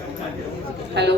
Hello,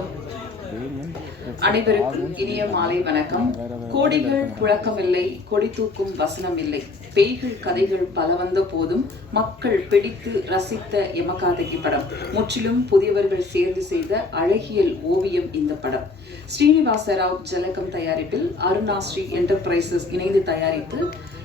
அனைவருக்கும் இனிய மாலை வணக்கம். கோடிகள் புழக்கமில்லை, கொடி தூக்கும் வசனம் இல்லை, பேய்கள் கதைகள் பல வந்த போதும் மக்கள் பிடித்து ரசித்த யமகாதகி படம் முற்றிலும் புதியவர்கள் சேர்ந்து செய்த அழகியல் ஓவியம். இந்த படம் ஸ்ரீனிவாச ராவ் ஜலகம் தயாரிப்பில் அருணாஸ்ரீ என்டர்பிரைசஸ் இணைந்து தயாரித்து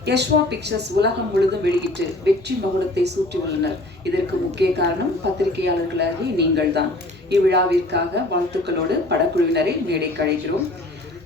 யஷ்வா பிக்சர்ஸ் உலகம் முழுதும் வெளியிட்டு வெற்றி மகுடத்தை சூட்டியுள்ளனர். இதற்கு முக்கிய காரணம் பத்திரிகையாளர்களாகிய நீங்கள்தான். இவ்விழாவிற்காக வாழ்த்துக்களோடு படக்குழுவினரை மேடைக்கு அழைக்கிறோம்.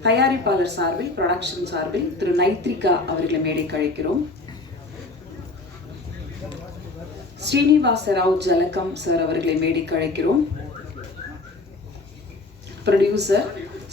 தயாரிப்பாளர் சார்பில், புரொடக்ஷன் சார்பில் திரு நைத்ரிகா அவர்களை மேடைக்கு அழைக்கிறோம். ஸ்ரீனிவாச ராவ் ஜலகம் சார் அவர்களை மேடைக்கு அழைக்கிறோம். Producer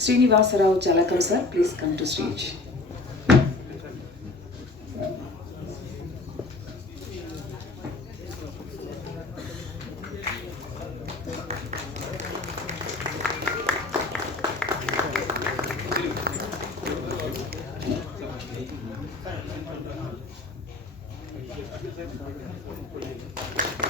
Srinivasa Rao Jalagam sir, please come to stage.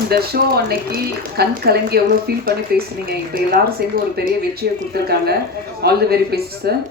இந்த ஷோ அன்னைக்கு கண் கலங்கி எவ்வளவு ஃபீல் பண்ணி பேசுனீங்க. இப்ப எல்லாரும் சேர்ந்து ஒரு பெரிய வெற்றியை கொடுத்திருக்காங்க. All the very best sir.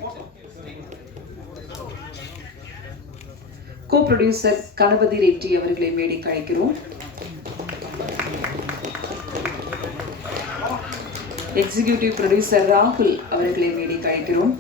Co producer Ganapathi Reddy அவர்களை மேடைக்கு அழைக்கிறோம். எக்ஸிகியூட்டிவ் ப்ரொடியூசர் ராகுல் அவர்களை மேடைக்கு அழைக்கிறோம்.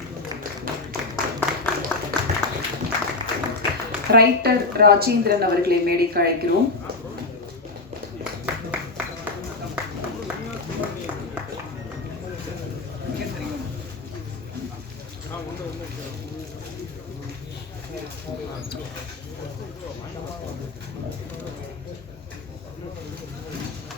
ரைட்டர் ராஜேந்திரன் அவர்களை மேடைக்கு அழைக்கிறோம்.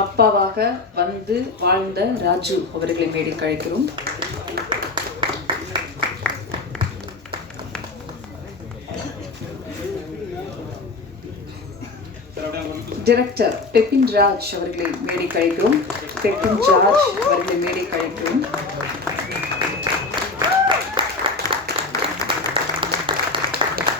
அப்பாவாக வந்து வாழ்ந்த ராஜு அவர்களை மேடைக்கு அழைக்கிறோம். டைரக்டர் பெப்பின் ராஜ் அவர்களை மேடைக்கு அழைக்கிறோம். பெப்பின் ஜார்ஜ் அவர்களை மேடைக்கு அழைக்கிறோம்.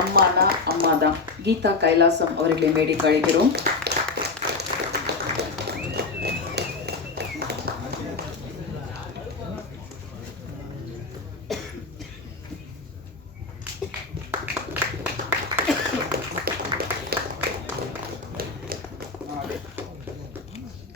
அம்மானா அம்மாதான் கீதா கைலாசம் அவர்களை மேடைக்கு அழைக்கிறோம்.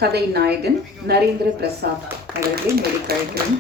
கதை நாயகன் நரேந்திர பிரசாத் அவர்களை மேடைக்கு அழைக்கிறோம்.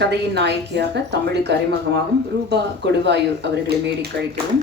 கதையின் நாயகியாக தமிழுக்கு அறிமுகமாகும் ரூபா கொடுவாயூர் அவர்களை மேடைக்கு அழைக்கிறோம்.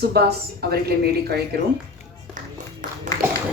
சுபாஷ் அவர்களை மேடைக்கு அழைக்கிறோம்.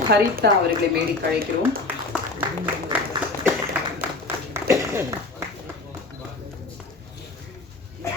ஹரிதா அவர்களை மேடைக்கு அழைக்கிறோம்.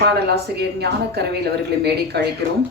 பாடலாசிரியர் ஞானக்கரவேல் அவர்களை மேடைக்கு அழைக்கிறோம்.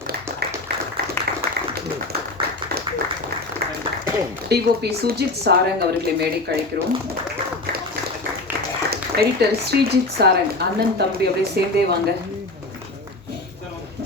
டிஓபி சுஜித் சாரங் அவர்களை மேடைக்கு அழைக்கிறோம். எடிட்டர் ஸ்ரீஜித் சாரங், அண்ணன் தம்பி அப்படியே சேர்ந்தே வாங்க.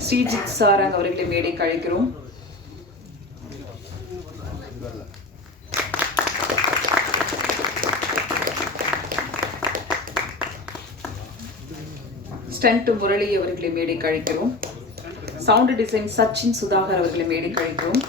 ஸ்ரீஜித் சாரங் அவர்களை மேடைக்கு அழைக்கிறோம். ஸ்டண்ட் முரளி அவர்களை மேடைக்கு அழைக்கிறோம். சவுண்ட் டிசைன் சச்சின் சுதாகர் அவர்களை மேடைக்கு அழைக்கிறோம்.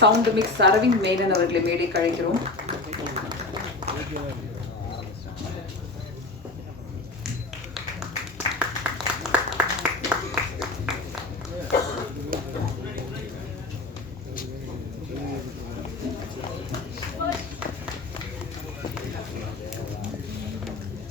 சவுண்ட் மிக்ஸ் அரவிந்த் மேனன் அவர்களை மேடைக்கு அழைக்கிறோம்.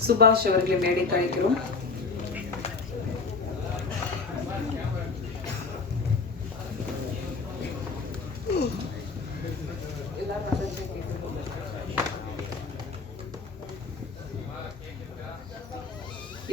சுபாஷ் அவர்களை மேடைக்கு அழைக்கிறோம்.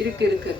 இருக்கு இருக்கு.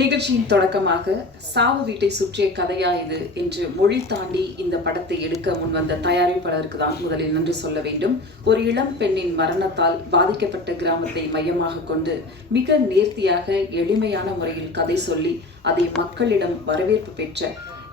நிகழ்ச்சியின் தொடக்கமாக சாவு வீட்டை சுற்றிய கதையா இது என்று மொழி தாண்டி இந்த படத்தை எடுக்க முன்வந்த தயாரிப்பாளருக்கு தான் முதலில் நன்றி சொல்ல வேண்டும். ஒரு இளம் பெண்ணின் மரணத்தால் பாதிக்கப்பட்ட கிராமத்தை மையமாக கொண்டு மிக நேர்த்தியாக எளிமையான முறையில் கதை சொல்லி அதை மக்களிடம் வரவேற்பு பெற்ற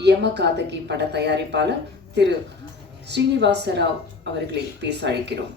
யமகாதகி பட தயாரிப்பாளர் திரு ஸ்ரீனிவாச ராவ் அவர்களை பேச அழைக்கிறோம்.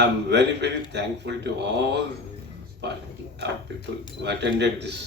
I'm very, very thankful to all people who attended this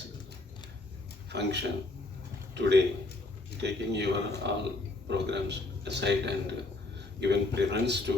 function today, taking your all programs aside and given preference to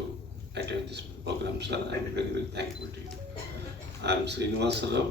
attend this program, sir. I'm very, very thankful to you. I'm Srinivasa Rao,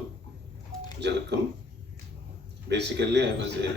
Jalakam. Basically, I was a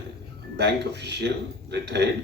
bank official, retired.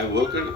I worked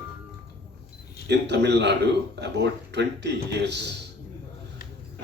in Tamil Nadu about 20 years.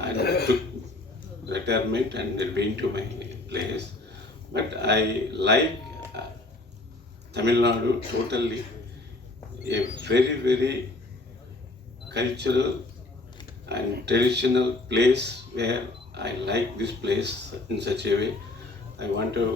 I took retirement and been to my place. But I like Tamil Nadu totally, a very, very cultural and traditional place where I like this place in such a way. I want to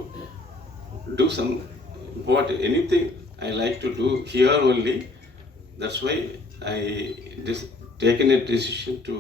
do anything I like to do here only. That's why I taken a decision to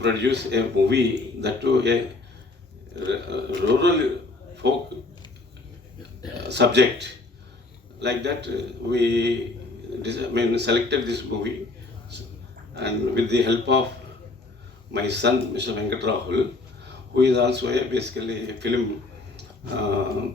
produce a movie, that too a rural folk subject. Like that, we selected this movie, and with the help of my son, Mr. Venkat Rahul, who is also basically a film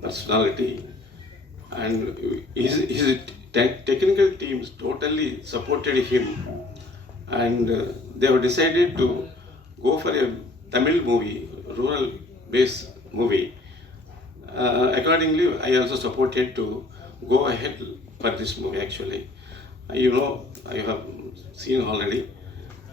personality, and his technical teams totally supported him, and they have decided to go for a Tamil movie, rural based movie. Accordingly, I also supported to go ahead for this movie. Actually, I have seen already,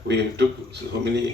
we took so many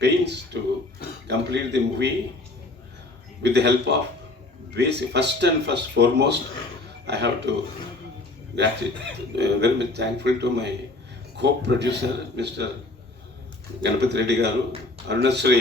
pains to complete the movie with the help of first and foremost, I have to very much thankful to my co-producer, Mr. Ganapati Reddy Garu, Arunasri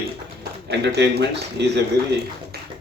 Entertainments. He is a very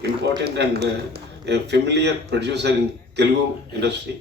important and a familiar producer in Telugu industry.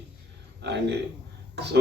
And so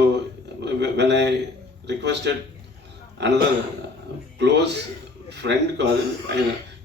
when I requested another close friend,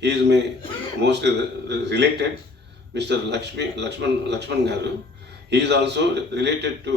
he is my most related, Mr. Lakshman Garu. He is also related to,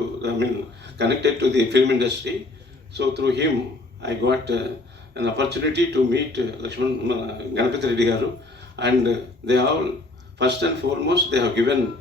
connected to the film industry. So through him, I got an opportunity to meet Ganapati Reddy Garu, and they all, first and foremost, they have given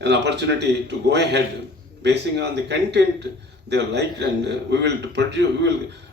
an opportunity to go ahead, basing on the content they have liked, and we will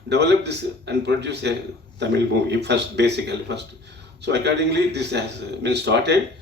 develop this and produce a Tamil movie basically first. So accordingly, this has been started.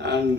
And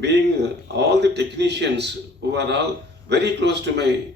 being all the technicians who are all very close to my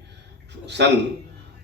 son,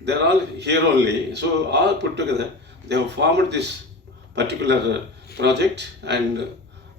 they are all here only. So all put together, they have formed this particular project, and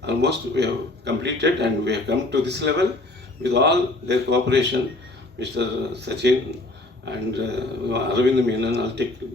almost we have completed, and we have come to this level with all their cooperation. Mr. Sachin and Aravind Menon,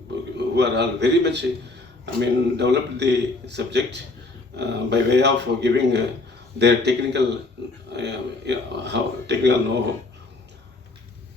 who are all very much, developed the subject by way of giving their technical know-how.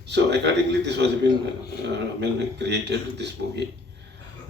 So accordingly, this was been created, this movie.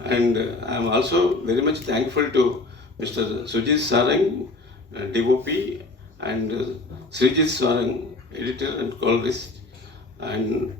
And I am also very much thankful to Mr. Sujit Sarang, DOP, and Srijit Sarang, editor and colorist, and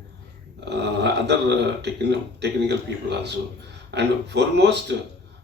other technical people also. And foremost,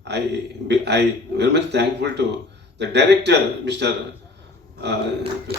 I very much thankful to the director, Mr.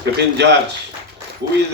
Pepin George, who is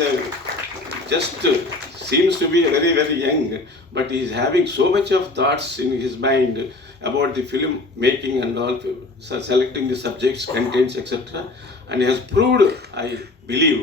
just seems to be very, very young, but he is having so much of thoughts in his mind about the film making and all, selecting the subjects, contents, etc. And he has proved, I believe,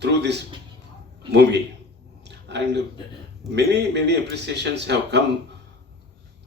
through this movie. And many appreciations have come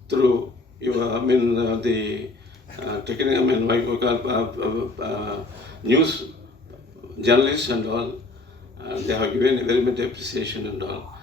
through the technical, news journalists and all. They have given very much appreciation and all.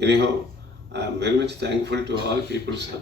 Anyhow, I am very much thankful to all people, sir.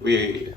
We,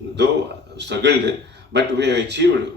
though struggled, but we have achieved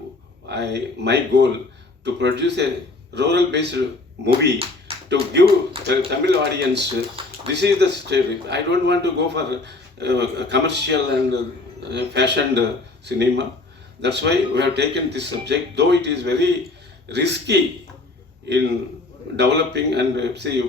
my goal to produce a rural-based movie to give the Tamil audience. This is the story. I don't want to go for commercial and fashioned cinema. That's why we have taken this subject, though it is very risky in developing and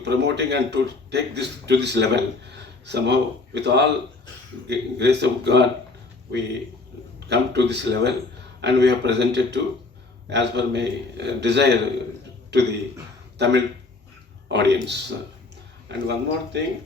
promoting and to take this to this level. Somehow, with all grace of God, we come to this level, and we have presented to, as per my desire, to the Tamil audience. And one more thing,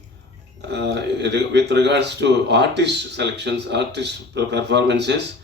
with regards to artist selections, artist performances,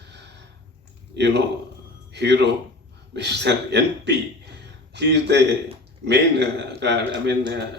hero, Mr. NP, he is the main,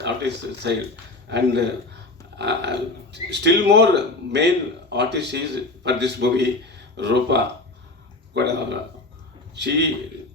artist side, and still more main artist is for this movie, Rupa. She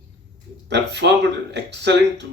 performed excellent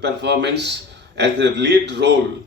performance as the lead role,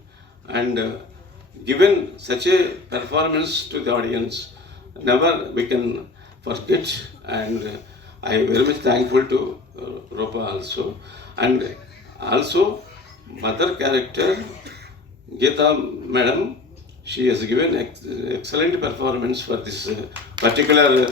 and given such a performance to the audience, never we can forget. And I am very much thankful to Rupa also. And also, mother character, Geeta Madam, she has given excellent performance for this particular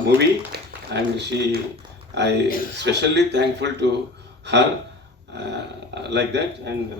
movie, and I especially thankful to her like that. And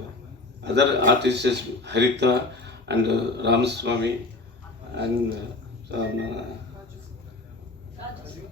other artists, Harita and Ramaswamy and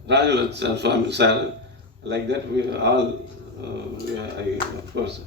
Raju Swami sir, like that. We all, of course,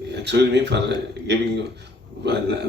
excuse me for giving you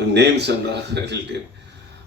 names and related.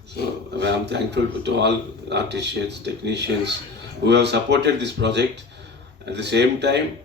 So I am thankful to all artisans, technicians who have supported this project. At the same time,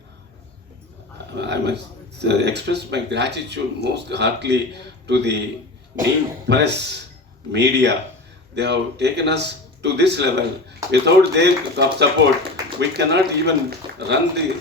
I must express my gratitude most heartily to the main press, media. They have taken us to this level. Without their support, we cannot even run the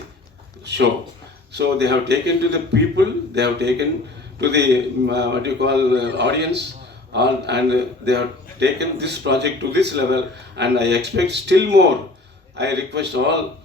show. So they have taken to the people, they have taken to the audience, and they have taken this project to this level, and I expect still more. I request all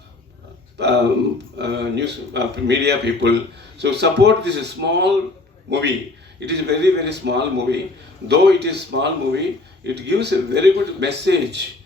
news media people, so support this small movie. It is a very, very small movie. Though it is small movie, it gives a very good message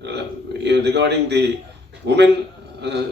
regarding the women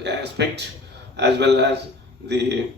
aspect, as well as the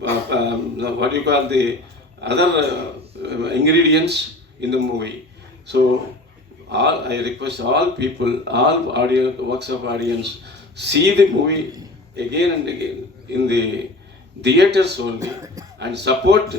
the other ingredients in the movie. So I request all people, all audience, works of audience, see the movie again and again in the theaters only, and support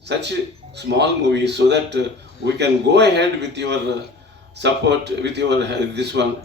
such small movies, so that we can go ahead with your support, with your this one.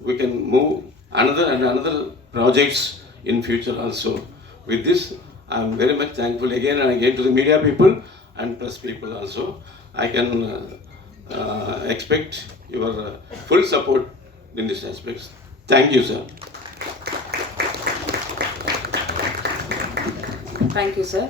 We can move another projects in future also. With this, I am very much thankful again and again to the media people and press people also. I can expect your full support in this aspect. Thank you, sir. Thank you, sir.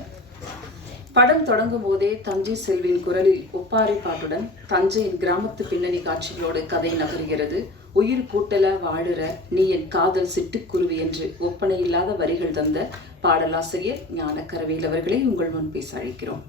படம் தொடங்கும் போதே தஞ்சை செல்வியின் குரலில் ஒப்பாரி பாட்டுடன் தஞ்சையின் கிராமத்து பின்னணி காட்சிகளோடு கதை நகர்கிறது. உயிர் கூட்டல வாழுற நீ என் காதல் சிட்டுக்குருவி என்று ஒப்பனையில்லாத வரிகள் தந்த பாடலாசிரியர் ஞானக்கரவேல் அவர்களை உங்கள் முன் பேச அழைக்கிறோம்.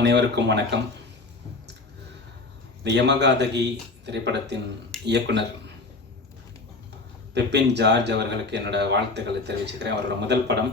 அனைவருக்கும் வணக்கம். யமகாதகி திரைப்படத்தின் இயக்குனர் பெப்பின் ஜார்ஜ் அவர்களுக்கு என்னோட வாழ்த்துக்களை தெரிவிச்சுக்கிறேன். அவரோட முதல் படம்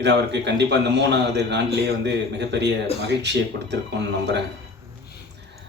இது அவருக்கு கண்டிப்பாக இந்த 3வது நாள்லேயே வந்து மிகப்பெரிய மகிழ்ச்சியை கொடுத்துருக்கோன்னு நம்புகிறேன்.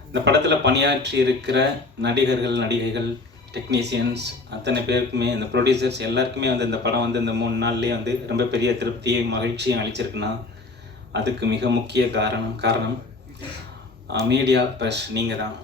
இந்த படத்தில் பணியாற்றி இருக்கிற நடிகர்கள், நடிகைகள், டெக்னீஷியன்ஸ் அத்தனை பேருக்குமே, இந்த ப்ரொடியூசர்ஸ் எல்லாருக்குமே வந்து இந்த படம் வந்து இந்த 3 நாள்லேயே வந்து ரொம்ப பெரிய திருப்தியும் மகிழ்ச்சியும் அளிச்சிருக்குன்னா அதுக்கு மிக முக்கிய காரணம் மீடியா ப்ரெஸ் நீங்கள் தான்.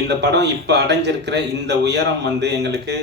இந்த படம் இப்போ அடைஞ்சிருக்கிற இந்த உயரம் வந்து எங்களுக்கு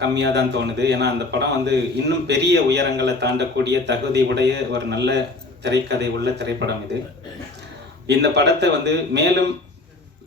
கம்மியாக தான் தோணுது. ஏன்னா அந்த படம் வந்து இன்னும் பெரிய உயரங்களை தாண்டக்கூடிய தகுதி உடைய ஒரு நல்ல திரைக்கதை உள்ள திரைப்படம் இது. இந்த படத்தை வந்து மேலும்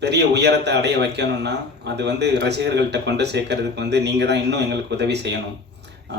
பெரிய உயரத்தை அடைய வைக்கணும்னா அது வந்து ரசிகர்கள்ட்ட கொண்டு சேர்க்கறதுக்கு வந்து நீங்கள் தான் இன்னும் எங்களுக்கு உதவி செய்யணும்.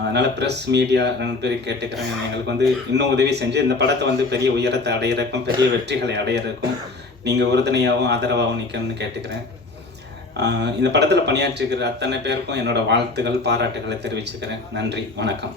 அதனால் ப்ரெஸ், மீடியா 2 பேரும் கேட்டுக்கிறேன், எங்களுக்கு வந்து இன்னும் உதவி செஞ்சு இந்த படத்தை வந்து பெரிய உயரத்தை அடையிறக்கும், பெரிய வெற்றிகளை அடையிறக்கும் நீங்கள் உறுதுணையாகவும் ஆதரவாகவும் நிற்கணும்னு கேட்டுக்கிறேன். இந்த படத்தில் பணியாற்றிருக்கிற அத்தனை பேருக்கும் என்னோடய வாழ்த்துக்கள், பாராட்டுகளை தெரிவிச்சுக்கிறேன். நன்றி, வணக்கம்.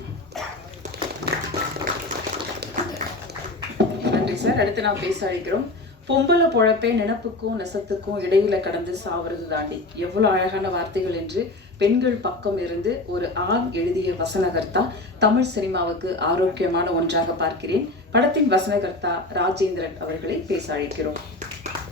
நன்றி சார். அடுத்து நான் பேச அழைக்கிறோம். பொம்பளை பொழப்பே நினப்புக்கும் நெசத்துக்கும் இடையில கடந்து சாவறது தாண்டி, எவ்வளவு அழகான வார்த்தைகள் என்று பெண்கள் பக்கம் இருந்து ஒரு ஆண் எழுதிய வசனகர்த்தா தமிழ் சினிமாவுக்கு ஆரோக்கியமான ஒன்றாக பார்க்கிறேன். படத்தின் வசனகர்த்தா ராஜேந்திரன் அவர்களை பேச அழைக்கிறோம்.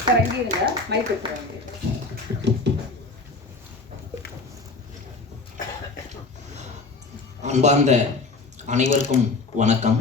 சார் அங்கே இருந்தா மைக்கு போறாங்க. அன்பார்ந்த அனைவருக்கும் வணக்கம்.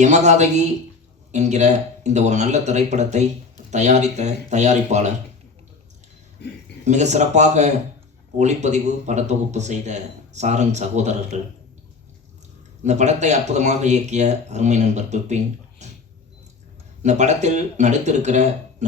யமகாதகி என்கிற இந்த ஒரு நல்ல திரைப்படத்தை தயாரித்த தயாரிப்பாளர், மிக சிறப்பாக ஒளிப்பதிவு படத்தொகுப்பு செய்த சாரன் சகோதரர்கள், இந்த படத்தை அற்புதமாக இயக்கிய அருமை நண்பர் பெப்பின், இந்த படத்தில் நடித்திருக்கிற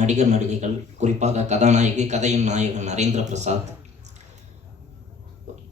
நடிகர் நடிகைகள், குறிப்பாக கதாநாயகி, கதையின் நாயகன் நரேந்திர பிரசாத்,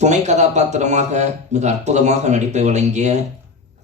துணை கதாபாத்திரமாக மிக அற்புதமாக நடிப்பை வழங்கிய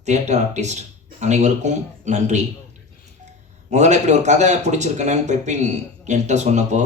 தியேட்டர் ஆர்டிஸ்ட் அனைவருக்கும் நன்றி. முதல்ல இப்படி ஒரு கதை பிடிச்சிருக்கேன்னு பெப்பின் என்கிட்ட சொன்னப்போ,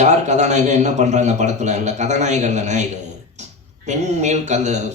யார் கதாநாயகன், என்ன பண்ணுறாங்க படத்தில், இல்லை கதாநாயகன் இல்லைண்ணே, இது பெண் மேல்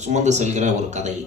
சுமந்து செல்கிற ஒரு கதை.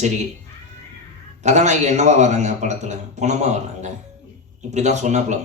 சரி, கதாநாயகி என்னவா வராங்க படத்தில், பொணமாக வர்றாங்க, இப்படி தான் சொன்னாப்புல.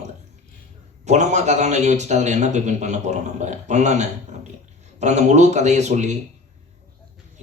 பொணமாக கதாநாயகி வச்சுட்டு அதில் என்ன பெப்பின் பண்ண போகிறோம், நம்ம பண்ணலானே அப்படி. அப்புறம் அந்த முழு கதையை சொல்லி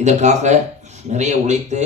இதற்காக நிறைய உழைத்து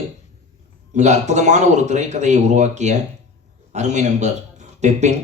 மிக அற்புதமான ஒரு திரைக்கதையை உருவாக்கிய அருமை நண்பர் பெப்பின்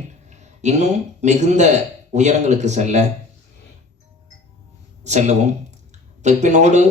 இன்னும் மிகுந்த உயரங்களுக்கு செல்லவும், பெப்பினோடு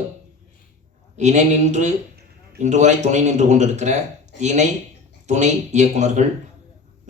இணை நின்று இன்று வரை துணை நின்று கொண்டிருக்கிற இணை துணை இயக்குனர்கள்,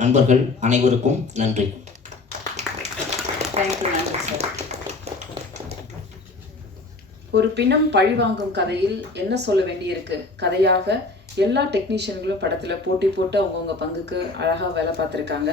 நண்பர்கள் அனைவருக்கும் நன்றி. ஒரு பிணம் பழிவாங்கும் கதையில் என்ன சொல்ல வேண்டியிருக்கு? கதையாக எல்லா டெக்னீஷியன்களும் படத்தில் போட்டி போட்டு அவங்கவுங்க பங்குக்கு அழகாக வேலை பார்த்துருக்காங்க.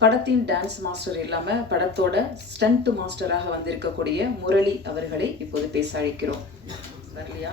படத்தின் டான்ஸ் மாஸ்டர் இல்லாமல் படத்தோட ஸ்டண்ட் மாஸ்டராக வந்திருக்கக்கூடிய முரளி அவர்களை இப்போது பேச அழைக்கிறோம். வரலையா?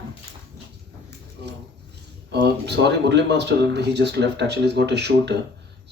சாரி, முரளி மாஸ்டர் வந்து he just left, actually he's got a shoot,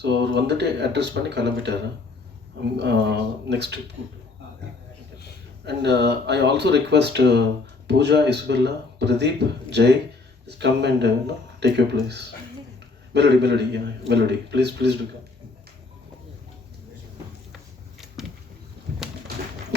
so அவர் வந்துட்டு அட்ரஸ் பண்ணி கிளம்பிட்டாரு next. And I also request Pooja, Isabella, Pradeep, Jay, just come and take your place. Melody, please do come.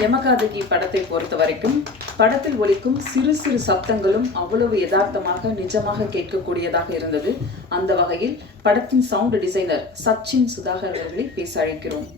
யமகாதகி படத்தை பொறுத்த வரைக்கும் படத்தில் ஒலிக்கும் சிறு சிறு சப்தங்களும் அவ்வளவு யதார்த்தமாக நிஜமாக கேட்கக்கூடியதாக இருந்தது. அந்த வகையில் படத்தின் சவுண்ட் டிசைனர் சச்சின் சுதாகர் அவர்களை பேச அழைக்கிறோம்.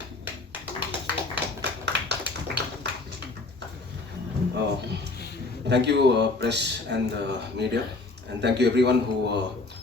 Thank you press and media, and thank you everyone who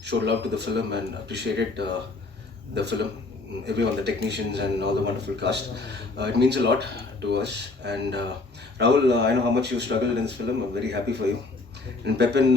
showed love to the film and appreciated the film. Everyone, the technicians and all the wonderful cast. It means a lot to us. And Rahul, I know how much you struggled in this film. I'm very happy for you. And Pepin,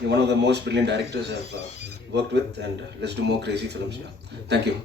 you're one of the most brilliant directors I've worked with, and let's do more crazy films. Yeah. Thank you.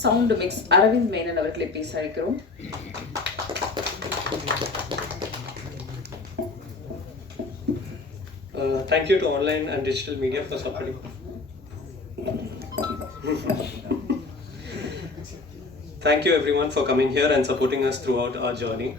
Sound mix Aravind Menon அவர்களை பேச அழைக்கிறோம். Thank you to online and digital media for supporting. Thank you everyone for coming here and supporting us throughout our journey.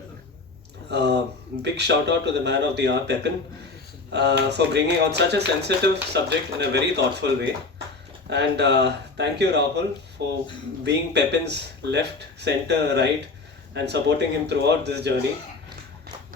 Big shout out to the man of the hour, Pepin, for bringing out such a sensitive subject in a very thoughtful way. And thank you Rahul for being Pepin's left, center, right and supporting him throughout this journey.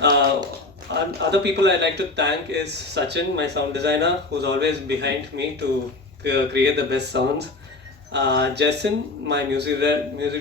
Other people I'd like to thank is Sachin, my sound designer, who's always behind me to create the best sounds. Jason, my music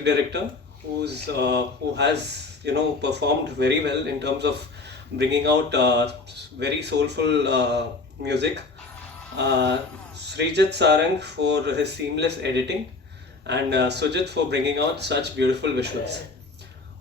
director, who has performed very well in terms of bringing out very soulful music. Srijit Sarang for his seamless editing, and Sujit for bringing out such beautiful visuals.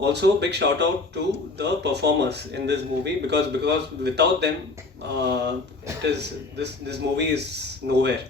Also, big shout out to the performers in this movie because without them, this movie is nowhere.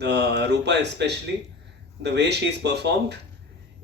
The Rupa especially, the way she's performed,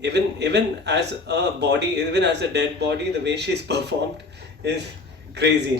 even as a body, even as a dead body, the way she's performed is crazy.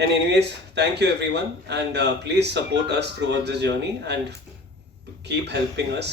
And anyways, thank you everyone, and please support us throughout this journey and keep helping us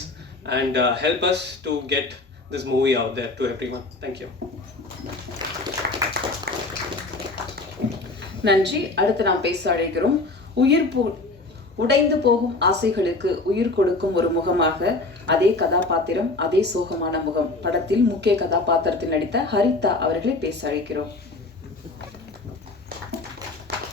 and help us to get this movie out there to everyone. Thank you. நன்றி. அடுத்து நாம் பேச அழைக்கிறோம். உடைந்து போகும் ஆசைகளுக்கு உயிர் கொடுக்கும் ஒரு முகமாக அதே கதாபாத்திரம், அதே சோகமான முகம் படத்தில் முக்கிய கதாபாத்திரத்தில் நடித்த ஹரிதா அவர்களை பேச அழைக்கிறோம்.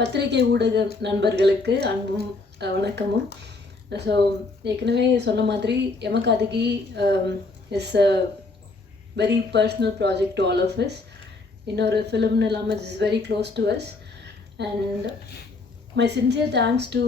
பத்திரிகை ஊடக நண்பர்களுக்கு அன்பும் வணக்கமும். ஸோ ஏற்கனவே சொன்ன மாதிரி Yamakaathagi is a very personal project to all of us. இன்னொரு ஃபிலிம்னு இல்லாமல் is very close to us. And my sincere thanks to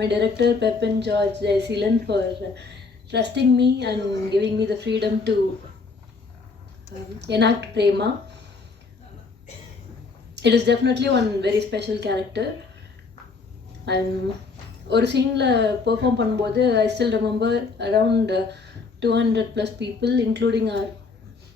my director Peppin George Jayaseelan for trusting me and giving me the freedom to enact Prema. It is definitely one very special character. And ஒரு சீனில் perform பண்ணும்போது I still remember around 200 plus people, including our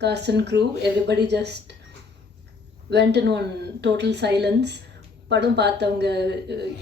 cast and crew. Everybody just went in on total silence. படம் பார்த்தவங்க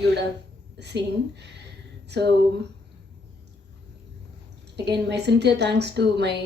you would have seen. So again, my sincere thanks to my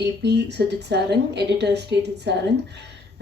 DP Sujit Sarang, editor Srijit Sarang,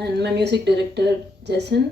and my music director Jason,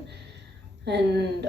and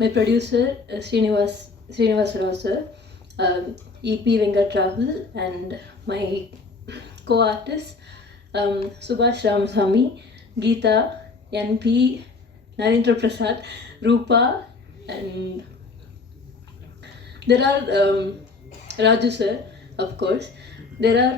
my producer Srinivas Rao sir, EP Venkat Rahul, and my co-artists Subhash Ramasamy, Geeta, NP, Narendra Prasad, Rupa, and there are Raju sir, of course. There are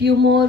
few more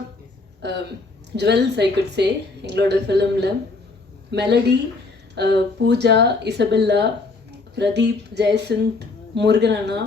jewels I could say எங்களோட ஃபிலிமில். Melody, Pooja, Isabella, Pradeep, Jayasanth, Murugan அண்ணா,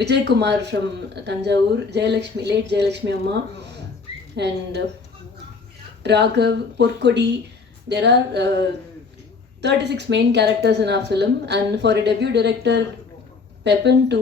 Vijayakumar from Thanjavur, Jayalakshmi, late Jayalakshmi அம்மா, and Raghav, Porkodi. There are 36 main characters in our film, and for a debut director Pepin to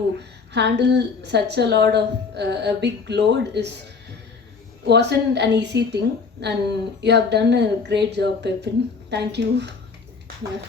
handle such a lot of a big load wasn't an easy thing, and you have done a great job, Pepin. Thank you. Yeah.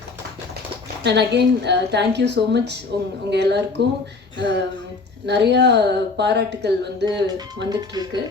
And again, thank you so much. உங்க எல்லாருக்கும் நிறையா பாராட்டுகள் வந்துட்டு இருக்கு.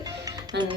And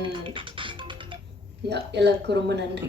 எல்லாருக்கும் ரொம்ப நன்றி.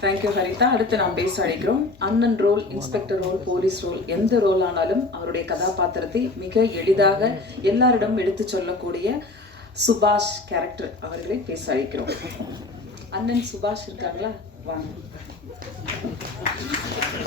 Thank you Haritha. அடுத்து நாம் பேச அழைக்கிறோம். அண்ணன் role, inspector role, police role, எந்த ரோல் ஆனாலும் அவருடைய கதாபாத்திரத்தை மிக எளிதாக எல்லாரிடம் எடுத்து சொல்லக்கூடிய சுபாஷ் கேரக்டர் அவர்களை பேச அழைக்கிறோம். அண்ணன் சுபாஷ் இருக்காங்களா? வாங்க.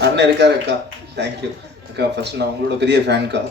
அண்ணன் இருக்காரு அக்கா. தேங்க்யூ அக்கா. ஃபர்ஸ்ட் நான் உங்களோட பெரிய ஃபேன்க்கா.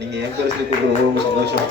நீங்கள் என் பேர் சொல்லி கூப்பிட்டு ரொம்ப சந்தோஷம்.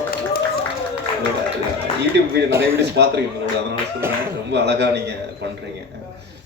யூடியூப் வீடியோ நிறைய வீடியோஸ் பார்த்துருக்கேன் உங்களோட, அதனால சொல்கிறேன். ரொம்ப அழகாக நீங்கள் பண்ணுறீங்க.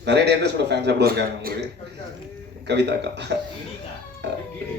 நிறைய டேரக்டர்ஸோட ஃபேன்ஸ் கூட இருக்காங்க உங்களுக்கு. கவிதா அக்கா,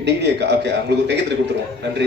டிகிரி அக்கா. ஓகே, உங்களுக்கு ஒரு கையெழுத்து கொடுத்துருவோம். நன்றி.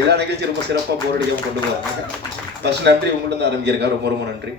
எல்லா நிகழ்ச்சியும் ரொம்ப சிறப்பாக போர் அடிக்காமல் கொண்டு போவாங்க. ஃபர்ஸ்ட் நன்றி உங்கள்கிட்ட ஆரம்பிக்கிறேங்க. ரொம்ப ரொம்ப நன்றி.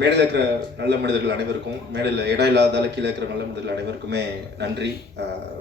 மேடையில் இருக்கிற நல்ல மனிதர்கள் அனைவருக்கும், மேடையில் இடம் இல்லாதால கீழே இருக்கிற நல்ல மனிதர்கள் அனைவருக்குமே நன்றி.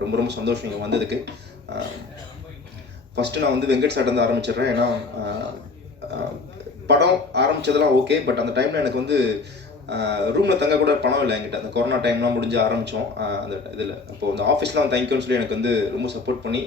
ரொம்ப ரொம்ப சந்தோஷம் நீங்கள் வந்ததுக்கு. ஃபஸ்ட்டு நான் வெங்கட் சார்ட்டு ஆரம்பிச்சிடுறேன். ஏன்னா படம் ஆரம்பித்ததெல்லாம் ஓகே, பட் அந்த டைமில் எனக்கு ரூமில் தங்க கூட பணம் இல்லை என்கிட்ட. அந்த கொரோனா டைம்லாம் முடிஞ்சு ஆரம்பித்தோம் அந்த இதில். அப்போது அந்த ஆஃபீஸ்லாம் தேங்க்யூன்னு சொல்லி எனக்கு ரொம்ப சப்போர்ட் பண்ணி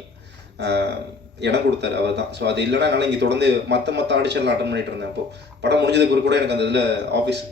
இடம் கொடுத்தாரு அவர் தான். ஸோ அது இல்லைனா என்னால் இங்கே தொடர்ந்து மற்ற ஆடிஷன்லாம் அட்டன் பண்ணிட்டு இருந்தேன். அப்போது படம் முடிஞ்சதுக்கு கூட எனக்கு அந்த இதில் ஆஃபீஸ்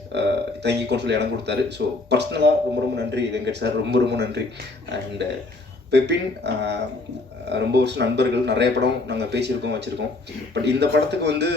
தங்கிக்கோன்னு சொல்லி இடம் கொடுத்தாரு. ஸோ பர்சனலாக ரொம்ப ரொம்ப நன்றி வெங்கட் சார், ரொம்ப ரொம்ப நன்றி. அண்டு பெப்பின் ரொம்ப வருஷம் நண்பர்கள், நிறைய படம் நாங்கள் பேசியிருக்கோம் வச்சுருக்கோம். பட் இந்த படத்துக்கு வந்து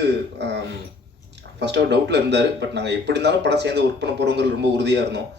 ஃபஸ்ட் அவர் டவுட்டில் இருந்தார். பட் நாங்கள் எப்படி இருந்தாலும் படம் சேர்ந்து ஒர்க் பண்ண போகிறோங்கிறது ரொம்ப உறுதியாக இருந்தோம்.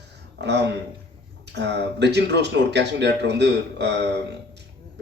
ஆனால் ரெஜின் ரோஸ்னு ஒரு கேஸ்டிங் டேரக்டர் வந்து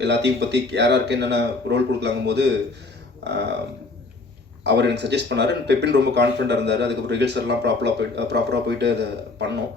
எல்லாத்தையும் பற்றி யாராருக்கு என்னென்ன ரோல் கொடுக்கலாங்கும் போது அவர் எனக்கு சஜஸ்ட் பண்ணார். பெப்பின் ரொம்ப கான்ஃபிடண்ட்டாக இருந்தார். அதுக்கப்புறம் ரிஹர்சல்லாம் ப்ராப்பராக போயிட்டு அதை பண்ணோம்.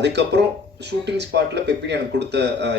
அதுக்கப்புறம் ஷூட்டிங் ஸ்பாட்டில் பெப்பின் எனக்கு கொடுத்த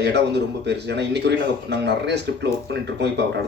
இடம் வந்து ரொம்ப பெருசு. ஏன்னா இன்றைக்கி வரையும் நாங்கள் நிறைய ஸ்கிரிப்டில் ஒர்க் பண்ணிகிட்ருக்கோம். இப்போ அவர்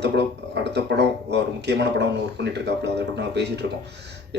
அடுத்த படம் ஒரு முக்கியமான படம் ஒன்று ஒர்க் பண்ணிகிட்ருக்காப்புல, அதை பற்றி நாங்கள் பேசிகிட்ருக்கோம்.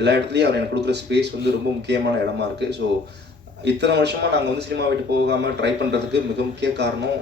எல்லா இடத்துலையும் அவர் எனக்கு கொடுக்குற ஸ்பேஸ் வந்து ரொம்ப முக்கியமான இடமா இருக்குது. ஸோ இத்தனை வருஷமாக நாங்கள் வந்து சினிமா விட்டு போகாமல் ட்ரை பண்ணுறதுக்கு மிக முக்கிய காரணம்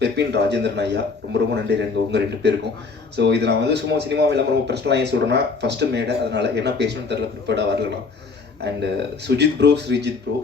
பெப்பின் ராஜேந்திரன் ஐயா. ரொம்ப ரொம்ப நன்றி உங்கள் 2 பேருக்கும். ஸோ இது நான் வந்து சும்மா சினிமா இல்லாமல் ரொம்ப பர்சனலாக ஏன் சொல்கிறேன்னா, ஃபஸ்ட்டு மேடை, அதனால் என்ன பேசணும்னு தெரில, ப்ரிப்பேர்டாக வரலனா. And Sujith bro, Sreejith bro.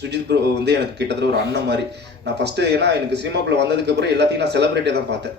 Sujith bro வந்து எனக்கு கிட்டத்தட்ட ஒரு அண்ணன் மாதிரி. நான் ஃபஸ்ட்டு ஏன்னா எனக்கு சினிமாக்குள்ளே வந்ததுக்கப்புறம் எல்லாத்தையும் நான் செலிப்ரேட்டே தான் பார்த்தேன்.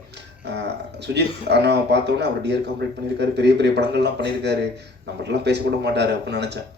சுஜித் அண்ணா பார்த்தோன்னே அவர் டிஆர் காம்ப்ளீட் பண்ணியிருக்காரு, பெரிய பெரிய படங்கள்லாம் பண்ணியிருக்காரு, நம்மகிட்டலாம் பேசக்கூட மாட்டார் அப்படின்னு நினச்சேன்.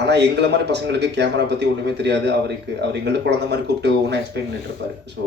ஆனால் எங்களை மாதிரி பசங்களுக்கு கேமரா பற்றி ஒன்றுமே தெரியாது. அவர் எங்களுக்கு குழந்த மாதிரி கூப்பிட்டு ஒவ்வொன்றா எக்ஸ்பிளைன் பண்ணிட்டு இருப்பார். ஸோ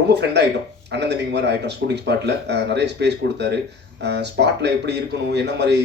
ரொம்ப ஃப்ரெண்ட் ஆகிட்டோம், அண்ணன் தம்பிங்க மாதிரி ஆகிட்டோம். ஷூட்டிங் ஸ்பாட்டில் நிறைய ஸ்பேஸ் கொடுத்தாரு. ஸ்பாட்டில் எப்படி இருக்கணும், என்ன மாதிரி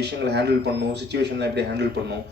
விஷயங்களை ஹேண்டில் பண்ணணும், சுச்சுவேஷனில் எப்படி ஹேண்டில் பண்ணணும்,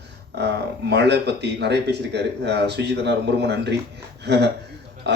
மழை பற்றி நிறைய பேசியிருக்காரு. சுஜித் அண்ணா ரொம்ப ரொம்ப நன்றி.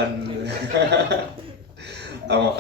அண்ட் ஆமாம்,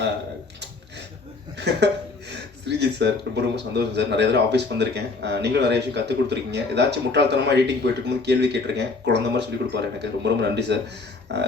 ஸ்ரீஜித் சார் ரொம்ப ரொம்ப சந்தோஷம் சார். நிறைய தடவை ஆஃபீஸ் வந்திருக்கேன், நீங்களும் நிறைய விஷயம் கற்றுக் கொடுத்துருக்கீங்க. ஏதாச்சும் முட்டாள்தனமாக எடிட்டிங் போயிட்டு இருக்கும்போது கேள்வி கேட்டிருக்கேன், குழந்த மாதிரி சொல்லிக் கொடுப்பாரு எனக்கு. ரொம்ப ரொம்ப நன்றி சார்.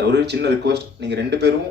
ஒரு சின்ன ரிக்வஸ்ட், நீங்கள் 2 பேரும்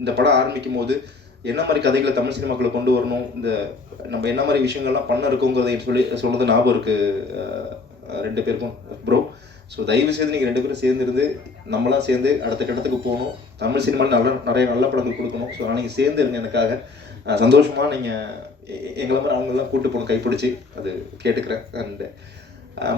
இந்த படம் ஆரம்பிக்கும் போது என்ன மாதிரி கதைகளை தமிழ் சினிமாக்களை கொண்டு வரணும், இந்த நம்ம என்ன மாதிரி விஷயங்கள்லாம் பண்ண இருக்கோங்கிறத சொன்னது ஞாபகம் இருக்குது 2 பேருக்கும் ப்ரோ. ஸோ தயவு செய்து நீங்கள் 2 பேரும் சேர்ந்துருந்து நம்மளாம் சேர்ந்து அடுத்த கட்டத்துக்கு போகணும். தமிழ் சினிமாவில் நிறைய நல்ல படங்கள் கொடுக்கணும். ஸோ நீங்கள் சேர்ந்து இருங்க எனக்காக. சந்தோஷமாக நீங்கள் எங்களை மாதிரி அவங்களெல்லாம் கூப்பிட்டு போகணும் கைப்பிடிச்சி, அது கேட்டுக்கிறேன். அண்டு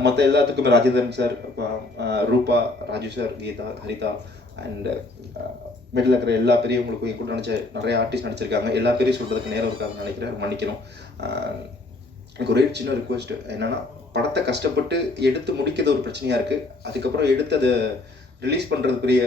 மற்ற எல்லாத்துக்குமே Rajendran sir, Rupa, Raju sir, Geetha, Haritha and middle இருக்கிற எல்லா பெரியவங்களுக்கும் என் கூட நிறைய ஆர்டிஸ்ட் நடிச்சிருக்காங்க. எல்லா பேரையும் சொல்கிறதுக்கு நேரம் இருக்காதுன்னு நினைக்கிறேன், மன்னிக்கணும். எனக்கு ஒரே சின்ன ரிக்வெஸ்ட் என்னென்னா, படத்தை கஷ்டப்பட்டு எடுத்து முடிக்கிறது ஒரு பிரச்சனையாக இருக்குது. அதுக்கப்புறம் எடுத்து அதை ரிலீஸ் பண்ணுறது பெரிய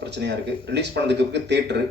பிரச்சனையாக இருக்குது. ரிலீஸ் பண்ணதுக்கு பிறகு தேட்டரு,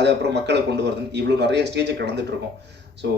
அது அப்புறம் மக்களை கொண்டு வரதுன்னு இவ்வளோ நிறைய ஸ்டேஜை கடந்துகிட்ருக்கோம். ஸோ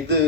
இது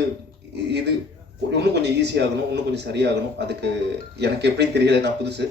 இன்னும் கொஞ்சம் ஈஸியாகணும், இன்னும் கொஞ்சம் சரியாகணும். அதுக்கு எனக்கு எப்படின்னு தெரியல, நான் புதுசு.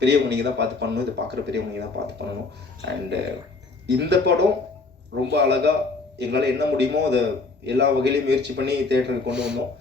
பெரியவங்க நீங்கள் தான் பார்த்து பண்ணணும், இதை பார்க்குற பெரியவங்க நீங்கள் தான் பார்த்து பண்ணணும். அண்டு இந்த படம் ரொம்ப அழகாக எங்களால் என்ன முடியுமோ அதை எல்லா வகையிலையும் முயற்சி பண்ணி தேட்டருக்கு கொண்டு வந்தோம்.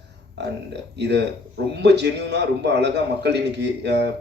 அண்ட் இதை ரொம்ப ஜென்யூனாக ரொம்ப அழகாக மக்கள் இன்றைக்கி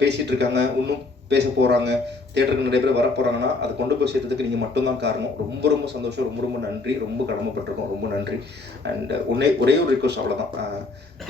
பேசிகிட்டு இருக்காங்க, இன்னும் பேச போகிறாங்க, தேட்டருக்கு நிறைய பேர் வர போகிறாங்கன்னா அதை கொண்டு போய் சேர்த்ததுக்கு நீங்கள் மட்டும்தான் காரணம். ரொம்ப ரொம்ப சந்தோஷம், ரொம்ப ரொம்ப நன்றி, ரொம்ப கடமைப்பட்டிருக்கோம், ரொம்ப நன்றி. அண்ட் ஒரே ஒரு ரிக்வஸ்ட், அவ்வளோதான்.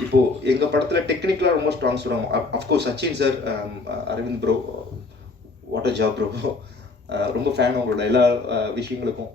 இப்போது எங்கள் படத்தில் டெக்னிக்கலாக ரொம்ப ஸ்ட்ராங் சொல்லுவாங்க. Of course Sachin sir, Aravind bro, what a job bro. ரொம்ப ஃபேன் அவங்களோட எல்லா விஷயங்களுக்கும்,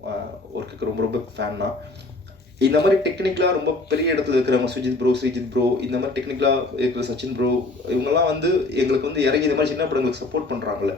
ஒர்க்குக்கு ரொம்ப ரொம்ப ஃபேன் தான். இந்த மாதிரி டெக்னிக்கலாக ரொம்ப பெரிய இடத்துல இருக்கிறவங்க, சுஜித் ப்ரோ, ஸ்ரீஜித் ப்ரோ, இந்த மாதிரி டெக்னிக்கலாக இருக்கிற சச்சின் ப்ரோ, இவங்கெல்லாம் வந்து எங்களுக்கு வந்து இறங்கி இந்த மாதிரி சின்ன படங்களுக்கு சப்போர்ட் பண்ணுறாங்களே,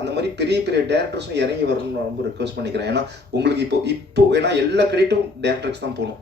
அந்த மாதிரி பெரிய பெரிய டேரக்டர்ஸும் இறங்கி வரணும்னு நான் ரொம்ப ரெக்வஸ்ட் பண்ணிக்கிறேன். ஏன்னா உங்களுக்கு இப்போ ஏன்னா எல்லா கிரெடிட்டும் டேரக்டர்ஸ் தான் போகணும்.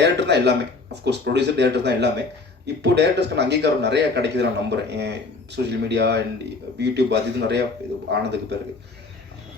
டேரக்டர் தான் எல்லாமே, அஃப்கோர்ஸ் ப்ரொடியூசர் டேரக்டர் தான் எல்லாமே. இப்போ டேரக்டர்ஸ்க்கான அங்கீகாரம் நிறைய கிடைக்குது நான் நம்புகிறேன். சோஷியல் மீடியா அண்ட் யூடியூப் அது இது நிறையா இது ஆனதுக்கு பிறகு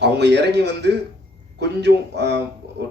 அவங்க இறங்கி வந்து கொஞ்சம்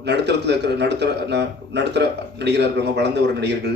நடுத்தரத்தில் இருக்கிற நடுத்தர நடிகராக இருக்கிறவங்க, வளர்ந்த ஒரு நடிகர்கள்,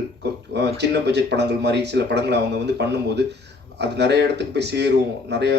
சின்ன பட்ஜெட் படங்கள் மாதிரி சில படங்களை அவங்க வந்து பண்ணும்போது அது நிறைய இடத்துக்கு போய் சேரும், நிறைய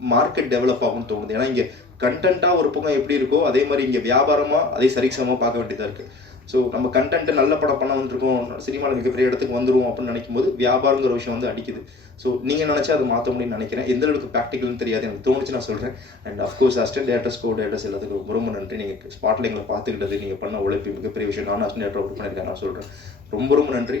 மார்க்கெட் டெவலப் ஆகும்னு தோணுது. ஏன்னா இங்கே கண்டென்ட்டாக ஒரு பக்கம் எப்படி இருக்கோ அதே மாதிரி இங்கே வியாபாரமாக அதே சரிசமமாக பார்க்க வேண்டியதாக இருக்குது. ஸோ நம்ம கண்டென்ட்டு நல்ல படம் பண்ண வந்துருக்கோம், சினிமாவில் மிகப்பெரிய இடத்துக்கு வந்துடும் அப்படின்னு நினைக்கும் போது வியாபாரங்கிற விஷயம் வந்து அடிக்குது. ஸோ நீங்கள் நினச்சா அதை மாற்ற முடியும்னு நினைக்கிறேன். எந்த அளவுக்கு ப்ராக்டிக்கல்னு தெரியாது, எனக்கு தோணுச்சு நான் சொல்கிறேன். And of course assistant directors, co directors எல்லாத்துக்கும் ரொம்ப ரொம்ப நன்றி. நீங்கள் ஸ்பாட்டில் எங்களை பார்த்துக்கிட்டது, நீங்கள் பண்ண உழைப்பு மிகப்பெரிய விஷயம். நான் அசிஸ்டன்ட் டேரக்டர் ஒர்க் பண்ணியிருக்கேன், நான் சொல்கிறேன். ரொம்ப ரொம்ப நன்றி.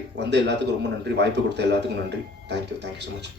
வந்து எல்லாத்துக்கும் ரொம்ப நன்றி, வாய்ப்பு கொடுத்த எல்லாத்துக்கும் நன்றி. Thank you so much.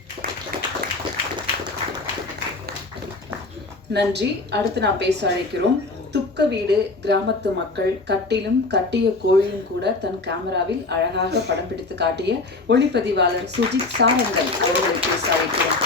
நன்றி. அடுத்து நான் பேச அழைக்கிறோம். துக்க வீடு கிராமத்து மக்கள் கட்டிலும் கட்டிய கோழியும் கூட தன் கேமராவில் அழகாக படம் பிடித்து காட்டிய ஒளிப்பதிவாளர் சுஜித் சாரங்கல் அவர்களை பேச அழைக்கிறோம்.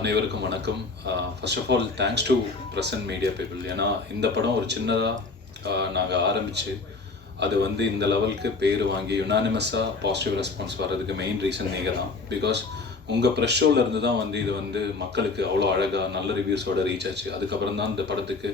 அனைவருக்கும் வணக்கம். First of all thanks to present media people. ஏன்னா இந்த படம் ஒரு சின்னதாக நாங்கள் ஆரம்பித்து அது வந்து இந்த லெவலுக்கு பேர் வாங்கி யுனானிமஸாக பாசிட்டிவ் ரெஸ்பான்ஸ் வர்றதுக்கு மெயின் ரீசன் நீங்கள் தான். பிகாஸ் உங்கள் ப்ரெஷ் ஷோவில் இருந்து தான் வந்து இது வந்து மக்களுக்கு அவ்வளோ அழகாக நல்ல ரிவ்யூஸோட ரீச் ஆச்சு. அதுக்கப்புறம் தான் இந்த படத்துக்கு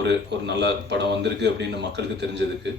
ஒரு நல்ல படம் வந்திருக்கு அப்படின்னு மக்களுக்கு தெரிஞ்சதுக்கு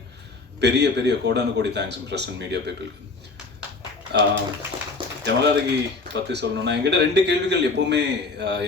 பெரிய பெரிய கோடானு கோடி தேங்க்ஸ் ப்ரெஸ் அண்ட் மீடியா பீப்புளுக்கு. யமகாதகி பற்றி சொல்லணும்னா என்கிட்ட 2 கேள்விகள் எப்போவுமே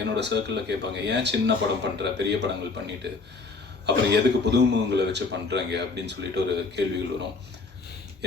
என்னோட சர்க்கிளில் கேட்பாங்க. ஏன் சின்ன படம் பண்ணுற, பெரிய படங்கள் பண்ணிவிட்டு அப்புறம் எதுக்கு புதுமுகங்களை வச்சு பண்ணுறாங்க அப்படின்னு சொல்லிட்டு ஒரு கேள்விகள் வரும்.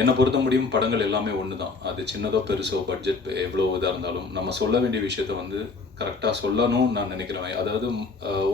என்னை பொறுத்த முடியும் படங்கள் எல்லாமே ஒன்று தான். அது சின்னதோ பெருசோ பட்ஜெட் எவ்வளோ இதாக இருந்தாலும் நம்ம சொல்ல வேண்டிய விஷயத்த வந்து கரெக்டாக சொல்லணும்னு நான் நினைக்கிறேன். அதாவது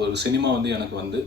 ஒரு சினிமா வந்து எனக்கு வந்து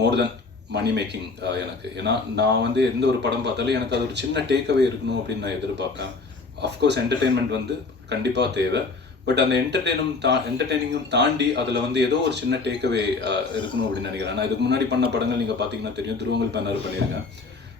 மோர் தென் மணி மேக்கிங் எனக்கு. ஏன்னா நான் வந்து எந்த ஒரு படம் பார்த்தாலும் எனக்கு அது ஒரு சின்ன டேக்அவே இருக்கணும் அப்படின்னு நான் எதிர்பார்ப்பேன். அஃப்கோர்ஸ் என்டர்டெயின்மெண்ட் வந்து கண்டிப்பாக தேவை. பட் அந்த என்டர்டெய்னிங்கும் தாண்டி அதில் வந்து ஏதோ ஒரு சின்ன டேக்அவே இருக்கணும் அப்படின்னு நினைக்கிறேன். நான் இதுக்கு முன்னாடி பண்ண படங்கள் நீங்கள் பார்த்தீங்கன்னா தெரியும். துருவங்கள் பேனர் பண்ணியிருக்கேன்,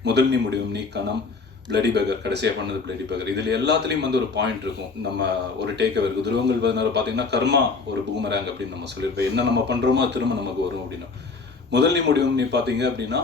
முதல் நீ முடிவும் நீ, கணம், பிளடி பகர், கடைசியாக பண்ணது பிளடி பகர். இதில் எல்லாத்துலேயும் வந்து ஒரு பாயிண்ட் இருக்கும், நம்ம ஒரு டேக்அவே இருக்குது. துருவங்கள் பேனர் பார்த்தீங்கன்னா கர்மா ஒரு பூமராங் அப்படின்னு நம்ம சொல்லியிருப்போம். என்ன நம்ம பண்ணுறோமோ திரும்ப நமக்கு வரும் அப்படின்னா. முதல் நீ முடிவும் நீ பார்த்தீங்க அப்படின்னா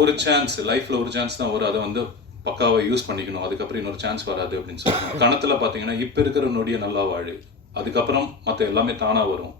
ஒரு சான்ஸ், லைஃப்பில் ஒரு சான்ஸ் தான் வரும், அதை வந்து பக்காவை யூஸ் பண்ணிக்கணும், அதுக்கப்புறம் இன்னொரு சான்ஸ் வராது அப்படின்னு சொல்லுவாங்க. கணத்தில் பார்த்தீங்கன்னா இப்போ இருக்கிற நொடியை நல்லா வாழு, அதுக்கப்புறம் மற்ற எல்லாமே தானாக வரும்,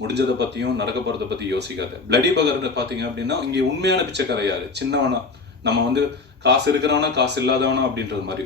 முடிஞ்சதை பற்றியும் நடக்க போகிறத பற்றி யோசிக்காது. பிளடி பகர் பார்த்தீங்க அப்படின்னா இங்கே உண்மையான பிச்சைக்கார யார், சின்னவனா, நம்ம வந்து காசு இருக்கிறவனா காசு இல்லாதவனா அப்படின்றது மாதிரி.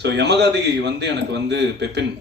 ஸோ யமகாதகி வந்து எனக்கு வந்து பெப்பின்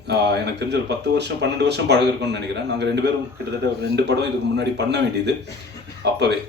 எனக்கு தெரிஞ்ச ஒரு 10 வருஷம் 12 வருஷம் பழகிருக்கோம்னு நினைக்கிறேன். நாங்கள் 2 பேரும் கிட்டத்தட்ட 2 படம் இதுக்கு முன்னாடி பண்ண வேண்டியது அப்போவே.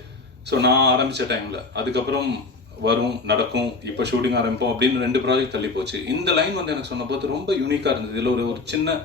ஸோ நான் ஆரம்பித்த டைமில் அதுக்கப்புறம் வரும் நடக்கும், இப்போ ஷூட்டிங் ஆரம்பிப்போம் அப்படின்னு 2 ப்ராஜெக்ட் தள்ளி போச்சு. இந்த லைன் வந்து எனக்கு சொன்ன போது ரொம்ப யூனிக்காக இருந்தது. இதில் ஒரு சின்ன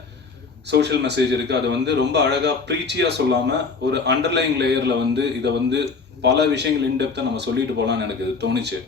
சோஷியல் மெசேஜ் இருக்குது. அதை வந்து ரொம்ப அழகாக ப்ரீச்சியாக சொல்லாமல் ஒரு அண்டர்லைங் லேயரில் வந்து இதை வந்து பல விஷயங்கள் இன்டெப்த்தாக நம்ம சொல்லிட்டு போகலான்னு எனக்கு தோணுச்சு.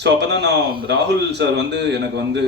ஸோ அப்போ தான் நான் ராகுல் சார் வந்து எனக்கு வந்து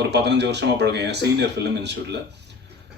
ஒரு 15 வருஷமாக பழகம், என் சீனியர் ஃபிலிம் இன்ஸ்டியூட்டில்.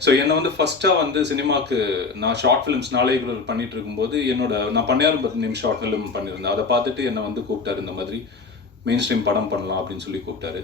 ஸோ என்னை வந்து ஃபஸ்ட்டாக வந்து சினிமாவுக்கு நான் ஷார்ட் ஃபிலிம்ஸ் நாளைக்குள் பண்ணிகிட்டு இருக்கும்போது நான் 16 நிமிஷம் ஷார்ட் ஃபிலிம் பண்ணியிருந்தேன். அதை பார்த்துட்டு என்னை வந்து கூப்பிட்டாரு, இந்த மாதிரி மெயின் ஸ்ட்ரீம் படம் பண்ணலாம் அப்படின்னு சொல்லி கூப்பிட்டாரு.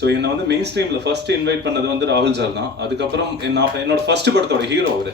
ஸோ என்னை வந்து மெயின் ஸ்ட்ரீமில் ஃபஸ்ட்டு இன்வைட் பண்ணது வந்து ராகுல் சார் தான். அதுக்கப்புறம் என்னோட ஃபஸ்ட்டு படத்தோட ஹீரோ அவர்.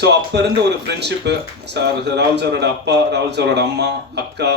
ஸோ அப்போ இருந்த ஒரு ஃப்ரெண்ட்ஷிப்பு, ராகுல் சாரோட அப்பா, ராகுல் சாரோட அம்மா, அக்கா,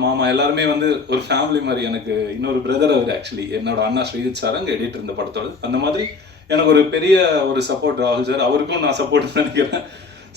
மாமா எல்லாருமே வந்து ஒரு ஃபேமிலி மாதிரி. எனக்கு இன்னொரு பிரதர் அவர், ஆக்சுவலி என்னோட அண்ணா ஸ்ரீஜித் சார் அங்கே எடிட்டர் இந்த படத்தோடு. அந்த மாதிரி எனக்கு ஒரு பெரிய ஒரு சப்போர்ட் ராகுல் சார், அவருக்கும் நான் சப்போர்ட் நினைக்கிறேன்.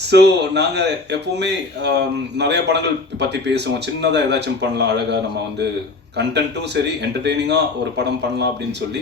ஸோ நாங்கள் எப்போவுமே நிறைய படங்கள் பற்றி பேசுவோம். சின்னதாக ஏதாச்சும் பண்ணலாம், அழகாக நம்ம வந்து கண்டென்ட்டும் சரி என்டர்டெய்னிங்காக ஒரு படம் பண்ணலாம் அப்படின்னு சொல்லி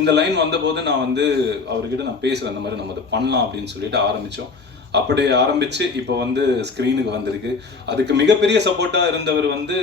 இந்த லைன் வந்தபோது நான் வந்து அவர்கிட்ட நான் பேசுகிறேன், அந்த மாதிரி நம்ம அதை பண்ணலாம் அப்படின்னு சொல்லிட்டு ஆரம்பித்தோம். அப்படி ஆரம்பித்து இப்போ வந்து ஸ்க்ரீனுக்கு வந்திருக்கு. அதுக்கு மிகப்பெரிய சப்போர்ட்டாக இருந்தவர் வந்து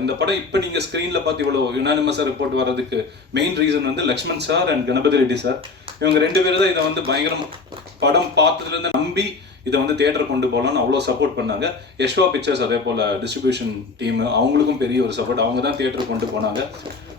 இந்த படம் இப்போ நீங்கள் ஸ்க்ரீனில் பார்த்து இவ்வளோ யுனானிமஸாக ரிப்போர்ட் வர்றதுக்கு மெயின் ரீசன் வந்து Lakshman sir and Ganapathi Reddy sir. இவங்க 2 பேர் தான் இதை வந்து பயங்கரம் படம் பார்த்ததுலேருந்து நம்பி இதை வந்து தியேட்டர் கொண்டு போகலான்னு அவ்வளோ சப்போர்ட் பண்ணாங்க. யஷ்வா பிக்சர்ஸ் அதே போல் டிஸ்ட்ரிபியூஷன் டீமு, அவங்களுக்கும் பெரிய ஒரு சப்போர்ட், அவங்க தான் தியேட்டர் கொண்டு போனாங்க.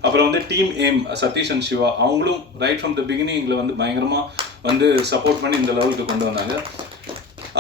அப்புறம் வந்து team aim Satish and Siva, அவங்களும் ரைட் ஃப்ரம் த பிகினிங்கில் வந்து பயங்கரமாக வந்து சப்போர்ட் பண்ணி இந்த லெவலுக்கு கொண்டு வந்தாங்க.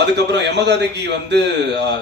அதுக்கப்புறம் யமகாதகி வந்து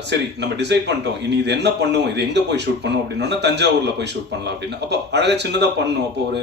சரி நம்ம டிசைட் பண்ணிட்டோம், இனி இது என்ன பண்ணுவோம், இது எங்கே போய் ஷூட் பண்ணுவோம் அப்படின்னா தஞ்சாவூரில் போய் ஷூட் பண்ணலாம் அப்படின்னு. அப்போ அழகாக சின்னதாக பண்ணும். அப்போ ஒரு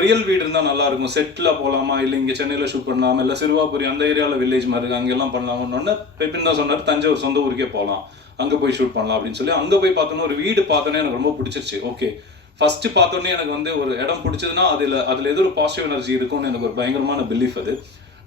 ரியல் வீடு இருந்தால் நல்லாயிருக்கும், செட்டில் போகலாமா, இல்லை இங்கே சென்னையில் ஷூட் பண்ணலாமா, இல்லை சிறுவாபுரி அந்த ஏரியாவில் வில்லேஜ் மாதிரி இருக்குது அங்கெல்லாம் பண்ணலாம்னு பெப்பின் தான் சொன்னார். தஞ்சாவூர் சொந்த ஊருக்கே போகலாம், அங்கே போய் ஷூட் பண்ணலாம் அப்படின்னு சொல்லி அங்கே போய் பார்த்தோன்னா ஒரு வீடு பார்த்தோன்னே எனக்கு ரொம்ப பிடிச்சிருச்சு. ஓகே, ஃபஸ்ட்டு பார்த்தோன்னே எனக்கு வந்து ஒரு இடம் பிடிச்சதுன்னா அதில் ஏதோ ஒரு பாசிட்டிவ் எனர்ஜி இருக்கும்னு எனக்கு ஒரு பயங்கரமான பிலீஃப். அது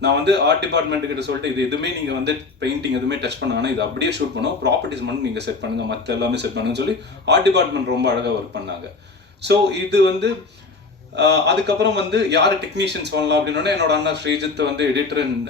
நான் வந்து ஆர்ட் டிபார்ட்மெண்ட் கிட்ட சொல்லிட்டு இது எதுவுமே நீங்கள் வந்து பெயிண்டிங் எதுவுமே டச் பண்ணாங்கன்னா இது அப்படியே ஷூட் பண்ணோம், ப்ராப்பர்ட்டிஸ் மட்டும் நீங்கள் செட் பண்ணுங்கள், மற்ற எல்லாமே செட் பண்ணுங்கன்னு சொல்லி ஆர்ட் டிபார்ட்மெண்ட் ரொம்ப அழகாக ஒர்க் பண்ணாங்க. ஸோ இது வந்து அதுக்கப்புறம் வந்து யார் டெக்னீஷியன்ஸ் பண்ணலாம் அப்படின்னா என்னோட அண்ணா ஸ்ரீஜித் வந்து எடிட்டர் அண்ட்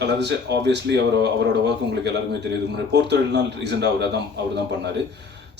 கலர்ஸ். ஆப்வியஸ்லி அவரோட ஒர்க் உங்களுக்கு எல்லாருமே தெரியுது. முன்னாடி போர்த்தொழில்னால் ரீசெண்டாக அவர் தான் பண்ணார்.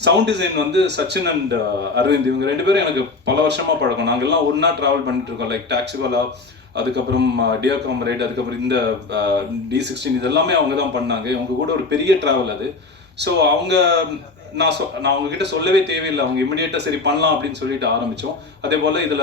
சவுண்ட் டிசைன் வந்து சச்சின் அண்ட் அரவிந்த், இவங்க 2 பேரும் எனக்கு பல வருஷமாக பழக்கம். நாங்கள்லாம் ஒன்றா ட்ராவல் பண்ணிட்டு இருக்கோம், லைக் டாக்ஸிவாலா, அதுக்கப்புறம் டியர் காம்ரேட், அதுக்கப்புறம் இந்த D16 இதெல்லாமே அவங்க தான் பண்ணாங்க. இவங்க கூட ஒரு பெரிய ட்ராவல் அது. ஸோ நான் அவங்ககிட்ட சொல்லவே தேவையில்லை, அவங்க இமிடியேட்டாக சரி பண்ணலாம் அப்படின்னு சொல்லிட்டு ஆரம்பித்தோம். அதே போல் இதில்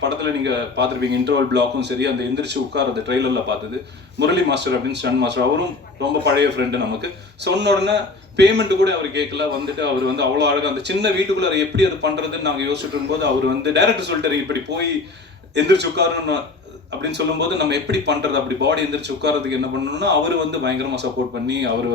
படத்தில் நீங்கள் பார்த்துருப்பீங்க இன்டர்வல் பிளாக்கும் சரி, அந்த எந்திரிச்சு உட்கார்றது ட்ரெய்லரில் பார்த்தது முரளி மாஸ்டர் அப்படின்னு ஸ்டன் மாஸ்டர், அவரும் ரொம்ப பழைய ஃப்ரெண்டு நமக்கு. சொன்ன உடனே பேமெண்ட் கூட அவர் கேட்கல, வந்துட்டு அவர் வந்து அவ்வளோ அழகாக அந்த சின்ன வீட்டுக்குள்ளே எப்படி அது பண்ணுறதுன்னு நாங்கள் யோசிச்சுட்டு இருக்கும்போது அவர் வந்து டைரக்டர் சொல்லிட்டாரு இப்படி போய் எந்திரிச்சு உட்காரணும் அப்படின்னு சொல்லும்போது நம்ம எப்படி பண்ணுறது, அப்படி பாடி எந்திரிச்சு உட்காரதுக்கு என்ன பண்ணணும்னா அவர் வந்து பயங்கரமாக சப்போர்ட் பண்ணி அவர்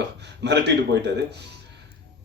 மிரட்டிட்டு போயிட்டாரு.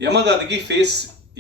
யமகாதகி ஃபேஸ்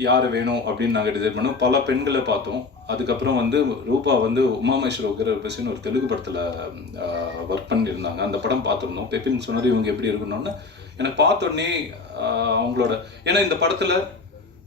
யார் வேணும் அப்படின்னு நாங்கள் டிசைட் பண்ணோம். பல பெண்களை பார்த்தோம். அதுக்கப்புறம் வந்து ரூபா வந்து உமாமேஸ்வர உக்ரபசின்னு ஒரு தெலுங்கு படத்தில் ஒர்க் பண்ணியிருந்தாங்க. அந்த படம் பார்த்துருந்தோம். பெப்பின் சொன்னது இவங்க எப்படி இருக்கணும்னு எனக்கு பார்த்தோடனே அவங்களோட, ஏன்னா இந்த படத்தில்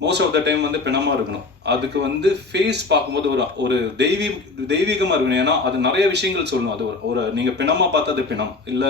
மோஸ்ட் ஆஃப் த டைம் வந்து பிணமாக இருக்கணும். அதுக்கு வந்து ஃபேஸ் பார்க்கும்போது ஒரு தெய்வீகமாக இருக்கணும். ஏன்னா அது நிறைய விஷயங்கள் சொல்லணும். அது ஒரு நீங்கள் பிணமாக பார்த்தா அது பிணம், இல்லை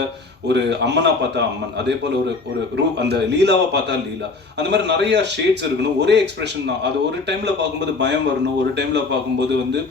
ஒரு அம்மனாக பார்த்தா அம்மன், அதே போல் ஒரு அந்த லீலாவை பார்த்தா லீலா, அந்த மாதிரி நிறைய ஷேட்ஸ் இருக்கணும். ஒரே எக்ஸ்பிரஷன் தான். அது ஒரு டைமில் பார்க்கும்போது பயம் வரணும், ஒரு டைமில் பார்க்கும்போது வந்து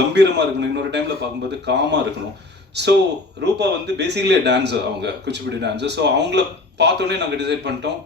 கம்பீரமாக இருக்கணும், இன்னொரு டைமில் பார்க்கும்போது காமாக இருக்கணும். ஸோ ரூபா வந்து பேசிக்கலி டான்ஸர், அவங்க குச்சிப்புடி டான்ஸர். ஸோ அவங்கள பார்த்தோன்னே நாங்கள் டிசைட் பண்ணிட்டோம்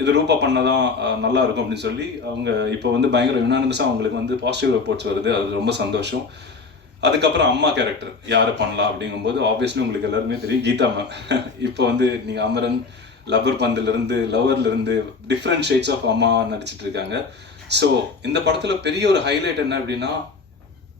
இது ரூபா பண்ணதான் நல்லா இருக்கும் அப்படின்னு சொல்லி. அவங்க இப்போ வந்து பயங்கர யுனானிமஸாக அவங்களுக்கு வந்து பாசிட்டிவ் ரிப்போர்ட்ஸ் வருது. அது ரொம்ப சந்தோஷம். அதுக்கப்புறம் அம்மா கேரக்டர் யாரை பண்ணலாம் அப்படிங்கும்போது ஆப்வியஸ்லி உங்களுக்கு எல்லாருமே தெரியும், கீதா மேம். இப்போ வந்து நீங்கள் அமரன், லப்பர் பந்துலேருந்து, லவர்லேருந்து டிஃப்ரெண்ட் ஷேட்ஸ் ஆஃப் அம்மா நடிச்சிட்டு இருக்காங்க. ஸோ இந்த படத்தில் பெரிய ஒரு ஹைலைட் என்ன அப்படின்னா,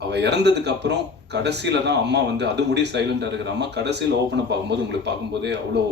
அவள் இறந்ததுக்கு அப்புறம் கடைசியில் தான் அம்மா வந்து அது முடி சைலண்டாக இருக்கிற அம்மா கடைசியில் ஓப்பனை பார்க்கும்போது உங்களுக்கு பார்க்கும்போதே அவ்வளோ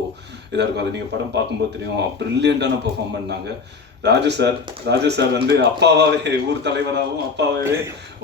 இதாக இருக்கும். அது நீங்கள் படம் பார்க்கும்போது தெரியும். ப்ரில்லியண்ட்டான பெர்ஃபார்ம் பண்ணாங்க. ராஜு சார் வந்து அப்பாவாகவே, ஊர் தலைவராகவும் அப்பாவே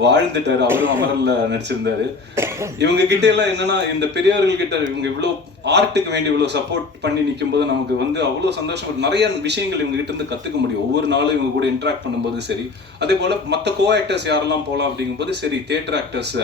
வாழ்ந்துட்டார். அவரும் அமரனில் நடிச்சிருந்தாரு. இவங்க கிட்ட எல்லாம் என்னன்னா, இந்த பெரியவர்கள்கிட்ட இவங்க இவ்வளோ ஆர்ட்டுக்கு வேண்டி இவ்வளோ சப்போர்ட் பண்ணி நிற்கும் போது நமக்கு வந்து அவ்வளோ சந்தோஷம். நிறைய விஷயங்கள் இவங்க கிட்ட இருந்து கற்றுக்க முடியும். ஒவ்வொரு நாளும் இவங்க கூட இன்ட்ராக்ட் பண்ணும்போது சரி. அதே போல் மற்ற கோ ஆக்டர்ஸ் யாரெல்லாம் போகலாம் அப்படிங்கும்போது சரி, தியேட்டர் ஆக்டர்ஸ்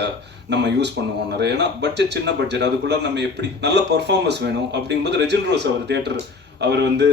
நம்ம யூஸ் பண்ணுவோம் நிறைய. ஏன்னா பட்ஜெட் சின்ன பட்ஜெட், அதுக்குள்ள நம்ம எப்படி நல்ல பர்ஃபார்மன்ஸ் வேணும் அப்படிங்கும்போது ரெஜின் ரோஸ் அவர் தியேட்டர் அவர் வந்து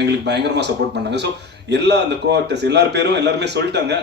எங்களுக்கு பயங்கரமாக சப்போர்ட் பண்ணாங்க. ஸோ எல்லா அந்த கோ ஆக்டர்ஸ் எல்லாருமே சொல்லிட்டாங்க.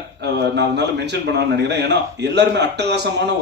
நான் அதனால மென்ஷன் பண்ணான்னு நினைக்கிறேன். ஏன்னா எல்லாருமே அட்டகாசமான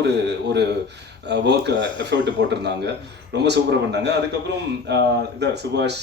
ஒரு ஒர்க் எஃபர்ட் போட்டிருந்தாங்க. ரொம்ப சூப்பராக பண்ணாங்க. அதுக்கப்புறம் இதான் சுபாஷ்,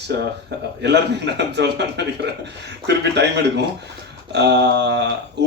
எல்லாருமே நான் சொல்லலாம்னு நினைக்கிறேன், திருப்பி டைம் எடுக்கும்.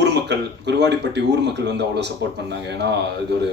ஊர் மக்கள், குருவாடிப்பட்டி ஊர் மக்கள் வந்து அவ்வளோ சப்போர்ட் பண்ணாங்க. ஏன்னா இது ஒரு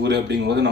ஊர் அப்படிங்கும்போது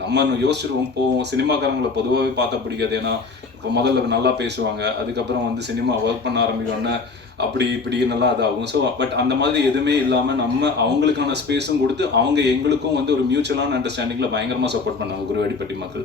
நம்ம யோசிச்சிருவோம், போவோம். சினிமாக்காரங்களை பொதுவாகவே பார்த்தா பிடிக்காது. ஏன்னா இப்போ முதல்ல நல்லா பேசுவாங்க, அதுக்கப்புறம் வந்து சினிமா ஒர்க் பண்ண ஆரம்பிக்கணும்னா அப்படி இப்படி நல்லா இதாகும். ஸோ பட் அந்த மாதிரி எதுவுமே இல்லாமல் நம்ம அவங்களுக்கான ஸ்பேஸும் கொடுத்து அவங்க எங்களுக்கும் வந்து ஒரு மியூச்சுவலான அண்டர்ஸ்டாண்டிங்கில் பயங்கரமாக சப்போர்ட் பண்ணாங்க குருவாடிப்பட்டி மக்கள்.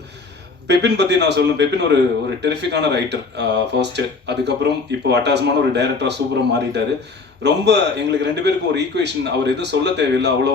பெப்பின் பற்றி நான் சொல்லணும். பெப்பின் ஒரு டெரிஃபிக்கான ரைட்டர் ஃபர்ஸ்ட்டு. அதுக்கப்புறம் இப்போ அட்டாசமான ஒரு டைரக்டராக சூப்பராக மாறிட்டார். ரொம்ப எங்களுக்கு 2 பேருக்கும் ஒரு ஈக்குவேஷன், அவர் எதுவும் சொல்ல தேவையில்லை, அவ்வளோ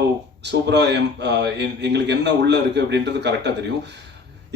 சூப்பராக எங்களுக்கு என்ன உள்ளே இருக்குது அப்படின்றது கரெக்டாக தெரியும்.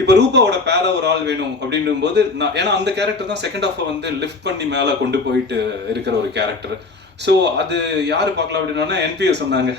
இப்போ ரூபாவோட பேரா ஒரு ஆள் வேணும் அப்படின்னும் போது ஏன்னா அந்த கேரக்டர் தான் செகண்ட் ஹாஃபை வந்து லிஃப்ட் பண்ணி மேலே கொண்டு போயிட்டு இருக்கிற ஒரு கேரக்டர். ஸோ அது யார் பார்க்கலாம் அப்படின்னா என்பிஏ சொன்னாங்க.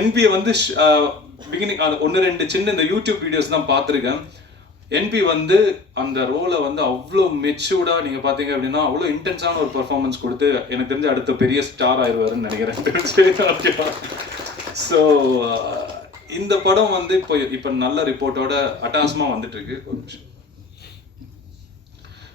என்பிஏ வந்து பிகினிங் 1-2 சின்ன இந்த யூடியூப் வீடியோஸ் தான் பார்த்துருக்கேன். என்பி வந்து அந்த ரோலை வந்து அவ்வளோ மெச்சூர்டாக நீங்கள் பார்த்தீங்க அப்படின்னா அவ்வளோ இன்டென்ஸான ஒரு பர்ஃபார்மன்ஸ் கொடுத்து எனக்கு தெரிஞ்ச அடுத்த பெரிய ஸ்டார் ஆயிடுவாருன்னு நினைக்கிறேன். ஓகேவா? ஸோ இந்த படம் வந்து இப்போ நல்ல ரிப்போர்ட்டோட அட்டாசமாக வந்துட்டு இருக்கு. ஒரு நிமிஷம்.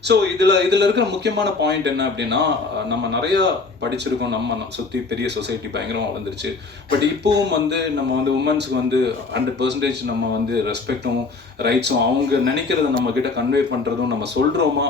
ஸோ இதில் இருக்கிற முக்கியமான பாயிண்ட் என்ன அப்படின்னா, நம்ம நிறையா படிச்சிருக்கோம், நம்ம சுற்றி பெரிய சொசைட்டி பயங்கரமாக வளர்ந்துருச்சு. பட் இப்போவும் வந்து நம்ம வந்து உமன்ஸுக்கு வந்து 100% நம்ம வந்து ரெஸ்பெக்டும் ரைட்ஸும் அவங்க நினைக்கிறத நம்ம கிட்ட கன்வே பண்ணுறதும் நம்ம சொல்கிறோமா,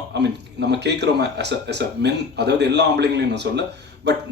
நம்ம கேட்குறோமா as a men, அதாவது எல்லா ஆம்பளைங்களையும் நான் சொல்ல, பட்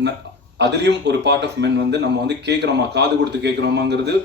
அதுலேயும் ஒரு பார்ட் ஆஃப் மென் வந்து நம்ம வந்து கேட்குறோமா, காது கொடுத்து கேட்குறோமாங்கிறது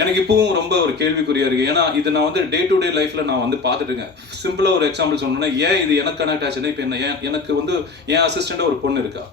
எனக்கு இப்பவும் ரொம்ப ஒரு கேள்விக்குறியா இருக்கு. ஏன்னா இது நான் வந்து டே டு டே லைஃப்ல நான் வந்து பார்த்துட்டு இருக்கேன். சிம்பிளா ஒரு எக்ஸாம்பிள் சொன்னோன்னா, ஏன் இது எனக்கு கனெக்ட் ஆச்சுன்னா, இப்போ எனக்கு வந்து என் அசிஸ்டண்டா ஒரு பொண்ணு இருக்கா.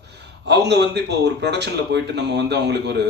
அவங்க வந்து இப்போ ஒரு ப்ரொடக்ஷன்ல போயிட்டு நம்ம வந்து அவங்களுக்கு ஒரு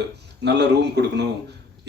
நல்ல ரூம் கொடுக்கணும்,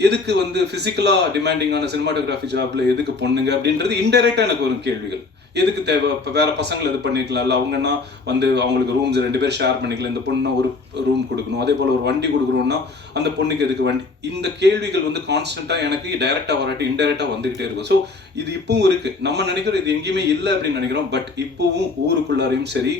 எதுக்கு வந்து பிசிக்கலா டிமாண்டிங்கான சினிமாட்டோகிராஃபி ஜாப்ல எதுக்கு பொண்ணுங்க அப்படின்றது இன்டெரக்டா எனக்கு ஒரு கேள்விகள். எதுக்கு தேவை? இப்போ வேற பசங்களை இது பண்ணிக்கலாம்ல, அவங்கன்னா வந்து அவங்களுக்கு ரூம்ஸ் 2 பேர் ஷேர் பண்ணிக்கலாம், இந்த பொண்ணு ஒரு ரூம் கொடுக்கணும், அதே போல் ஒரு வண்டி கொடுக்கணும்னா அந்த பொண்ணுக்கு எதுக்கு வண்டி? இந்த கேள்விகள் வந்து கான்ஸ்டன்ட்டாக எனக்கு டைரெக்டாக வராட்டி இன்டெரக்டாக வந்துகிட்டே இருக்கும். ஸோ இது இப்பவும் இருக்கு. நம்ம நினைக்கிறோம் இது எங்கேயுமே இல்லை அப்படின்னு நினைக்கிறோம். பட் இப்பவும் ஊருக்குள்ளாரையும் சரி,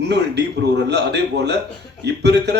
இன்னும் டீப் ரூரல்ல, அதே போல் இப்போ இருக்கிற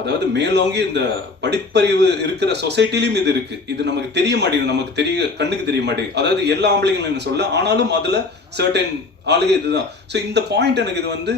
அதாவது மேலோங்கி இந்த படிப்பறிவு இருக்கிற சொசைட்டிலையும் இது இருக்கு. இது நமக்கு தெரிய மாட்டேங்குது, நமக்கு கண்ணுக்கு தெரிய மாட்டேங்குது. அதாவது எல்லா ஆம்பளைங்களும் சொல்ல, ஆனாலும் அதுல சர்டன் ஆளுங்க இதுதான். ஸோ இந்த பாயிண்ட் எனக்கு இது வந்து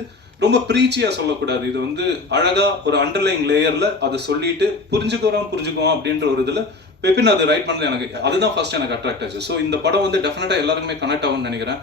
ரொம்ப ப்ரீச்சியா சொல்லக்கூடாது. இது வந்து அழகா ஒரு அண்டர்லைங் லேயர்ல அதை சொல்லிட்டு புரிஞ்சுக்குவோம் அப்படின்ற ஒரு இதுல பெப்பின் அதை ரைட் பண்ணது எனக்கு அதுதான் ஃபர்ஸ்ட் எனக்கு அட்ராக்ட் ஆச்சு. ஸோ இந்த படம் வந்து டெஃபினட்டா எல்லாருக்குமே கனெக்ட் ஆகும்னு நினைக்கிறேன்.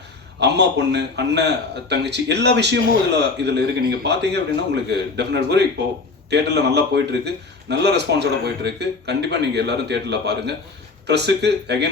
அம்மா பொண்ணு, அண்ணன் தங்கச்சி, எல்லா விஷயமும் இதுல இருக்கு. நீங்க பாத்தீங்க அப்படின்னா உங்களுக்கு டெஃபினட் ஒரு இப்போ தியேட்டரில் நல்லா போயிட்டு இருக்கு, நல்ல ரெஸ்பான்ஸோட போயிட்டு இருக்கு. கண்டிப்பாக நீங்கள் எல்லாரும் தியேட்டரில் பாருங்க. ப்ரெஸ்ஸுக்கு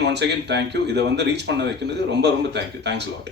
ஒன்ஸ் அகைன் தேங்க்யூ. இதை வந்து ரீச் பண்ண வைக்கிறது ரொம்ப ரொம்ப thank you. Thanks lot.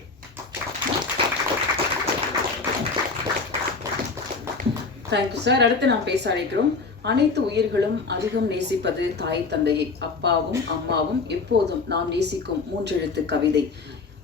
Thank you sir. அடுத்து நாம் பேச அழைக்கிறோம். அனைத்து உயிர்களும் அதிகம் நேசிப்பது தாய் தந்தையை. அப்பாவும் அம்மாவும் எப்போதும் நாம் நேசிக்கும் 3 எழுத்து கவிதை.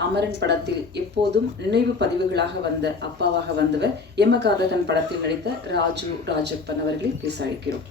அமரன் படத்தில் எப்போதும் நினைவு பதிவுகளாக வந்த அப்பாவாக வந்தவர் யமகாதகன் படத்தில் நடித்த ராஜு ராஜப்பன் அவர்களை பேச அழைக்கிறோம்.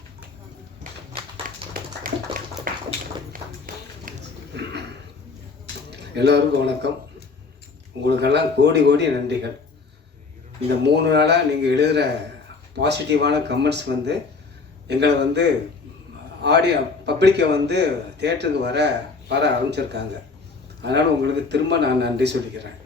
எல்லோருக்கும் வணக்கம். உங்களுக்கெல்லாம் கோடி கோடி நன்றிகள். இந்த 3 நாளாக நீங்கள் எழுதுகிற பாசிட்டிவான கமெண்ட்ஸ் வந்து எங்களை வந்து பப்ளிக்கை வந்து தியேட்டருக்கு வர ஆரம்பிச்சிருக்காங்க. அதனால் உங்களுக்கு திரும்ப நான் நன்றி சொல்லிக்கிறேன்.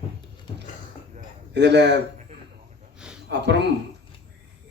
அப்புறம்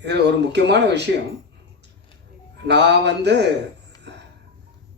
இதில் ஒரு முக்கியமான விஷயம், நான் வந்து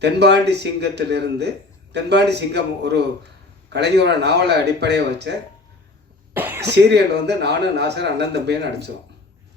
தென்பாண்டி சிங்கம் ஒரு கலைஞரோட நாவலை அடிப்படையை வச்ச சீரியல் வந்து நானும் நாசர் அண்ணன் தம்பியும் நடித்தோம்.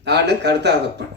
நான் கருத்தாதப்பன்,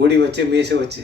முடி வச்சு மீசை வச்சு.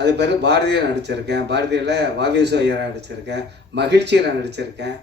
அது பிறகு பாரதியை நடிச்சிருக்கேன். பாரதியில் வாவேசு ஐயரை நடிச்சிருக்கேன். மகிழ்ச்சியை நான் நடிச்சிருக்கேன்.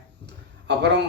அப்புறம்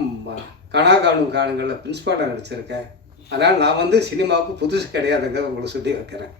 கனா காணும் காலங்களில் பிரின்ஸ்பாலாக நடிச்சிருக்கேன். அதனால் நான் வந்து சினிமாவுக்கு புதுசு கிடையாதுங்க, உங்களை சொல்லி வைக்கிறேன்.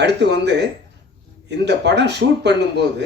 அடுத்து வந்து இந்த படம் ஷூட் பண்ணும்போது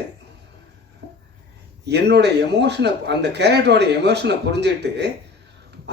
என்னோட எமோஷனை, அந்த கேரக்டரோட எமோஷனை புரிஞ்சுட்டு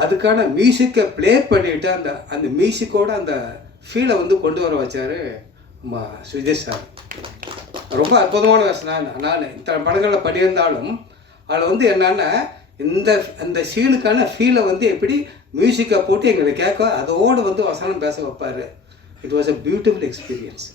அதுக்கான மியூசிக்கை ப்ளே பண்ணிவிட்டு அந்த மியூசிக்கோட அந்த ஃபீலை வந்து கொண்டு வர வச்சார் சுஜய் சார். ரொம்ப அற்புதமான வேஷம். நான் இத்தனை படங்களில் பண்ணியிருந்தாலும் அதில் வந்து என்னென்னா இந்த சீனுக்கான ஃபீலை வந்து எப்படி மியூசிக்கை போட்டு எங்களை கேட்க அதோடு வந்து வசனம் பேச வைப்பார். It was a beautiful experience.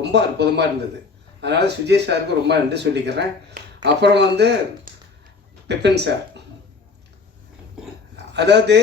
ரொம்ப அற்புதமாக இருந்தது. அதனால் சுஜய் சாருக்கு ரொம்ப நன்றி சொல்லிக்கிறேன். அப்புறம் வந்து பெப்பன் சார், அதாவது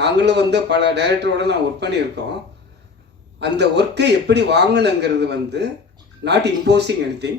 நாங்களும் வந்து பல டைரக்டரோடு நான் ஒர்க் பண்ணியிருக்கோம். அந்த ஒர்க்கை எப்படி வாங்கணுங்கிறது வந்து நாட் இம்போசிங் எனிதிங்,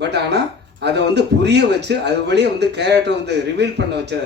பட் ஆனால் அதை வந்து புரிய வச்சு அது வழியே வந்து கேரக்டரை வந்து ரிவீல் பண்ண வச்ச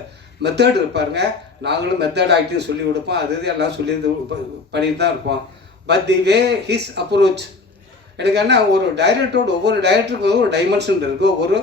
மெத்தட் இருப்பாருங்க. நாங்களும் மெத்தட் ஆக்டிங் சொல்லி கொடுப்போம், அது எல்லாம் சொல்லி பண்ணிட்டு தான் இருப்போம். But the way his approach, எனக்கு என்ன, ஒரு டைரக்டரோட ஒவ்வொரு டைரக்டருக்கும் ஒரு டைமென்ஷன் இருக்குது, ஒரு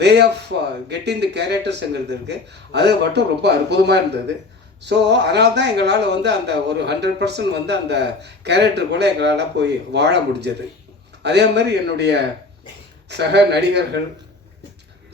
வே ஆஃப் கெட்டிங் தி கேரக்டர்ஸுங்கிறது இருக்குது. அது மட்டும் ரொம்ப அற்புதமாக இருந்தது. ஸோ அதனால தான் எங்களால் வந்து அந்த ஒரு 100% வந்து அந்த கேரக்டருக்குள்ளே எங்களால் போய் வாழ முடிஞ்சது. அதே மாதிரி என்னுடைய சக நடிகர்கள்,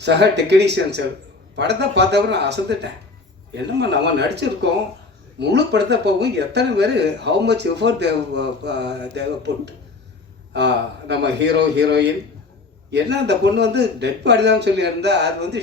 சக டெக்னீஷியன்ஸு படத்தை பார்த்தவரை நான் அசந்துட்டேன். என்னம்மா நம்ம நடிச்சிருக்கோம், முழு படத்தை போகும் எத்தனை பேர் ஹவு மச் எஃபோர்ட் தேவ புட். நம்ம ஹீரோ ஹீரோயின் என்ன, அந்த பொண்ணு வந்து டெட் பாடி தான் சொல்லியிருந்தால் அது வந்து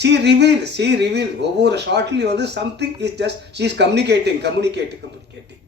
ஷீ ரிவீல் ஒவ்வொரு ஷார்ட்லேயும் வந்து something is just she is communicating.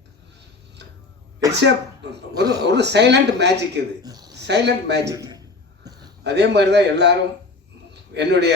It's ஒரு சைலண்ட் மேஜிக், இது சைலண்ட் மேஜிக். அதே மாதிரி தான் எல்லாரும் என்னுடைய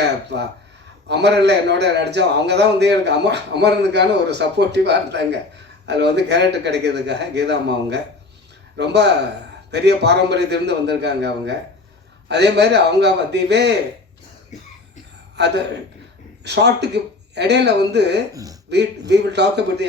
அமரனில் என்னோட நடித்தோம். அவங்க தான் வந்து எனக்கு அமரனுக்கான ஒரு சப்போர்ட்டிவாக இருந்தாங்க. அதில் வந்து கேரக்டர் கிடைக்கிறதுக்காக கீதாம்மா அவங்க ரொம்ப பெரிய பாரம்பரியத்திலிருந்து வந்திருக்காங்க அவங்க. அதே மாதிரி அவங்க அதுவே அது ஷார்ட்டுக்கு இடையில வந்து we will talk about the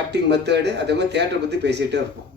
acting method, அதே மாதிரி தியேட்டரை பற்றி பேசிகிட்டே இருப்போம்.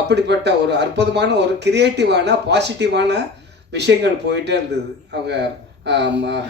அப்படிப்பட்ட ஒரு அற்புதமான ஒரு கிரியேட்டிவான பாசிட்டிவான விஷயங்கள் போயிட்டே இருந்தது. அவங்க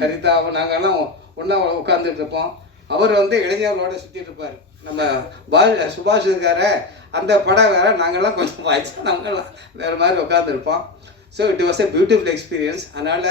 ஹரிதாவை நாங்கள்லாம் ஒன்றா உட்காந்துட்டு இருப்போம். அவர் வந்து இளைஞர்களோட சுற்றிட்டு இருப்பார். நம்ம சுபாஷ் இருக்கார அந்த படம் வேறு, நாங்கள்லாம் கொஞ்சம் வயசானவங்கலாம் வேறு மாதிரி உட்காந்துருப்போம். So it was a beautiful experience. அதனால்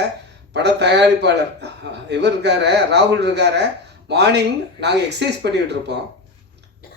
பட தயாரிப்பாளர் இவர் இருக்கார், ராகுல் இருக்கார். மார்னிங் நாங்கள் எக்ஸசைஸ் பண்ணிக்கிட்டு இருப்போம்.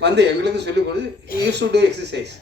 வந்து எங்களுக்கு சொல்லிக் கொடுத்து use to do exercise,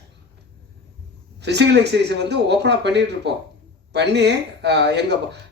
physical எக்ஸசைஸை வந்து ஓப்பனாக பண்ணிகிட்டு இருப்போம். பண்ணி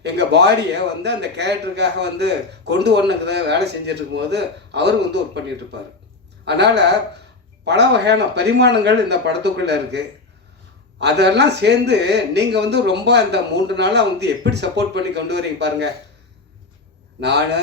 எங்கள் பாடியை வந்து அந்த கேரக்டருக்காக வந்து கொண்டு வரணுங்கிறத வேலை செஞ்சுட்டு இருக்கும்போது அவரும் வந்து ஒர்க் பண்ணிகிட்டு இருப்பார். அதனால் பல வகையான பரிமாணங்கள் இந்த படத்துக்குள்ளே இருக்குது. அதெல்லாம் சேர்ந்து நீங்கள் வந்து ரொம்ப அந்த 3 நாளாக வந்து எப்படி சப்போர்ட் பண்ணி கொண்டு வரீங்க பாருங்கள். நான்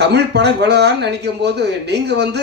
தமிழ் படம் இவ்வளோதான்னு நினைக்கும் போது நீங்கள் வந்து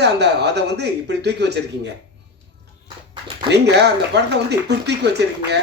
அதை வந்து இப்படி தூக்கி வச்சுருக்கீங்க. நீங்கள் அந்த படத்தை வந்து இப்படி தூக்கி வச்சுருக்கீங்க.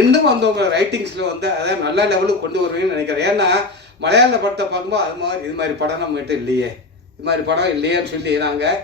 இன்னும் வந்து உங்கள் ரைட்டிங்ஸில் வந்து அதை நல்ல லெவலுக்கு கொண்டு வருவீங்கன்னு நினைக்கிறேன். ஏன்னா மலையாள படத்தை பார்க்கும்போது இது மாதிரி படம் நம்மகிட்ட இல்லையே, இது மாதிரி படம் இல்லையேன்னு சொல்லி நாங்கள்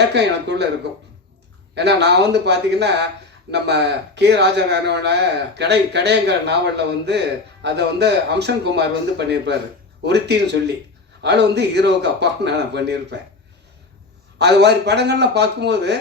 ஏக்கம் எனக்குள்ளே இருக்கும். ஏன்னா நான் வந்து பார்த்திங்கன்னா நம்ம கே ராஜகாரனோட கடையங்கிற நாவலில் வந்து அதை வந்து அம்சன் குமார் வந்து பண்ணியிருப்பார், ஒருத்தின்னு சொல்லி. ஆள் வந்து ஹீரோவுக்கு அப்பா நான் பண்ணியிருப்பேன். அது மாதிரி படங்கள்லாம் பார்க்கும்போது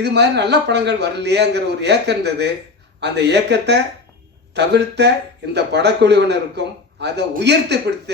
இது மாதிரி நல்ல படங்கள் வரலையேங்கிற ஒரு ஏக்கம் இருந்தது. அந்த ஏக்கத்தை தவிர்த்த இந்த படக்குழுவினருக்கும் அதை உயர்த்தி பிடித்த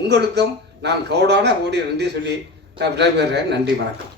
உங்களுக்கும் நான் கோடான ஓடி நன்றி சொல்லி நான் விடைபெறுறேன். நன்றி, வணக்கம்.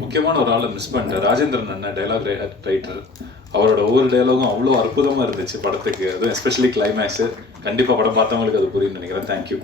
முக்கியமான ஒரு ஆளை மிஸ் பண்ணிட்டேன். ராஜேந்திரன் அண்ணா டைலாக் ரைட்டர். அவரோட ஒவ்வொரு டைலாகும் அவ்வளோ அற்புதமாக இருந்துச்சு படத்துக்கு. அதுவும் எஸ்பெஷலி கிளைமேக்ஸு. கண்டிப்பாக படம் பார்த்தவங்களுக்கு அது புரியும்னு நினைக்கிறேன். தேங்க்யூ.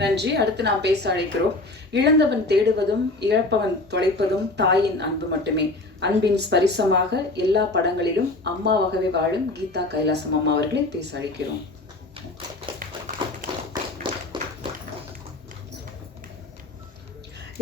நன்றி. அடுத்து நாம் பேச அழைக்கிறோம். இழந்தவன் தேடுவதும் இழப்பவன் தொலைப்பதும் தாயின் அன்பு மட்டுமே. அன்பின் ஸ்பரிசமாக எல்லா படங்களிலும் அம்மாவாகவே வாழும் கீதா கைலாசம் அம்மா அவர்களை பேச அழைக்கிறோம்.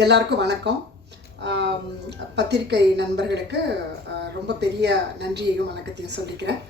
எல்லாருக்கும் வணக்கம். பத்திரிகை நண்பர்களுக்கு ரொம்ப பெரிய நன்றியையும் வணக்கத்தையும் சொல்லிக்கிறேன்.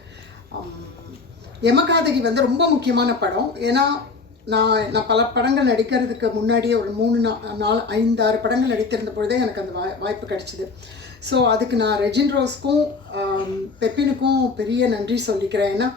யமகாதகி வந்து ரொம்ப முக்கியமான படம். ஏன்னா நான் பல படங்கள் நடிக்கிறதுக்கு முன்னாடியே ஒரு 3-4-5-6 படங்கள் நடித்திருந்த பொழுதே எனக்கு அந்த வாய்ப்பு கிடச்சிது. ஸோ அதுக்கு நான் ரெஜின் ரோஸ்க்கும் பெப்பினுக்கும் பெரிய நன்றி சொல்லிக்கிறேன். ஏன்னா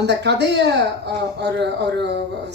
அந்த கதையை ஒரு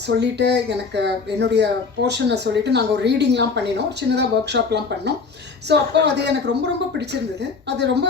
சொல்லிவிட்டு எனக்கு என்னுடைய போர்ஷனை சொல்லிவிட்டு நாங்கள் ஒரு ரீடிங்லாம் பண்ணினோம், சின்னதாக ஒர்க் ஷாப்லாம் பண்ணோம். ஸோ அப்போ அது எனக்கு ரொம்ப ரொம்ப பிடிச்சிருந்தது. அது ரொம்ப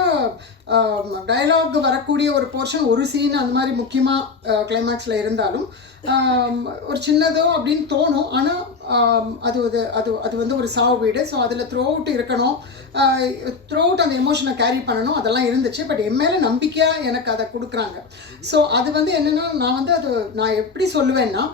டயலாக் வரக்கூடிய ஒரு போர்ஷன், ஒரு சீன் அந்த மாதிரி முக்கியமாக கிளைமேக்ஸில் இருந்தாலும் ஒரு சின்னதோ அப்படின்னு தோணும். ஆனால் அது அது அது வந்து ஒரு சாவு வீடு. ஸோ அதில் த்ரூ அவுட் இருக்கணும், த்ரூ அவுட் அந்த எமோஷனை கேரி பண்ணணும், அதெல்லாம் இருந்துச்சு. பட் என் மேலே நம்பிக்கையாக எனக்கு அதை கொடுக்குறாங்க. ஸோ அது வந்து என்னென்னா நான் எப்படி சொல்லுவேன்னா,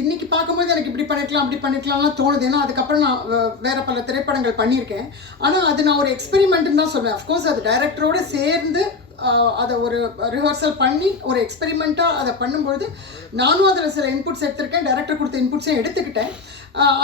இன்றைக்கி பார்க்கும்போது எனக்கு இப்படி பண்ணிக்கலாம் அப்படி பண்ணிக்கலாம்லாம் தோணுது. ஏன்னா அதுக்கப்புறம் நான் வேறு பல திரைப்படங்கள் பண்ணியிருக்கேன். ஆனால் அது நான் ஒரு எக்ஸ்பெரிமெண்ட்டுன்னு தான் சொல்லுவேன். அஃப்கோர்ஸ் அது டைரக்டரோடு சேர்ந்து அதை ஒரு ரிஹர்சல் பண்ணி ஒரு எக்ஸ்பெரிமெண்ட்டாக அதை பண்ணும்பொழுது நானும் அதில் சில இன்புட்ஸ் எடுத்திருக்கேன், டைரக்டர் கொடுத்த இன்புட்ஸையும் எடுத்துக்கிட்டேன்.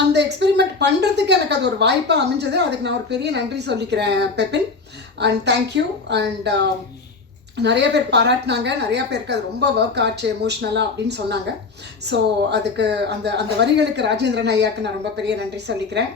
அந்த எக்ஸ்பெரிமெண்ட் பண்ணுறதுக்கு எனக்கு அது ஒரு வாய்ப்பாக அமைஞ்சது. அதுக்கு நான் ஒரு பெரிய நன்றி சொல்லிக்கிறேன் பெப்பின். And thank you. அண்ட் நிறைய பேர் பாராட்டினாங்க, நிறையா பேருக்கு அது ரொம்ப ஒர்க் ஆச்சு எமோஷ்னலாக அப்படின்னு சொன்னாங்க. ஸோ அதுக்கு அந்த வரிகளுக்கு ராஜேந்திரன் ஐயாவுக்கு நான் ரொம்ப பெரிய நன்றி சொல்லிக்கிறேன்.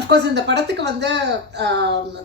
அஃப்கோர்ஸ் இந்த படத்துக்கு வந்து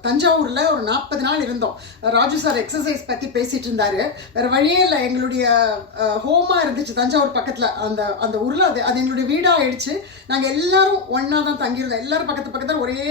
தஞ்சாவூரில் ஒரு 40 நாள் இருந்தோம். ராஜு சார் எக்ஸசைஸ் பற்றி பேசிகிட்டு இருந்தார். வேறு வழியே இல்லை, எங்களுடைய ஹோமாக இருந்துச்சு தஞ்சாவூர் பக்கத்தில். அந்த ஊரில் அது எங்களுடைய வீடாக ஆயிடுச்சு. நாங்கள் எல்லோரும் ஒன்றா தான் தங்கியிருந்தோம். எல்லோரும் பக்கத்தில் ஒரே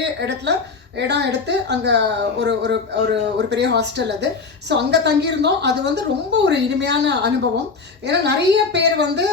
இடம் எடுத்து அங்கே ஒரு ஒரு ஒரு ஒரு பெரிய ஹாஸ்டல் அது. ஸோ அங்கே தங்கியிருந்தோம். அது வந்து ரொம்ப ஒரு இனிமையான அனுபவம். ஏன்னா நிறைய பேர் வந்து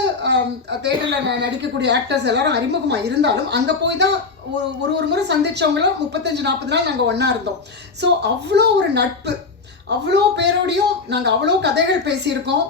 தேட்டரில் நடிக்கக்கூடிய ஆக்டர்ஸ் எல்லாரும் அறிமுகமாக இருந்தாலும் அங்கே போய் தான் ஒரு முறை சந்தித்தவங்களும் 35-40 நாள் நாங்கள் ஒன்றா இருந்தோம். ஸோ அவ்வளோ ஒரு நட்பு, அவ்வளோ பேரோடையும் நாங்கள் அவ்வளோ கதைகள் பேசியிருக்கோம்.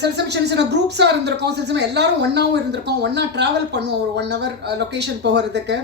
சில சமயம் சின்ன சின்ன குரூப்ஸாக இருந்திருக்கோம், சில சமயம் எல்லாரும் ஒன்றாவும் இருந்திருக்கோம், ஒன்றா ட்ராவல் பண்ணுவோம் ஒரு 1 hour லொக்கேஷன் போகிறதுக்கு.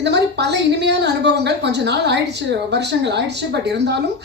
இந்த மாதிரி பல இனிமையான அனுபவங்கள். கொஞ்சம் நாள் ஆயிடுச்சு, வருஷங்கள் ஆயிடுச்சு. பட் இருந்தாலும்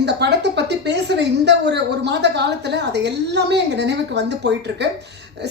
இந்த படத்தை பற்றி பேசுகிற இந்த ஒரு மாத காலத்தில் அது எல்லாமே எங்கள் நினைவுக்கு வந்து போயிட்டுருக்கு.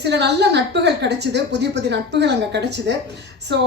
சில நல்ல நட்புகள் கிடச்சிது, புதிய நட்புகள் அங்கே கிடச்சிது. ஸோ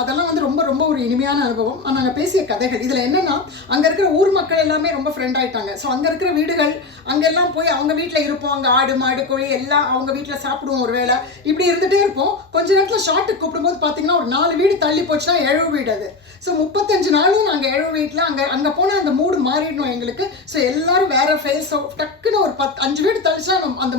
அதெல்லாம் வந்து ரொம்ப ரொம்ப ஒரு இனிமையான அனுபவம். நாங்கள் பேசிய கதைகள் இதில் என்னென்னா, அங்கே இருக்கிற ஊர் மக்கள் எல்லாமே ரொம்ப ஃப்ரெண்ட் ஆகிட்டாங்க. ஸோ அங்கே இருக்கிற வீடுகள், அங்கெல்லாம் போய் அவங்க வீட்டில் இருப்போம். அங்கே ஆடு மாடு கோழி எல்லாம் அவங்க வீட்டில் சாப்பிடுவோம். ஒரு வேளை இப்படி இருந்துகிட்டே இருப்போம். கொஞ்ச நேரத்தில் ஷார்ட்டுக்கு கூப்பிடும்போது பார்த்தீங்கன்னா ஒரு 4 வீடு தள்ளி போச்சுன்னா 7 வீடு அது. ஸோ 35 நாளும் நாங்கள் 7 வீட்டில் அங்கே போனால் அந்த மூடு மாறிடணும் எங்களுக்கு. ஸோ எல்லோரும் வேறு ஃபேஸ் டக்குன்னு ஒரு 5 வீடு தள்ளிச்சா அந்த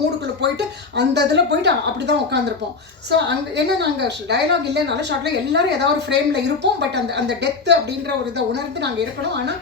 மூடுக்குள்ளே போயிட்டு அந்த இதில் போயிட்டு அப்படி தான் உட்காந்துருப்போம். ஸோ அங்கே என்ன, நாங்கள் டயலாக் இல்லைனாலும் ஷார்ட்டில் எல்லோரும் ஏதாவது ஒரு ஃப்ரேமில் இருப்போம். பட் அந்த டெத்து அப்படின்ற ஒரு இதை உணர்ந்து நாங்கள் இருக்கணும். ஆனால்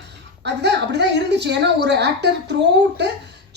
அதுதான் அப்படி தான் இருந்துச்சு. ஏன்னா ஒரு ஆக்டர் த்ரூ அவுட்டு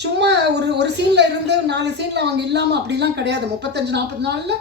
சும்மா ஒரு சீனில் இருந்து 4 சீனில் அவங்க இல்லாமல் அப்படிலாம் கிடையாது. 35-40 நாளில்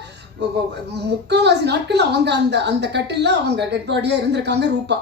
முக்கால்வாசி நாட்கள் அவங்க அந்த கட்டில் அவங்க டெட் பாடியாக இருந்திருக்காங்க ரூபா.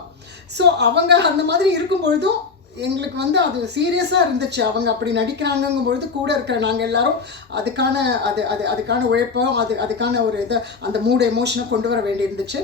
ஸோ அவங்க அந்த மாதிரி இருக்கும் பொழுதும் எங்களுக்கு வந்து அது சீரியஸாக இருந்துச்சு. அவங்க அப்படி நடிக்கிறாங்கங்கும் பொழுது கூட இருக்கிற நாங்கள் எல்லாரும் அதுக்கான உழைப்போம், அதுக்கான ஒரு இதை அந்த மூடு எமோஷனை கொண்டு வர வேண்டியிருந்துச்சு.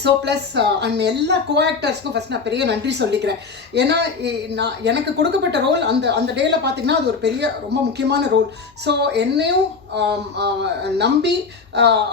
ஸோ ப்ளஸ் அண்ட் எல்லா கோஆக்டர்ஸ்க்கும் ஃபஸ்ட் நான் பெரிய நன்றி சொல்லிக்கிறேன். ஏன்னா எனக்கு கொடுக்கப்பட்ட ரோல் அந்த டேயில் பார்த்திங்கன்னா அது ஒரு பெரிய ரொம்ப முக்கியமான ரோல். ஸோ என்னையும் நம்பி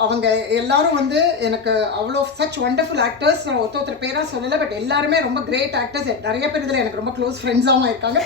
அவங்க எல்லாரும் வந்து எனக்கு அவ்வளோ சச் ஒண்டர்ஃபுல் ஆக்டர்ஸ். நான் ஒருத்தர் பேராக சொல்லலை, பட் எல்லாருமே ரொம்ப கிரேட் ஆக்டர்ஸ். நிறைய பேர் இதில் எனக்கு ரொம்ப க்ளோஸ் ஃப்ரெண்ட்ஸாகவும் இருக்காங்க.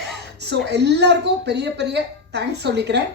ஸோ எல்லாருக்கும் பெரிய பெரிய தேங்க்ஸ் சொல்லிக்கிறேன்.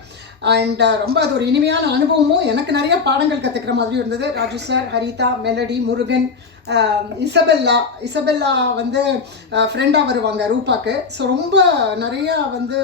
அண்ட் ரொம்ப அது ஒரு இனிமையான அனுபவமும் எனக்கு நிறைய பாடங்கள் கற்றுக்கிற மாதிரி இருந்தது. Raju sir, Haritha, melody, Murugan, Isabella வந்து ஃப்ரெண்டாக வருவாங்க ரூபாக்கு. ஸோ ரொம்ப நிறையா வந்து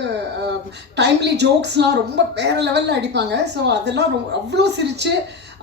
டைம்லி ஜோக்ஸ்லாம் ரொம்ப வேறு லெவலில் அடிப்பாங்க. ஸோ அதெல்லாம் அவ்வளோ சிரித்து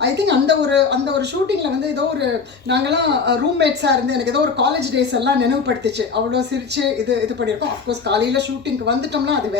ஐ திங்க் அந்த ஒரு ஷூட்டிங்கில் வந்து ஏதோ ஒரு நாங்கள்லாம் ரூம்மேட்ஸாக இருந்து எனக்கு ஏதோ ஒரு காலேஜ் டேஸ் எல்லாம் நினைவுபடுத்துச்சு. அவ்வளோ சிரித்து இது பண்ணியிருக்கோம். அஃப்கோர்ஸ் காலையில் ஷூட்டிங்க்கு வந்துட்டோம்னா அது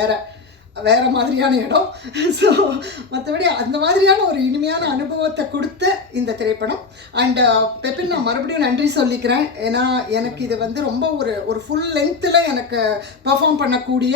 வேறு மாதிரியான இடம். ஸோ மற்றபடி அந்த மாதிரியான ஒரு இனிமையான அனுபவத்தை கொடுத்த இந்த திரைப்படம். அண்ட் பெப்பின் நான் மறுபடியும் நன்றி சொல்லிக்கிறேன். ஏன்னா எனக்கு இது வந்து ரொம்ப ஒரு ஃபுல் லென்த்தில் எனக்கு பெர்ஃபார்ம் பண்ணக்கூடிய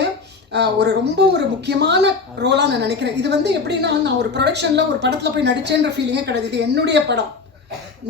ரொம்ப முக்கியமான ரோலாக நான் நினைக்கிறேன். இது வந்து எப்படின்னா, நான் ஒரு ப்ரொடக்ஷனில் ஒரு படத்தில் போய் நடித்தேன்ற ஃபீலிங்கே கிடையாது. இது என்னுடைய படம்.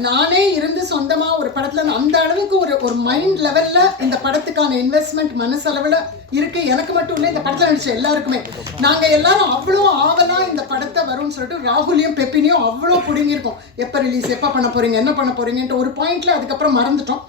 நானே இருந்து சொந்தமாக ஒரு படத்தில் அந்த அளவுக்கு ஒரு மைண்ட் லெவலில் இந்த படத்துக்கான இன்வெஸ்ட்மெண்ட் மனசளவில் இருக்குது. எனக்கு மட்டும் இல்லை, இந்த படத்தில் நடித்த எல்லாருக்குமே. நாங்கள் எல்லாரும் அவ்வளோ ஆவலாக இந்த படத்தை வரும்னு சொல்லிட்டு ராகுலையும் பெப்பினையும் அவ்வளோ பிடுங்கியிருக்கோம். எப்போ ரிலீஸ், எப்போ பண்ண போகிறீங்க, என்ன பண்ண போகிறீங்கன்ட்டு ஒரு பாயிண்டில் அதுக்கப்புறம் மறந்துட்டோம்.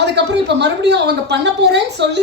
அதுக்கப்புறம் இப்போ மறுபடியும் அவங்க பண்ண போகிறேன்னு சொல்லி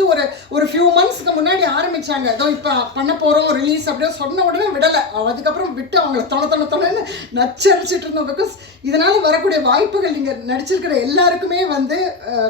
ஒரு ஃபியூ மந்த்ஸ்க்கு முன்னாடி ஆரம்பித்தாங்க. ஏதோ இப்போ பண்ண போகிறோம் ரிலீஸ் அப்படியே சொன்ன உடனே விடலை. அதுக்கப்புறம் விட்டு அவங்கள தொணன்னு நச்சரிச்சிட்டு இருந்தோம். பிகாஸ் இதனால் வரக்கூடிய வாய்ப்புகள் நீங்கள் நடிச்சிருக்கிற எல்லாருக்குமே வந்து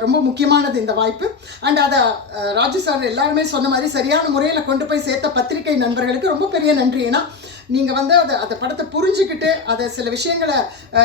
ரொம்ப முக்கியமானது இந்த வாய்ப்பு. அண்ட் அதை ராஜு சார் எல்லாருமே சொன்ன மாதிரி சரியான முறையில் கொண்டு போய் சேர்த்த பத்திரிகை நண்பர்களுக்கு ரொம்ப பெரிய நன்றி. ஏன்னா நீங்கள் வந்து அந்த படத்தை புரிஞ்சுக்கிட்டு அதை சில விஷயங்களை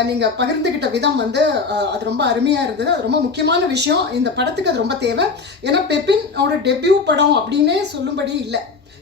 நீங்கள் பகிர்ந்துக்கிட்ட விதம் வந்து அது ரொம்ப அருமையாக இருந்தது. அது ரொம்ப முக்கியமான விஷயம். இந்த படத்துக்கு அது ரொம்ப தேவை. ஏன்னா பெப்பினோட டெபியூ படம் அப்படின்னே சொல்லும்படி இல்லை.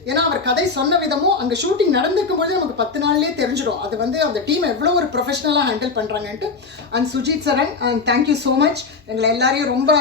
ஏன்னா அவர் கதை சொன்ன விதமும் அங்கே ஷூட்டிங் நடந்திருக்கும் போது நமக்கு 10 நாள்லேயே தெரிஞ்சிடும் அது வந்து அந்த டீம் எவ்வளோ ஒரு ப்ரொஃபஷனலாக ஹேண்டில் பண்ணுறாங்கன்ட்டு. And Sujith Saran, and thank you so much. எங்களை எல்லாரையும் ரொம்ப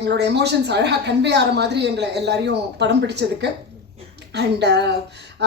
எங்களோட எமோஷன்ஸ் அழகாக கன்வே ஆகிற மாதிரி எங்களை எல்லாரையும் படம் பிடிச்சதுக்கு. அண்ட்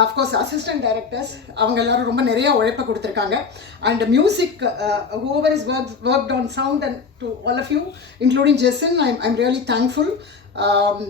அஃப்கோர்ஸ் அசிஸ்டன்ட் டைரக்டர்ஸ் அவங்க எல்லோரும் ரொம்ப நிறைய உழைப்பை கொடுத்துருக்காங்க. And music whoever is worked on sound and to all of you including Jason, I'm really thankful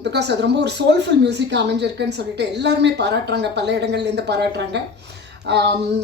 because அது ரொம்ப ஒரு சோல்ஃபுல் மியூசிக்காக அமைஞ்சிருக்குன்னு சொல்லிட்டு எல்லாருமே பாராட்டுறாங்க, பல இடங்கள்லேருந்து பாராட்டுறாங்க.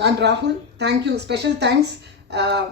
அண்ட் ராகுல், thank you, special thanks.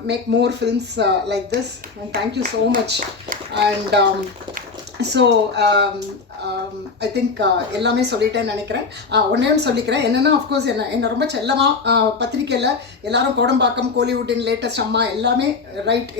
Make more films like this and thank you so much. And so I think எல்லாமே சொல்லிட்டேன்னு நினைக்கிறேன். ஒன்றையும் சொல்லிக்கிறேன் என்னென்னா, அஃப்கோர்ஸ் என்னை ரொம்ப செல்லமாக பத்திரிக்கையில் எல்லாரும் கோடம்பாக்கம், கோலிவுட்டின் லேட்டஸ்ட் அம்மா எல்லாமே ரைட்.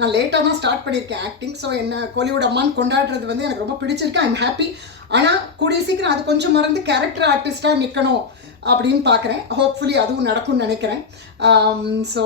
நான் லேட்டாக தான் ஸ்டார்ட் பண்ணியிருக்கேன் ஆக்டிங். ஸோ என்ன கோலிவுட் அம்மான்னு கொண்டாடுறது வந்து எனக்கு ரொம்ப பிடிச்சிருக்கு. I'm happy. ஆனால் கூடிய சீக்கிரம் அது கொஞ்சம் மறந்து கேரக்டர் ஆர்டிஸ்ட்டாக நிற்கணும் அப்படின்னு பார்க்குறேன். ஹோப்ஃபுல்லி அதுவும் நடக்கும்னு நினைக்கிறேன். ஸோ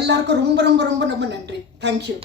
எல்லாருக்கும் ரொம்ப ரொம்ப ரொம்ப ரொம்ப நன்றி. தேங்க்யூ.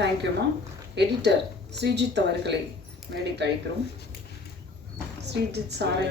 தேங்க்யூம்மா. எடிட்டர் ஸ்ரீஜித் அவர்களை மேடை கழிக்கிறோம். ஸ்ரீஜித் சாரை.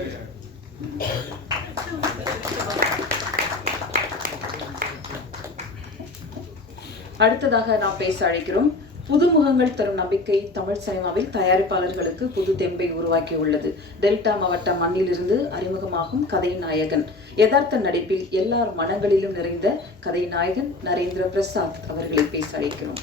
அடுத்ததாக நாம் பேச அழைக்கிறோம். புதுமுகங்கள் தரும் நம்பிக்கை தமிழ் சினிமாவில் தயாரிப்பாளர்களுக்கு புது தெம்பை உருவாக்கியுள்ளது. டெல்டா மாவட்ட மண்ணிலிருந்து அறிமுகமாகும் கதை நாயகன். யதார்த்த நடிப்பில் எல்லார் மனங்களிலும் நிறைந்த கதை நாயகன் நரேந்திர பிரசாத் அவர்களை பேச அழைக்கிறோம்.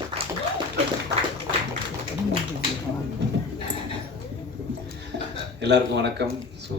எல்லாருக்கும் வணக்கம். ஸோ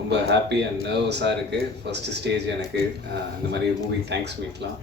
ரொம்ப ஹாப்பி அண்ட் நர்வஸாக இருக்குது. ஃபஸ்ட்டு ஸ்டேஜ் எனக்கு இந்த மாதிரி மூவி தேங்க்ஸ் மீட்லாம்.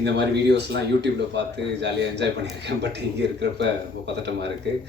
இந்த மாதிரி வீடியோஸ்லாம் யூடியூப்பில் பார்த்து ஜாலியாக என்ஜாய் பண்ணியிருக்கேன். பட் இங்கே இருக்கிறப்ப ரொம்ப பதட்டமாக இருக்குது.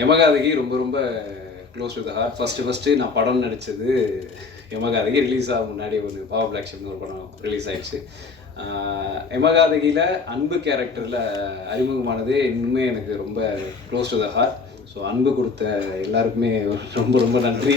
யமகாதகி ரொம்ப ரொம்ப close to the heart. First நான் படம் நடித்தது யமகாதகி ரிலீஸ் ஆக முன்னாடி ஒரு பாவா பிளாக் ஷிப்னு ஒரு படம் ரிலீஸ் ஆகிடுச்சு. யமகாதகியில் அன்பு கேரக்டரில் அறிமுகமானதே இன்னுமே எனக்கு ரொம்ப close to the heart. So அன்பு கொடுத்த எல்லாருக்குமே ரொம்ப ரொம்ப நன்றி.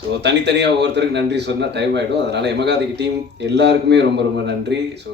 ஸோ தனித்தனியாக ஒவ்வொருத்தருக்கு நன்றி சொன்னால் டைம் ஆகிடும். அதனால் யமகாதகி டீம் எல்லாருக்குமே ரொம்ப ரொம்ப நன்றி. ஸோ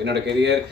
என்னோடய கெரியர்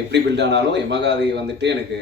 எப்படி பில்ட் ஆனாலும் யமகாதகி வந்துட்டு எனக்கு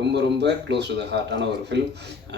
ரொம்ப ரொம்ப க்ளோஸ் டு த ஹார்ட்டான ஒரு ஃபில்ம்.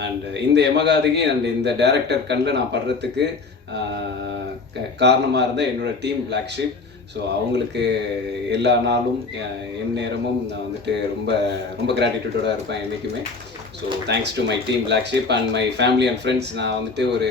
அண்ட் இந்த யமகாதகி அண்ட் இந்த டைரக்டர் கண்ணில் நான் படுறதுக்கு காரணமாக இருந்த என்னோடய டீம் பிளாக் ஷீப். ஸோ அவங்களுக்கு எல்லா நாளும் என் நேரமும் நான் வந்துட்டு ரொம்ப ரொம்ப கிராட்டிடியூடோடு இருப்பேன் என்றைக்குமே. So thanks to my team Black Sheep and my family and friends. நான் வந்துட்டு ஒரு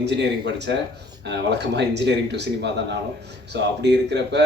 இன்ஜினியரிங் படித்தேன். வழக்கமாக இன்ஜினியரிங் டு சினிமா தான் நானும். ஸோ அப்படி இருக்கிறப்ப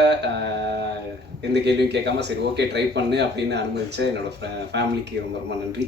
எந்த கேள்வியும் கேட்காம சரி ஓகே ட்ரை பண்ணு அப்படின்னு அனுமதிச்ச என்னோடய ஃபேமிலிக்கு ரொம்ப ரொம்ப நன்றி.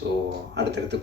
ஸோ அடுத்தடுத்து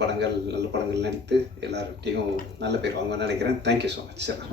நல்ல படங்கள் நடித்து எல்லார்கிட்டையும் நல்ல பேர் வாங்கன்னு நினைக்கிறேன். Thank you so much sir.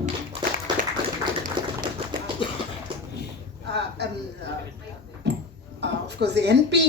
Of course NP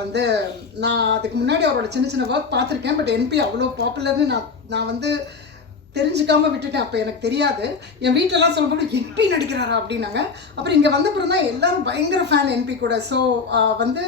வந்து நான் அதுக்கு முன்னாடி அவரோட சின்ன சின்ன ஒர்க் பார்த்துருக்கேன். பட் என்பி அவ்வளோ பாப்புலர்னு நான் வந்து தெரிஞ்சுக்காமல் விட்டுட்டேன். அப்போ எனக்கு தெரியாது. என் வீட்டிலலாம் சொல்லும்போது என்பி நடிக்கிறாரா அப்படின்னாங்க. அப்புறம் இங்கே வந்தப்புறம் தான் எல்லோரும் பயங்கர ஃபேன் என்பி கூட. ஸோ வந்து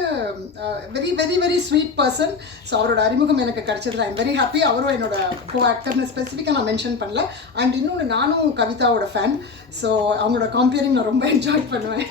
very very very sweet person. So அவரோட அறிமுகம் எனக்கு கிடச்சதில் ஐம் வெரி ஹாப்பி. அவரும் என்னோட கோ ஆக்டர்னு ஸ்பெசிஃபிக்காக நான் மென்ஷன் பண்ணல. அண்ட் இன்னொன்று நானும் கவிதாவோட ஃபேன். ஸோ அவங்களோட காம்பியரிங் நான் ரொம்ப என்ஜாய் பண்ணுவேன்.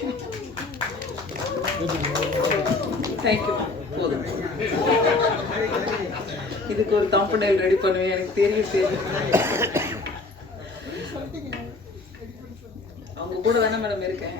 தேங்க்யூ. போதும், இதுக்கு ஒரு தம்பனைல் ரெடி பண்ணுவேன். எனக்கு தெரியும். அவங்க கூட தானே மேடம் இருக்கேன்.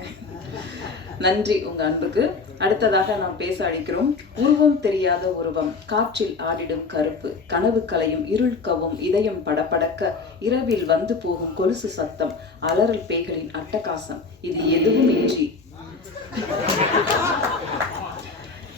நன்றி உங்க அன்புக்கு. அடுத்ததாக நாம் பேச அழைக்கிறோம். உருவம் தெரியாத உருவம், காற்றில் ஆடிடும் கருப்பு, கனவு கலையும் இருள் கவும், இதயம் படபடக்க, இரவில் வந்து போகும் கொலுசு சத்தம், அலறல் பேய்களின் அட்டகாசம், இது எதுவும் இன்றி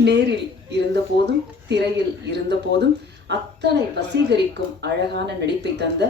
நேரில் இருந்த போதும் திரையில் இருந்த போதும் அத்தனை வசீகரிக்கும் அழகான நடிப்பை தந்த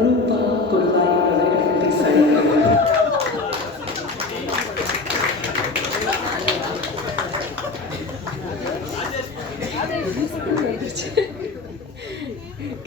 ரூபா கொடுவாயூர் அவர்களுக்கு பேச அழைக்கிறோம்.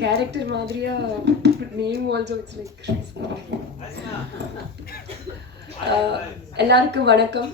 கேரக்டர் மாதிரியா நேம் ஆல்சோ இட்ஸ் லைக். எல்லாருக்கும் வணக்கம்.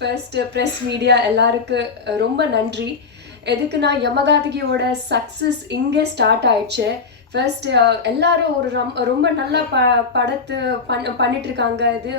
ஃபர்ஸ்ட் ப்ரெஸ் மீடியா எல்லாருக்கும் ரொம்ப நன்றி. எதுக்குன்னா யமகாதகியோட சக்ஸஸ் இங்கே ஸ்டார்ட் ஆயிடுச்சு. ஃபர்ஸ்ட் எல்லாரும் ஒரு ரொம்ப நல்லா படத்து பண்ணிட்டு இருக்காங்க. இது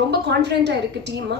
ரொம்ப கான்ஃபிடென்ட்டாக இருக்குது டீம்.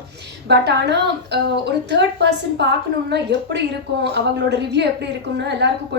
பட் ஆனால் ஒரு தேர்ட் பர்சன் பார்க்கணும்னா எப்படி இருக்கும், அவங்களோட ரிவ்யூ எப்படி இருக்கும்னா எல்லாருக்கும்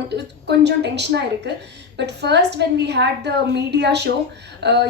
கொஞ்சம் டென்ஷனாக இருக்குது. But first when we had the media show,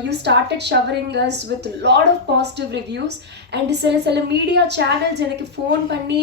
you started showering us with a lot of positive reviews. And சில மீடியா சேனல்ஸ் எனக்கு ஃபோன் பண்ணி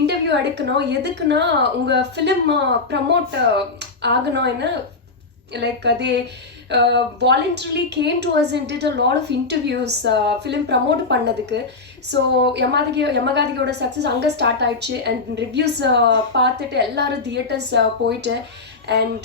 இன்டர்வியூ எடுக்கணும், எதுக்குன்னா உங்கள் ஃபிலிம் ப்ரமோட் ஆகணும்னு. Like they voluntarily came to us and did a lot of interviews film promote பண்ணதுக்கு. So யமகாதியோட success அங்கே start ஆயிடுச்சு. அண்ட் ரிவ்யூஸ் பார்த்துட்டு எல்லாரும் தியேட்டர்ஸ் போயிட்டு. And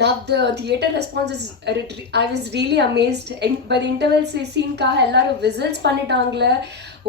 now the theater response is, I was really amazed. By the interval scene-காக எல்லாரும் whistles பண்ணிட்டாங்களே.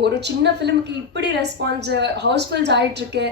ஒரு சின்ன ஃபிலிமுக்கு இப்படி ரெஸ்பான்ஸ் ஹவுஸ்ஃபுல்ஸ் ஆகிட்டுருக்கு.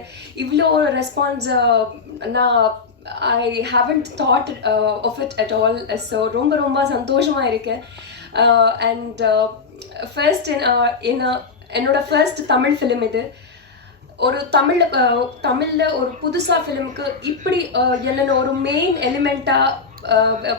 இவ்வளோ ஒரு ரெஸ்பான்ஸ் நான் I haven't thought of it at all. So ரொம்ப சந்தோஷமாக இருக்கேன். And first என்னோட ஃபர்ஸ்ட் தமிழ் ஃபிலிம் இது. ஒரு தமிழில் ஒரு புதுசாக ஃபிலிமுக்கு இப்படி என்னென்ன ஒரு மெயின் எலிமெண்ட்டாக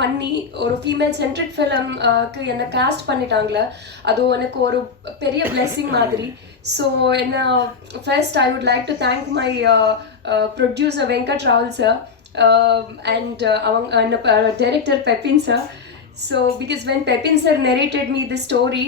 பண்ணி ஒரு ஃபீமேல் சென்ட்ரிக் ஃபிலிம்க்கு என்னை காஸ்ட் பண்ணிட்டாங்களே, அது எனக்கு ஒரு பெரிய பிளெஸ்ஸிங் மாதிரி. ஸோ என்ன first I would like to thank my producer Venkat Raval sir and அவங்க director Peppin sir. So because when Pepin sir narrated me the story,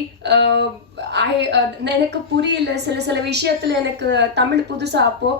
எனக்கு புரியல சில விஷயத்தில் எனக்கு தமிழ் புதுசா அப்போ.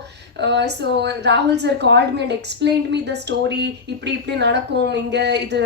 ஸோ ராகுல் sir called me and explained me the story. இப்படி நடக்கும் இங்கே இது.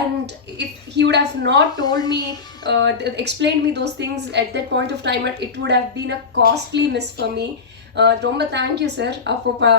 And if he would have not told me, explained me those things at that point of time, it would have been a costly miss for me. ரொம்ப thank you sir அப்போ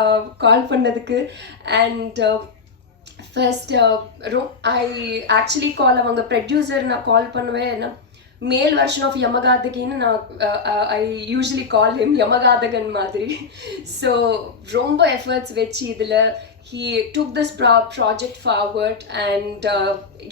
கால் பண்ணதுக்கு. And first I actually கால் அவங்க producer நான் கால் பண்ணுவேன். மேல் version of யமகாதகின்னு நான் ஐ usually call him யமகாதகன் மாதிரி. So ரொம்ப எஃபர்ட்ஸ் வச்சு இதில் he took this project forward and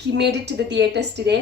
he made it to the theaters today.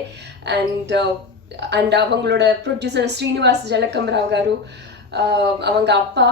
And அவங்களோட ப்ரொடியூசர் ஸ்ரீனிவாஸ் ஜலகம்ராவ் காரு, அவங்க அப்பா,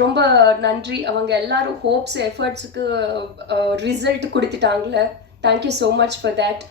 ரொம்ப நன்றி. அவங்க எல்லாரும் ஹோப்ஸ் எஃபர்ட்ஸுக்கு ரிசல்ட் கொடுத்துட்டாங்களே. Thank you so much for that.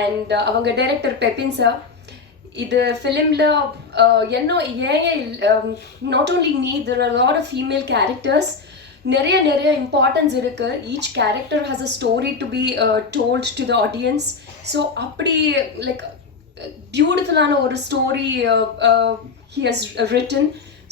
And அவங்க டைரக்டர் பெப்பின் சார், இது ஃபிலிமில் not only me, there are lot of female characters. நிறைய இம்பார்ட்டன்ஸ் இருக்குது. Each character has a story to be told to the audience. So அப்படி like பியூட்டிஃபுல்லான ஒரு story he has written.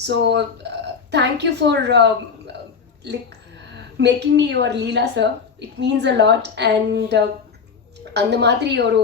So thank you for like making me your Leela sir. It means a lot. And அந்த மாதிரி ஒரு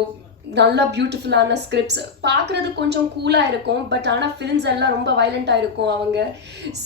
நல்ல பியூட்டிஃபுல்லான scripts பார்க்குறது கொஞ்சம் கூலாக இருக்கும். பட் ஆனால் ஃபிலிம்ஸ் எல்லாம் ரொம்ப வயலண்ட்டாக இருக்கும் அவங்க.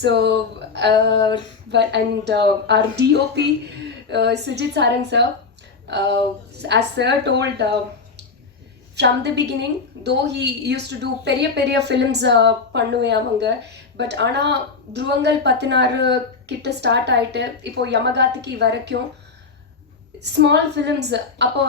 So and our DOP Sujit Sarang sir, as sir told, from the beginning, though he used to do பெரிய films பண்ணுவே அவங்க, பட் ஆனால் துருவங்கள் 16 கிட்ட ஸ்டார்ட் ஆகிட்டு இப்போ யமகாதிக்கு வரைக்கும் small films, அப்போ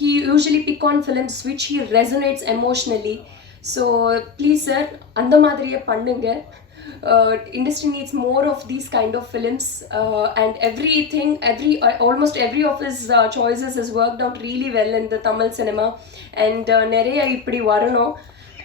he usually pick on films which he resonates emotionally. So please sir, அந்த மாதிரியே பண்ணுங்க. Industry needs more of these kind of films, and almost every of his choices has worked out really well in the Tamil cinema, and நிறைய இப்படி வரணும்.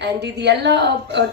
And இது எல்லா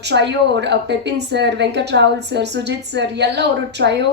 trio, Pepin sir, Venkat Rahul sir, Sujit sir, எல்லா ஒரு trio,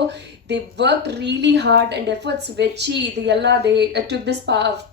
they worked really hard and efforts vechi இது எல்லா they took this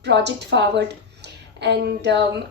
project forward. And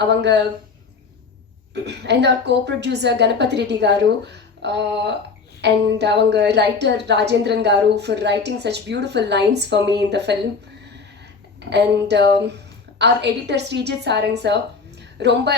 அவங்க and our co-producer Ganapathi Reddy garu, and our writer Rajendran garu for writing such beautiful lines for me in the film. And our editor Srijit Sarang sir, romba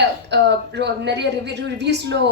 nariya reviews lo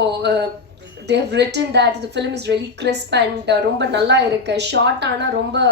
they have written that the film is really crisp and romba nalla irukku, short ana romba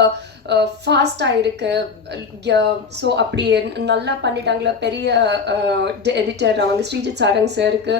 fast ah irukku, so appadi nalla pannitaangala periya editor avanga Srijit Sarang sir ku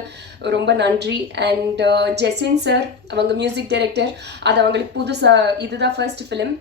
romba nandri. And Jasin sir avanga music director, adu avangalukku pudusa idudha first film.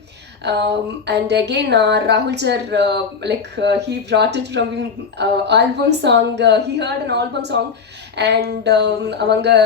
And again Rahul sir, he brought it from album song, he heard an album song, and avanga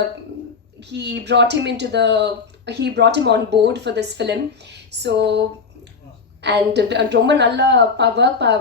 he brought him on board for this film. So and ரொம்ப நல்லா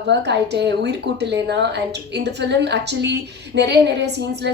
work ஆயிட்டே உயிர் கூட்டலேனா. And in the film actually நிறைய சீன்ஸ்ல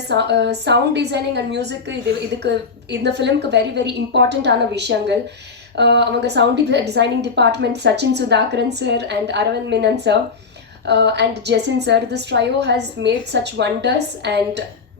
sound designing and music இதுக்கு இந்த ஃபிலிம்க்கு very important ஆன விஷயங்கள். அவங்க sound designing department Sachin Sudhakaran sir and Aravind Menon sir and Jasin sir, this trio has made such wonders. And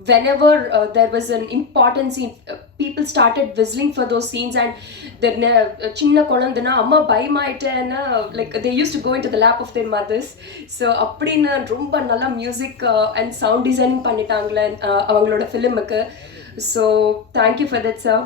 whenever there was an important scene, people started whistling for those scenes, and the chinna kolandana amma bayamaitena, like they used to go into the lap of their mothers. So appadina romba nalla music and sound designing pannitaangla avangaloda filmukku. So thank you for that sir.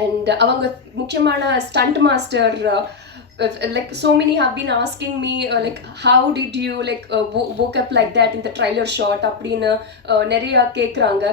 And avanga mukyamana stunt master, like so many have been asking me like how did you woke up like that in the trailer shot அப்படினு நிறைய கேக்குறாங்க.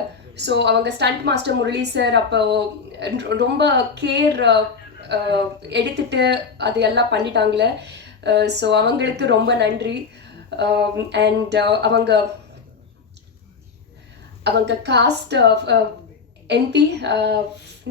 So அவங்க stunt master Murali sir அப்போ ரொம்ப care எடுத்துட்டு அது எல்லாம் பண்ணிட்டாங்களே. So அவங்களுக்கு ரொம்ப நன்றி. அண்ட் அவங்க காஸ்ட் என்பி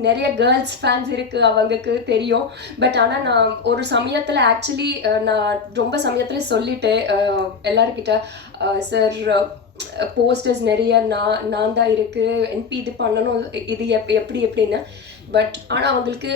நிறைய கேர்ள்ஸ் ஃபேன்ஸ் இருக்குது அவங்களுக்கு தெரியும். பட் ஆனால் நான் ஒரு சமயத்தில் ஆக்சுவலி நான் ரொம்ப சமயத்தில் சொல்லிட்டேன் எல்லாருக்கிட்ட, சார் போஸ்டர்ஸ் நிறைய நான் தான் இருக்குது, என்பி இது பண்ணணும், இது எப்படின்னு. பட் ஆனால் அவங்களுக்கு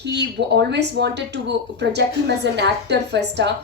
he always wanted to project him as an actor ஃபர்ஸ்ட்டாக.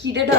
he did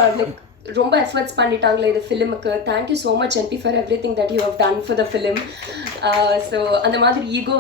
ரொம்ப எஃபர்ட்ஸ் பண்ணிட்டாங்களே இது ஃபிலிமுக்கு. Thank you so much NP for everything that you have done for the film. So அந்த மாதிரி ஈகோ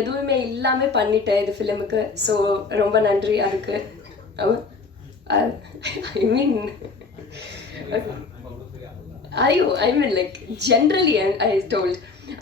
எதுவுமே இல்லாமல் பண்ணிட்டேன் இது ஃபிலிமுக்கு. ஸோ ரொம்ப நன்றி அதுக்கு. ஐ மீன் generally I told.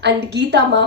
And கீதாமா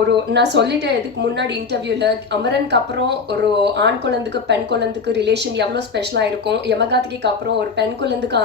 ஒரு நான் சொல்லிட்டேன் இதுக்கு முன்னாடி இன்டர்வியூவில், அமரனுக்கு அப்புறம் ஒரு ஆண் குழந்தைக்கு பெண் குழந்தைக்கு ரிலேஷன் எவ்வளோ ஸ்பெஷலாக இருக்கும், யமகாதிக்கு அப்புறம் ஒரு பெண் குழந்தைக்கு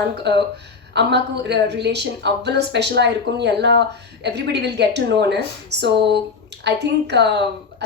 அம்மாவுக்கு ரிலேஷன் அவ்வளோ ஸ்பெஷலாக இருக்கும்னு எவ்ரிபடி வில் கெட் டு நோன்னு. ஸோ ஐ திங்க்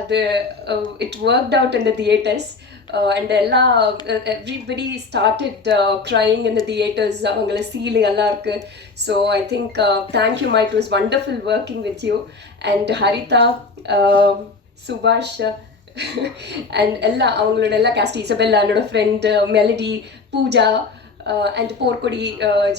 அது it worked out in the theaters. And everybody started crying in the theaters. அவங்கள சீல் எல்லாம் இருக்கு. So I think thank you Mike, it was wonderful working with you. And Harita, Subhash and எல்லா அவங்களோட எல்லா cast, Isabella என்னோட friend, Melody, Pooja and Porkodi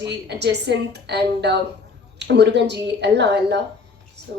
ji, Jesinth and Murugan ji எல்லாம். So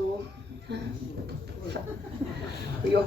ஐயோ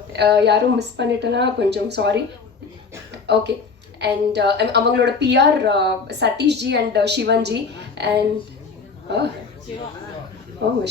யாரும் மிஸ் பண்ணிட்டேன்னா கொஞ்சம் சாரி. ஓகே. அண்ட் அவங்களோட PR Sathish ji and Sivan ji and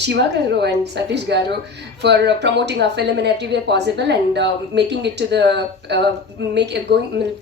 Shiva garu and Satish garu for promoting our film in every way possible and making it to the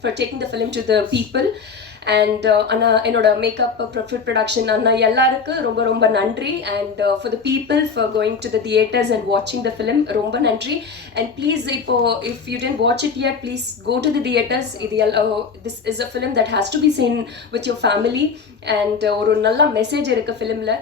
for taking the film to the people. And அண்ணா என்னோட makeup food production அண்ணா எல்லாருக்கு ரொம்ப ரொம்ப நன்றி. And for the people for going to the theaters and வாட்சிங் the film ரொம்ப நன்றி. அண்ட் ப்ளீஸ் இப்போ if you didn't watch it yet please go to the theaters. இது this is a film that has to be seen with your family. And ஒரு நல்ல message இருக்குது ஃபிலிமில்.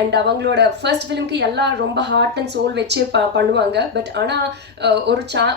And அவங்களோட ஃபர்ஸ்ட் ஃபிலிம்க்கு எல்லாம் ரொம்ப ஹார்ட் அண்ட் சோல் வச்சு பண்ணுவாங்க. பட் ஆனால்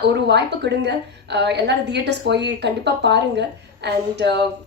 ஒரு வாய்ப்பு கொடுங்க, எல்லோரும் தியேட்டர்ஸ் போய் கண்டிப்பாக பாருங்கள். And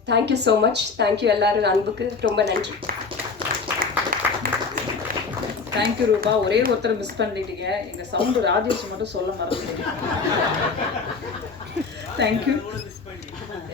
thank you so much. Thank you எல்லாரும் அன்புக்கு ரொம்ப நன்றி. தேங்க்யூ ரூபா. ஒரே ஒருத்தர் மிஸ் பண்ணிட்டீங்க, எங்கள் சவுண்டு ராஜேஷ் மட்டும் சொல்ல மறந்துட்டீங்க. தேங்க்யூ.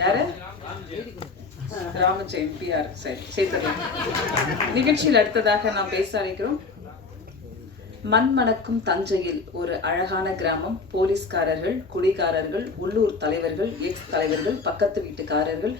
யாரு? ராமஜெயம் எம்பிஆர். சரி சேர்த்துக்கலாம். நிகழ்ச்சியில் அடுத்ததாக நாம் பேச அழைக்கிறோம். மண் மணக்கும் தஞ்சையில் ஒரு அழகான கிராமம். போலீஸ்காரர்கள், குடிகாரர்கள், உள்ளூர் தலைவர்கள், எக்ஸ் தலைவர்கள், பக்கத்து வீட்டுக்காரர்கள்,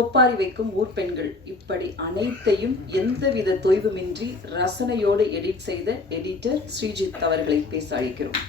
ஒப்பாரி வைக்கும் ஊர் பெண்கள், இப்படி அனைத்தையும் எந்தவித தொய்வுமின்றி ரசனையோடு எடிட் செய்த எடிட்டர் ஸ்ரீஜித் அவர்களை பேச அழைக்கிறோம்.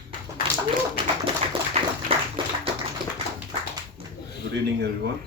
Good evening everyone.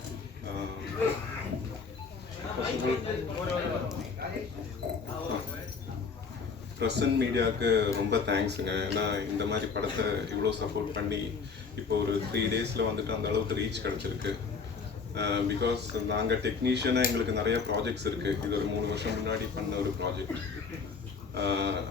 Press and மீடியாவுக்கு ரொம்ப தேங்க்ஸுங்க. ஏன்னா இந்த மாதிரி படத்தை இவ்வளோ சப்போர்ட் பண்ணி இப்போ ஒரு 3 டேஸில் வந்துட்டு அந்த அளவுக்கு ரீச் கிடச்சிருக்கு. பிகாஸ் நாங்கள் டெக்னீஷியனாக எங்களுக்கு நிறைய ப்ராஜெக்ட்ஸ் இருக்குது. இது ஒரு 3 வருஷம் முன்னாடி பண்ண ஒரு ப்ராஜெக்ட்.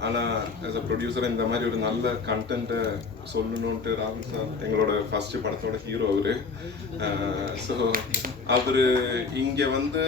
ஆனால் ஆஸ் அ ப்ரொடியூசர் இந்த மாதிரி ஒரு நல்ல கண்டென்ட்டை சொல்லணுன்ட்டு ராகுல் சார் எங்களோட ஃபஸ்ட்டு படத்தோட ஹீரோ அவர். ஸோ அவர் இங்கே வந்து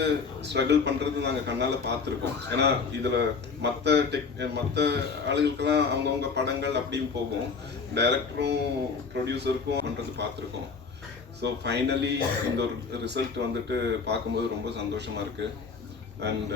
ஸ்ட்ரகிள் பண்ணுறது நாங்கள் கண்ணால் பார்த்துருக்கோம். ஏன்னா இதில் மற்ற ஆளுகளுக்கெல்லாம் அவங்கவுங்க படங்கள் அப்படியும் போகும், டைரக்டரும் ப்ரொடியூசருக்கும் பண்ணுறது பார்த்துருக்கோம். ஸோ ஃபைனலி இந்த ஒரு ரிசல்ட் வந்துட்டு பார்க்கும்போது ரொம்ப சந்தோஷமாக இருக்குது. அண்ட்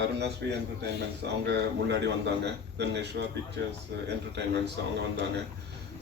அருணாஸ்ரீ என்டர்டெயின்மெண்ட்ஸ் அவங்க முன்னாடி வந்தாங்க. தென் நிஷ்வா பிக்சர்ஸ் என்டர்டெயின்மெண்ட்ஸ் அவங்க வந்தாங்க.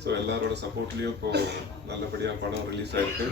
ஸோ எல்லாரோட சப்போர்ட்லேயும் இப்போது நல்லபடியாக படம் ரிலீஸ் ஆகிருக்கு.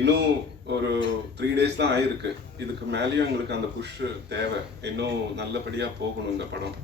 இன்னும் ஒரு 3 டேஸ் தான் ஆகிருக்கு. இதுக்கு மேலேயும் எங்களுக்கு அந்த புஷ் தேவை. இன்னும் நல்லபடியாக போகணும் இந்த படம்.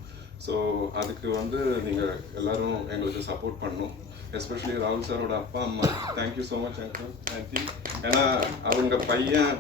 ஸோ அதுக்கு வந்து நீங்கள் எல்லோரும் எங்களுக்கு சப்போர்ட் பண்ணணும். எஸ்பெஷலி ராகுல் சாரோட அப்பா அம்மா, thank you so much uncle anti. ஏன்னா அவங்க பையன்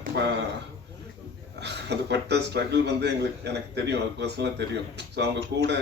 அது பட்ட ஸ்ட்ரகிள் வந்து எனக்கு தெரியும், அது பர்சனலாக தெரியும். ஸோ அவங்க கூட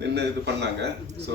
நின்று இது பண்ணாங்க. ஸோ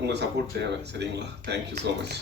உங்கள் சப்போர்ட் தேவை. சரிங்களா? Thank you so much.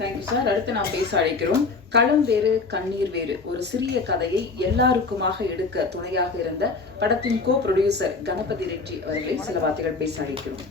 Thank you sir. அடுத்து நாம் பேச அழைக்கிறோம். களம் வேறு கண்ணீர் வேறு, ஒரு சிறிய கதையை எல்லாருக்குமாக எடுக்க துணையாக இருந்த படத்தின் கோ ப்ரொடியூசர் கணபதி ரெட்டி அவர்களை சில வார்த்தைகள் பேச அழைக்கிறோம்.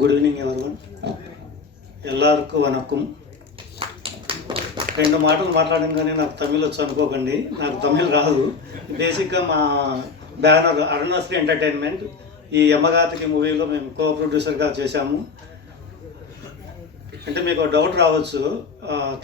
Good evening everyone. ಎಲ್ಲರಿಗೂ వనకం. 2 మాటలు మాట్లాడంగానే నాకు తమిళ్ వచ్చు అనుకోకండి, నాకు తమిళ్ రాదు. బేసిక్గా మా బ్యానర్ అరుణశ్రీ ఎంటర్టైన్మెంట్ ఈ యమగాతకి మూవీలో మేము కో ప్రొడ్యూసర్గా చేశాము. అంటే మీకు డౌట్ రావచ్చు,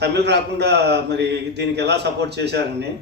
తమిళ్ రాకుండా మరి దీనికి ఎలా సపోర్ట్ చేశారని.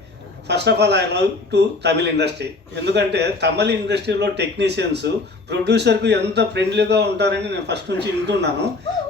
First of all I love to Tamil industry. ఎందుకంటే తమిళ ఇండస్ట్రీలో టెక్నీషియన్స్ ప్రొడ్యూసర్కు ఎంత ఫ్రెండ్లీగా ఉంటారని నేను ఫస్ట్ నుంచి వింటున్నాను.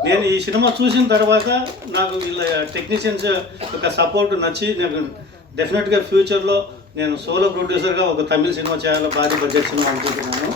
నేను ఈ సినిమా చూసిన తర్వాత నాకు వీళ్ళ టెక్నీషియన్స్ యొక్క సపోర్ట్ నచ్చి నేను డెఫినెట్గా ఫ్యూచర్లో నేను సోలో ప్రొడ్యూసర్గా ఒక తమిళ సినిమా చేయాలి, భారీ బడ్జెట్ సినిమా అనుకుంటున్నాను.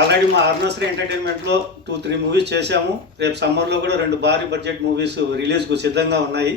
ఆల్రెడీ మా అరుణశ్రీ ఎంటర్టైన్మెంట్లో 2-3 మూవీస్ చేశాము. రేపు సమ్మర్లో కూడా 2 భారీ బడ్జెట్ మూవీస్ రిలీజ్కు సిద్ధంగా ఉన్నాయి.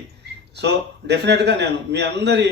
సో డెఫినెట్గా నేను మీ అందరి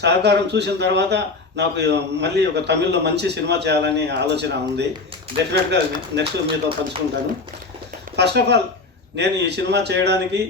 సహకారం చూసిన తర్వాత నాకు మళ్ళీ ఒక తమిళ్లో మంచి సినిమా చేయాలని ఆలోచన ఉంది. డెఫినెట్గా నెక్స్ట్ మీతో పంచుకుంటాను. ఫస్ట్ ఆఫ్ ఆల్ నేను ఈ సినిమా చేయడానికి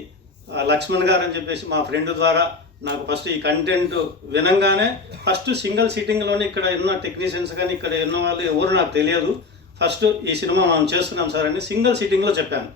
లక్ష్మణ్ గారు అని చెప్పేసి మా ఫ్రెండ్ ద్వారా నాకు ఫస్ట్ ఈ కంటెంట్ వినంగానే ఫస్ట్ సింగిల్ సిట్టింగ్లోనే ఇక్కడ ఉన్న టెక్నీషియన్స్ కానీ ఇక్కడ ఉన్న వాళ్ళు ఎవరు నాకు తెలియదు. ఫస్ట్ ఈ సినిమా మనం చేస్తున్నాం సార్ అని సింగిల్ సిట్టింగ్లో చెప్పాను.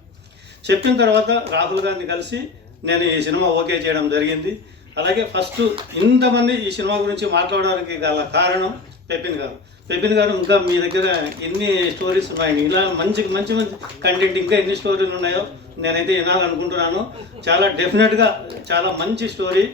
చెప్పిన తర్వాత రాహుల్ గారిని కలిసి నేను ఈ సినిమా ఓకే చేయడం జరిగింది. అలాగే ఫస్ట్ ఇంతమంది ఈ సినిమా గురించి మాట్లాడడానికి గల కారణం పెపిన్ గారు ఇంకా మీ దగ్గర ఎన్ని స్టోరీస్ ఉన్నాయండి, ఇలా మంచి మంచి మంచి కంటెంట్ ఇంకా ఎన్ని స్టోరీలు ఉన్నాయో నేనైతే వినాలనుకుంటున్నాను. చాలా డెఫినెట్గా చాలా మంచి స్టోరీ.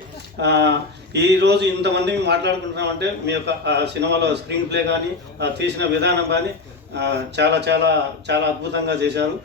ఈరోజు ఇంతమంది మాట్లాడుకుంటున్నామంటే మీ యొక్క సినిమాలో స్క్రీన్ ప్లే కానీ తీసిన విధానం కానీ చాలా చాలా చాలా అద్భుతంగా చేశారు.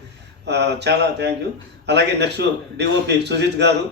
చాలా థ్యాంక్ యూ. అలాగే నెక్స్ట్ డిఓపి సుజిత్ గారు,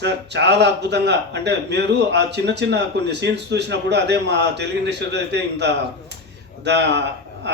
సార్ చాలా అద్భుతంగా, అంటే మీరు ఆ చిన్న చిన్న కొన్ని సీన్స్ చూసినప్పుడు అదే మా తెలుగు ఇండస్ట్రీలో అయితే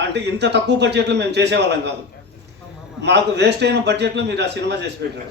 అంటే ఇంత తక్కువ బడ్జెట్లో మేము చేసేవాళ్ళం కాదు. మాకు వేస్ట్ అయిన బడ్జెట్లో మీరు ఆ సినిమా చేసి పెట్టారు.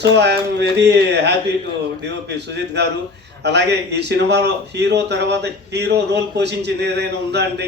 So I'm very happy to DOP Sujith garu. అలాగే ఈ సినిమాలో హీరో తర్వాత హీరో రోల్ పోషించింది ఏదైనా ఉందా అంటే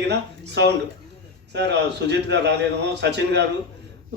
సౌండ్. సార్ సుజిత్ గారు రాలేదేమో, సచిన్ గారు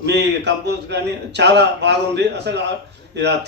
మీ కంపోజ్ కానీ చాలా బాగుంది. అసలు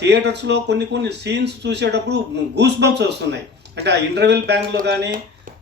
థియేటర్స్లో కొన్ని సీన్స్ చూసేటప్పుడు గూస్ బంప్స్ వస్తున్నాయి. అంటే ఆ ఇంటర్వెల్ బ్యాంక్లో కానీ,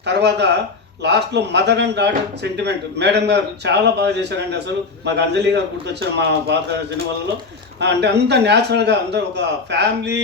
తర్వాత లాస్ట్లో mother and daughter sentiment madam గారు చాలా బాగా చేశారండి. అసలు మాకు అంజలి గారు గుర్తొచ్చారు మా పాత సినిమాలలో. అంటే అంత న్యాచురల్గా అందరూ ఒక ఫ్యామిలీ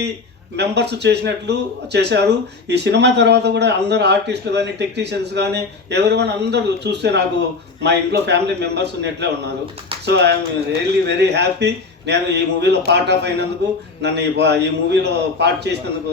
మెంబర్స్ చేసినట్లు చేశారు. ఈ సినిమా తర్వాత కూడా అందరూ ఆర్టిస్టులు కానీ, టెక్నీషియన్స్ కానీ, ఎవరివైనా అందరూ చూస్తే నాకు మా ఇంట్లో ఫ్యామిలీ మెంబర్స్ ఉన్నట్లే ఉన్నారు. So I'm really very happy. నేను ఈ మూవీలో పార్ట్ ఆఫ్ అయినందుకు, నన్ను ఈ మూవీలో పార్ట్ చేసినందుకు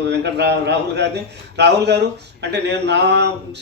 రాహుల్ గారు అంటే నేను నా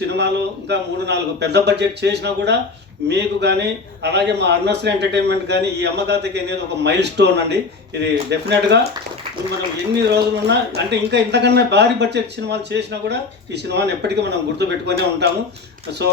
సినిమాలో ఇంకా 3-4 పెద్ద బడ్జెట్ చేసినా కూడా మీకు కానీ, అలాగే మా అరుణశ్రీ ఎంటర్టైన్మెంట్ కానీ ఈ అమ్మగాతకి అనేది ఒక మైల్ స్టోన్ అండి. ఇది డెఫినెట్గా మనం ఎన్ని రోజులున్నా, అంటే ఇంకా ఇంతకన్నా భారీ బడ్జెట్ సినిమాలు చేసినా కూడా ఈ సినిమాని ఎప్పటికీ మనం గుర్తుపెట్టుకునే ఉంటాము. So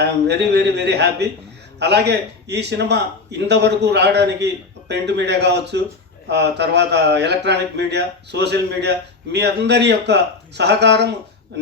I'm very very very happy. అలాగే ఈ సినిమా ఇంతవరకు రావడానికి ప్రింట్ మీడియా కావచ్చు, తర్వాత ఎలక్ట్రానిక్ మీడియా, సోషల్ మీడియా, మీ అందరి యొక్క సహకారం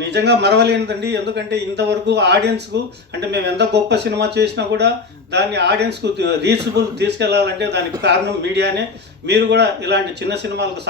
నిజంగా మరవలేనిదండి. ఎందుకంటే ఇంతవరకు ఆడియన్స్కు, అంటే మేము ఎంత గొప్ప సినిమా చేసినా కూడా దాన్ని ఆడియన్స్కు రీచబుల్ తీసుకెళ్లాలంటే దానికి కారణం మీడియానే. మీరు కూడా ఇలాంటి చిన్న సినిమాలకు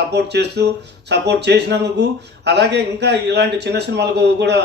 సపోర్ట్ చేసినందుకు, అలాగే ఇంకా ఇలాంటి చిన్న సినిమాలకు కూడా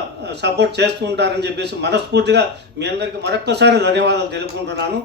సపోర్ట్ చేస్తూ ఉంటారని చెప్పేసి మనస్ఫూర్తిగా మీ అందరికీ మరొక్కసారి ధన్యవాదాలు తెలుపుకుంటున్నాను.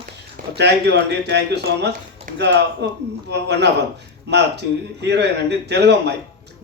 థ్యాంక్ యూ అండి, థ్యాంక్ యూ సో మచ్. ఇంకా వన్ ఆఫ్ మా హీరోయిన్ అండి, తెలుగు అమ్మాయి,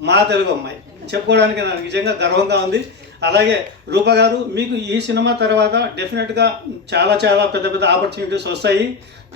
మా తెలుగు అమ్మాయి చెప్పుకోవడానికి నాకు నిజంగా గర్వంగా ఉంది. అలాగే రూప గారు, మీకు ఈ సినిమా తర్వాత డెఫినెట్గా చాలా చాలా పెద్ద పెద్ద ఆపర్చునిటీస్ వస్తాయి.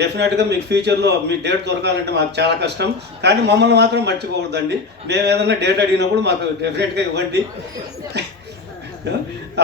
డెఫినెట్గా మీకు ఫ్యూచర్లో మీ డేట్ దొరకాలంటే మాకు చాలా కష్టం, కానీ మమ్మల్ని మాత్రం మర్చిపోకూడదండి. మేము ఏదైనా డేట్ అడిగినప్పుడు మాకు డెఫినెట్గా ఇవ్వండి.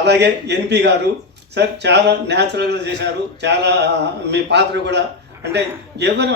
అలాగే ఎన్పి గారు సార్ చాలా న్యాచురల్గా చేశారు. చాలా మీ పాత్ర కూడా, అంటే ఎవరు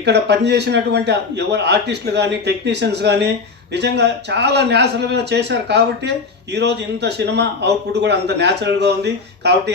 ఇక్కడ పనిచేసినటువంటి ఎవరు ఆర్టిస్టులు కానీ, టెక్నీషియన్స్ కానీ నిజంగా చాలా న్యాచురల్గా చేశారు. కాబట్టి ఈరోజు ఇంత సినిమా అవుట్పుట్ కూడా అంత న్యాచురల్గా ఉంది. కాబట్టి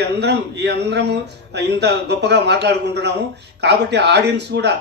అందరము ఇంత గొప్పగా మాట్లాడుకుంటున్నాము. కాబట్టి ఆడియన్స్ కూడా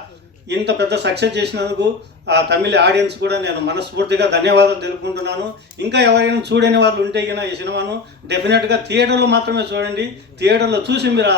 ఇంత పెద్ద సక్సెస్ చేసినందుకు ఆ తమిళ ఆడియన్స్ కూడా నేను మనస్ఫూర్తిగా ధన్యవాదాలు తెలుపుకుంటున్నాను. ఇంకా ఎవరైనా చూడని వాళ్ళు ఉంటే కన్నా ఈ సినిమాను డెఫినెట్గా థియేటర్లో మాత్రమే చూడండి. థియేటర్లో చూసి మీరు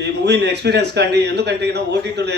ఈ మూవీని ఎక్స్పీరియన్స్ కండి. ఎందుకంటే ఓటీటీలో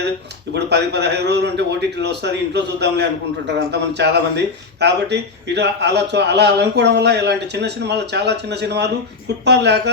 ఇప్పుడు 10-15 రోజులు ఉంటే ఓటీటీలో వస్తుంది, ఇంట్లో చూద్దాంలే అనుకుంటుంటారు అంతమంది చాలామంది. కాబట్టి ఇటు అలా అనుకోవడం వల్ల ఇలాంటి చిన్న సినిమాలు, చాలా చిన్న సినిమాలు ఫుట్పాల్ లేక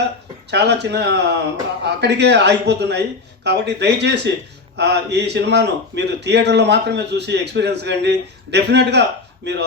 చాలా అక్కడికే ఆగిపోతున్నాయి. కాబట్టి దయచేసి ఈ సినిమాను మీరు థియేటర్లో మాత్రమే చూసి ఎక్స్పీరియన్స్ కండి. డెఫినెట్గా మీరు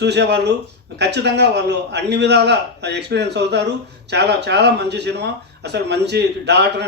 చూసేవాళ్ళు ఖచ్చితంగా వాళ్ళు అన్ని విధాల ఎక్స్పీరియన్స్ అవుతారు. చాలా చాలా మంచి సినిమా. అసలు మంచి డాటర్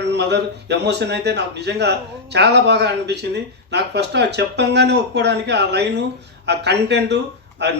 అండ్ మదర్ ఎమోషన్ అయితే నాకు నిజంగా చాలా బాగా అనిపించింది. నాకు ఫస్ట్ చెప్పంగానే ఒప్పుకోవడానికి ఆ లైను, ఆ కంటెంటు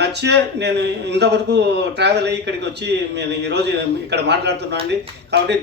నచ్చే నేను ఇంతవరకు ట్రావెల్ అయ్యి ఇక్కడికి వచ్చి నేను ఈరోజు ఇక్కడ మాట్లాడుతున్నాను అండి. కాబట్టి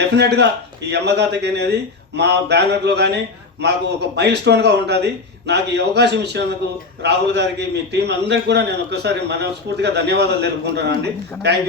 డెఫినెట్గా ఈ అమ్మగాతకి అనేది మా బ్యానర్లో కానీ మాకు ఒక మైల్ స్టోన్గా ఉంటుంది. నాకు ఈ అవకాశం ఇచ్చినందుకు రాహుల్ గారికి, మీ టీం అందరికి కూడా నేను ఒక్కసారి మనస్ఫూర్తిగా ధన్యవాదాలు తెలుపుకుంటున్నాను అండి. Thank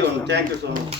you so much.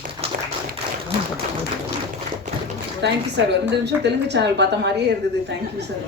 Thank you sir. 2 நிமிஷம் தெலுங்கு சேனல் பார்த்த மாதிரியே இருந்தது. Thank you sir.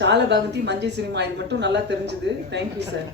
చాలా బాగుంది. మంచి సినిమా, ఇది மட்டும் நல்லா தெரிஞ்சது. Thank you sir.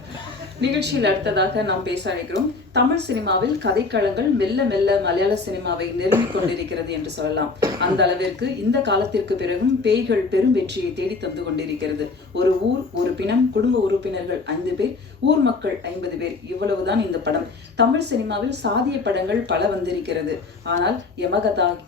நிகழ்ச்சியில் அடுத்ததாக நாம் பேச அழைக்கிறோம். தமிழ் சினிமாவில் கதைக்களங்கள் மெல்ல மெல்ல மலையாள சினிமாவை நெருங்கிக் கொண்டிருக்கிறது என்று சொல்லலாம். அந்த அளவிற்கு இந்த காலத்திற்கு பிறகும் பேய்கள் பெரும் வெற்றியை தேடி தந்து கொண்டிருக்கிறது. ஒரு ஊர், ஒரு பிணம், குடும்ப உறுப்பினர்கள் 5 பேர், ஊர் மக்கள் 50 பேர், இவ்வளவுதான் இந்த படம். தமிழ் சினிமாவில் சாதிய படங்கள் பல வந்திருக்கிறது. ஆனால் யமகாதகி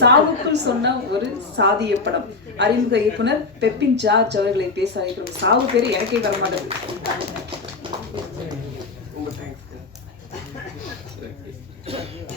சாவுக்குள் சொன்ன ஒரு சாதிய படம். அறிமுக இயக்குனர் பெப்பின் ஜார்ஜ் அவர்களை பேச அழைக்கிறோம். சாவு பேர் எனக்கே வரமாட்டது.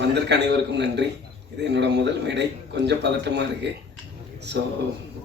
வந்திருக்க அனைவருக்கும் நன்றி. இது என்னோட முதல் மேடை, கொஞ்சம் பதட்டமாக இருக்குது. ஸோ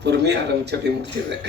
பொறுமையாக ஆரம்பித்து அப்படியே முடிச்சிடுறேன்.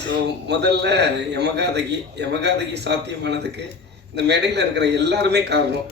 ஸோ முதல்ல யமகாதகி சாத்தியமானதுக்கு இந்த மேடையில் இருக்கிற எல்லாருமே காரணம்.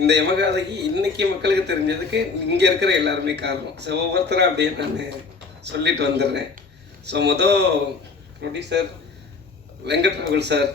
இந்த யமகாதகி இன்றைக்கி மக்களுக்கு தெரிஞ்சதுக்கு இங்கே இருக்கிற எல்லாருமே காரணம். ஸோ ஒவ்வொருத்தரும் அப்படியே நான் சொல்லிட்டு வந்துடுறேன். ஸோ ப்ரொடியூசர் வெங்கட்ராகுல் சார்,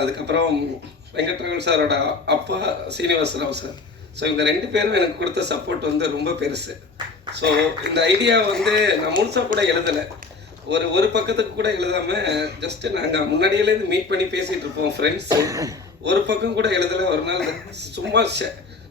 அதுக்கப்புறம் வெங்கட்ராகுல் சாரோட அப்பா சீனிவாச ராவ் சார். ஸோ இவங்க 2 பேரும் எனக்கு கொடுத்த சப்போர்ட் வந்து ரொம்ப பெருசு. ஸோ இந்த ஐடியா வந்து நான் முழுசாக கூட எழுதலை, ஒரு பக்கத்துக்கு கூட எழுதாமல் ஜஸ்ட்டு நாங்கள் முன்னாடியிலேருந்து மீட் பண்ணி பேசிகிட்டு இருப்போம் ஃப்ரெண்ட்ஸு. ஒரு பக்கம் கூட எழுதலை. ஒரு நாள் சும்மா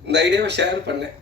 இந்த ஐடியாவை ஷேர் பண்ணேன்.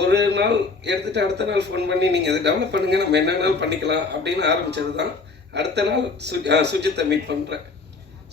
ஒரு நாள் எடுத்துகிட்டு அடுத்த நாள் ஃபோன் பண்ணி நீங்கள் இதை டெவலப் பண்ணுங்கள், நம்ம என்ன வேணாலும் பண்ணிக்கலாம் அப்படின்னு ஆரம்பித்தது தான். அடுத்த நாள் சுஜித்தை மீட் பண்ணுறேன்.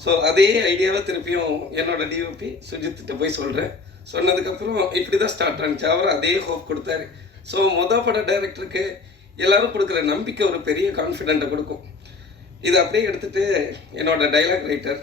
ஸோ அதே ஐடியாவை திருப்பியும் என்னோடய டிஓபி சுஜித்திட்ட போய் சொல்கிறேன். சொன்னதுக்கப்புறம் இப்படி தான் ஸ்டார்ட் ஆனிச்சு. அவர் அதே ஹோப் கொடுத்தாரு. ஸோ பட டைரக்டருக்கு எல்லோரும் கொடுக்குற நம்பிக்கை ஒரு பெரிய கான்ஃபிடென்ட்டை கொடுக்கும். இதை அப்படியே எடுத்துகிட்டு என்னோடய டைலாக் ரைட்டர்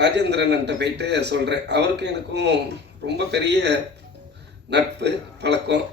ராஜேந்திரன்கிட்ட போயிட்டு சொல்கிறேன். அவருக்கும் எனக்கும் ரொம்ப பெரிய நட்பு பழக்கம்.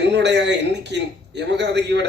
என்னுடைய இன்னைக்கு யமகாதகியோட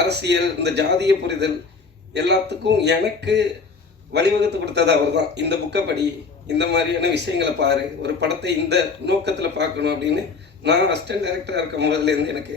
அரசியல், இந்த ஜாதிய புரிதல் எல்லாத்துக்கும் எனக்கு வழிவகுத்து கொடுத்தது அவர் தான். இந்த புக்கை படி, இந்த மாதிரியான விஷயங்களை பாரு, ஒரு படத்தை இந்த நோக்கத்தில் பார்க்கணும் அப்படின்னு நான் அசிஸ்டன்ட் டைரக்டராக இருக்கும் போதுலேருந்து எனக்கு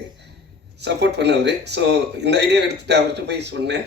சப்போர்ட் பண்ணவர். ஸோ இந்த ஐடியா எடுத்துகிட்டு அவர்கிட்ட போய் சொன்னேன்.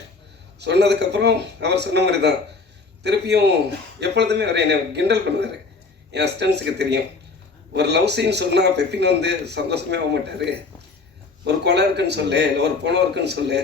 சொன்னதுக்கப்புறம் அவர் சொன்ன மாதிரி தான் திருப்பியும் எப்பொழுதுமே அவர் என்னை கிண்டல் பண்ணுவார். என் அசிஸ்டன்ஸுக்கு தெரியும், ஒரு லவ் சீன் சொன்னால் பெப்பின் வந்து சந்தோஷமே ஆக மாட்டார். ஒரு கொலை இருக்குன்னு சொல்லு, இல்லை ஒரு பணம் இருக்குன்னு சொல்லு,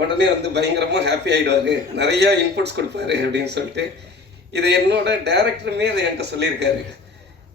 உடனே வந்து பயங்கரமாக ஹாப்பி ஆகிடுவார், நிறையா இன்புட்ஸ் கொடுப்பாரு அப்படின்னு சொல்லிட்டு இதை என்னோட டேரக்டருமே அதை என்கிட்ட சொல்லியிருக்காரு.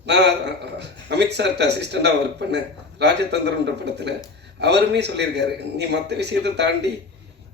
நான் அமித் சார்கிட்ட அசிஸ்டண்ட்டாக ஒர்க் பண்ணேன் ராஜதந்திரன்ற படத்தில். அவருமே சொல்லியிருக்காரு, நீ மற்ற விஷயத்தை தாண்டி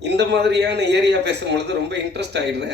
இந்த மாதிரியான ஏரியா பேசும்பொழுது ரொம்ப இன்ட்ரெஸ்ட் ஆகிடுற,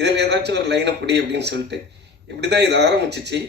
இதில் ஏதாச்சும் ஒரு லைனை பிடி அப்படின்னு சொல்லிட்டு இப்படி தான் இது ஆரம்பிச்சிச்சு.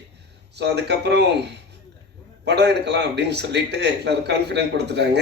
ஸோ அதுக்கப்புறம் படம் எடுக்கலாம் அப்படின்னு சொல்லிட்டு எல்லோரும் கான்ஃபிடென்ட் கொடுத்துட்டாங்க.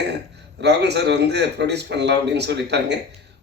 ராகுல் சார் வந்து ப்ரொடியூஸ் பண்ணலாம் அப்படின்னு சொல்லிட்டாங்க.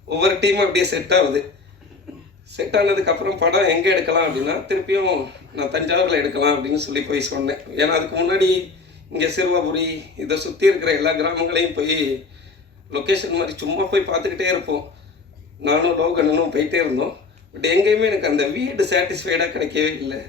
ஒவ்வொரு டீமும் அப்படியே செட் ஆகுது. செட் ஆனதுக்கப்புறம் படம் எங்கே எடுக்கலாம் அப்படின்னா திருப்பியும் நான் தஞ்சாவூரில் எடுக்கலாம் அப்படின்னு சொல்லி போய் சொன்னேன். ஏன்னா அதுக்கு முன்னாடி இங்கே சிறுவாபுரி இதை சுற்றி இருக்கிற எல்லா கிராமங்களையும் போய் லொக்கேஷன் மாதிரி சும்மா போய் பார்த்துக்கிட்டே இருப்போம். நானும் லோகண்ணனும் போயிட்டே இருந்தோம். பட் எங்கேயுமே எனக்கு அந்த வீடு சாட்டிஸ்ஃபைடாக கிடைக்கவே இல்லை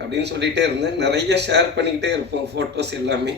அப்படின்னு சொல்லிகிட்டே இருந்தேன். நிறைய ஷேர் பண்ணிக்கிட்டே இருப்போம் ஃபோட்டோஸ் எல்லாமே.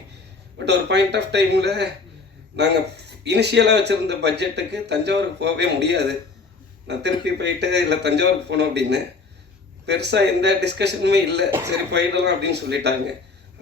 பட் ஒரு பாயிண்ட் ஆஃப் டைமில் நாங்கள் இனிஷியலாக வச்சுருந்த பட்ஜெட்டுக்கு தஞ்சாவூருக்கு போகவே முடியாது. நான் திருப்பி போயிட்டு இல்லை தஞ்சாவூருக்கு போனோம் அப்படின்னு பெருசாக எந்த டிஸ்கஷனுமே இல்லை. சரி போயிடலாம் அப்படின்னு சொல்லிட்டாங்க.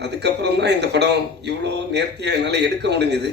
அதுக்கப்புறம் தான் இந்த படம் இவ்வளோ நேர்த்தியாக என்னால் எடுக்க முடிஞ்சுது.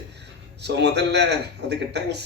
ஸோ முதல்ல அதுக்கு தேங்க்ஸ்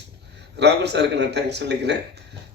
ராகுல் சாருக்கு நான் தேங்க்ஸ் சொல்லிக்கிறேன்.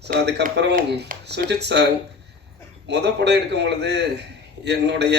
ஸோ அதுக்கப்புறம் சுஜித் சார் படம் எடுக்கும் பொழுது என்னுடைய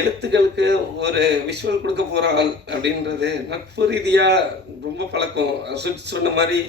எழுத்துக்களுக்கு ஒரு விஷுவல் கொடுக்க போகிற ஆள் அப்படின்றது நட்பு ரீதியாக ரொம்ப பழக்கம். சுஜித் சொன்ன மாதிரி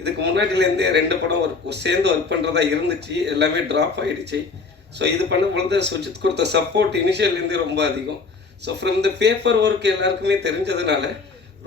இதுக்கு முன்னாடியிலேருந்தே 2 படம் சேர்ந்து ஒர்க் பண்ணுறதா இருந்துச்சு, எல்லாமே ட்ராப் ஆகிடுச்சு. ஸோ இது பண்ணும்பொழுது சுஜித் கொடுத்த சப்போர்ட் இனிஷியல்லேருந்தே ரொம்ப அதிகம். So from the paper work எல்லாருக்குமே தெரிஞ்சதுனால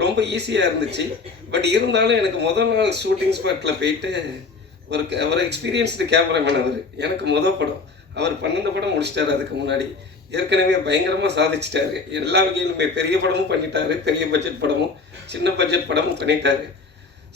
ரொம்ப ஈஸியாக இருந்துச்சு. பட் இருந்தாலும் எனக்கு முதல் நாள் ஷூட்டிங் ஸ்பாட்டில் போயிட்டு ஒரு எக்ஸ்பீரியன்ஸ்டு கேமராமேன் அவர். எனக்கு படம் அவர் 12 படம் முடிச்சிட்டாரு. அதுக்கு முன்னாடி ஏற்கனவே பயங்கரமாக சாதிச்சிட்டாரு. எல்லா வகையிலுமே பெரிய படமும் பண்ணிட்டாரு, பெரிய பட்ஜெட் படமும் சின்ன பட்ஜெட் படமும் பண்ணிட்டாரு.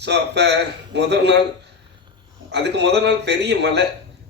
ஸோ அப்போ அதுக்கு முதல் நாள் பெரிய மழை.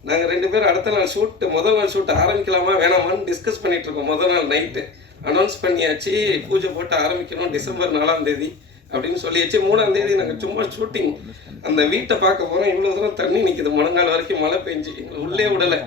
நாங்கள் 2 பேரும் அடுத்த நாள் முதல் நாள் ஷூட் ஆரம்பிக்கலாமா வேணாமான்னு டிஸ்கஸ் பண்ணிகிட்ருக்கோம். முதல் நாள் நைட்டு அனௌன்ஸ் பண்ணியாச்சு, பூஜை போட்டு ஆரம்பிக்கணும் டிசம்பர் 4ஆம் தேதி அப்படின்னு சொல்லியாச்சு. 3ஆம் தேதி நாங்கள் சும்மா ஷூட்டிங் அந்த வீட்டை பார்க்க போகிறோம். இவ்வளோ தூரம் தண்ணி நிற்கிது, முழங்கால் வரைக்கும் மழை பெஞ்சு எங்களை உள்ளே விடலை.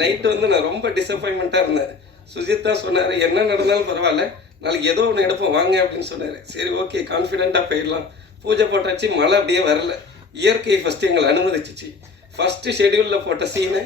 நைட்டு வந்து நான் ரொம்ப டிசப்பாயின்மெண்ட்டாக இருந்தேன். சுஜித் தான் சொன்னார், என்ன நடந்தாலும் பரவாயில்ல, நாளைக்கு ஏதோ ஒன்று எடுப்போம் வாங்க அப்படின்னு சொன்னார். சரி ஓகே கான்ஃபிடெண்ட்டாக போயிடலாம். பூஜை போட்டாச்சு, மழை அப்படியே வரல. இயற்கை ஃபஸ்ட்டு எங்களை அனுமதிச்சிச்சு. ஃபஸ்ட்டு ஷெடியூலில் போட்ட சீனை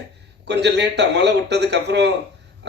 கொஞ்சம் லேட்டாக மழை விட்டதுக்கப்புறம்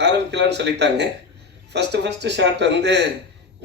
ஆரம்பிக்கலான்னு சொல்லிட்டாங்க. ஃபஸ்ட்டு ஷாட் வந்து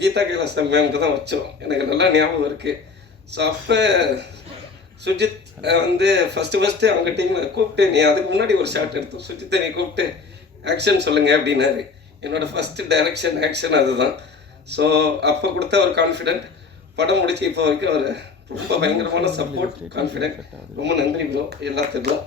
கீதா கைலாசம் மேம்க்கு தான் வச்சோம். எனக்கு நல்லா ஞாபகம் இருக்குது. ஸோ அப்போ சுஜித் வந்து ஃபஸ்ட்டு அவங்க டீமில் கூப்பிட்டு, நீ அதுக்கு முன்னாடி ஒரு ஷாட் எடுத்தோம், சுஜித்தை நீ கூப்பிட்டு ஆக்ஷன் சொல்லுங்கள் அப்படின்னாரு. என்னோடய ஃபஸ்ட்டு டைரக்ஷன் ஆக்ஷன் அதுதான். ஸோ அப்போ கொடுத்த ஒரு கான்ஃபிடென்ட் படம் முடிச்சு இப்போ வரைக்கும் அவர் ரொம்ப பயங்கரமான சப்போர்ட், கான்ஃபிடென்ட். ரொம்ப நன்றி ப்ரோ எல்லாத்துக்கும்.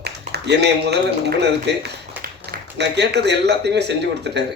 என்னை முதல்ல நம்பினதுக்கு நான் கேட்டது எல்லாத்தையுமே செஞ்சு கொடுத்துட்டாரு.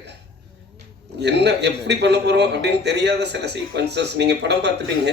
என்ன எப்படி பண்ண போகிறோம் அப்படின்னு தெரியாத சில சீக்வன்சஸ் நீங்கள் படம் பார்த்துட்டீங்க.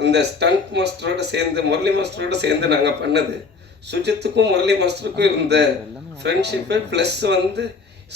அந்த ஸ்டண்ட் மாஸ்டரோடு சேர்ந்து முரளி மாஸ்டரோடு சேர்ந்து நாங்கள் பண்ணது. சுஜித்துக்கும் முரளி மாஸ்டருக்கும் இருந்த ஃப்ரெண்ட்ஷிப்பு ப்ளஸ் வந்து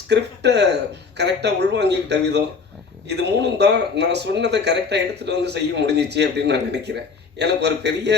ஸ்கிரிப்டை கரெக்டாக உள்வாங்கிக்கிட்ட விதம் இது 3 தான் நான் சொன்னதை கரெக்டாக எடுத்துகிட்டு வந்து செய்ய முடிஞ்சிச்சு அப்படின்னு நான் நினைக்கிறேன். எனக்கு ஒரு பெரிய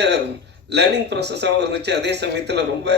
லேர்னிங் ப்ராசஸாகவும் இருந்துச்சு, அதே சமயத்தில் ரொம்ப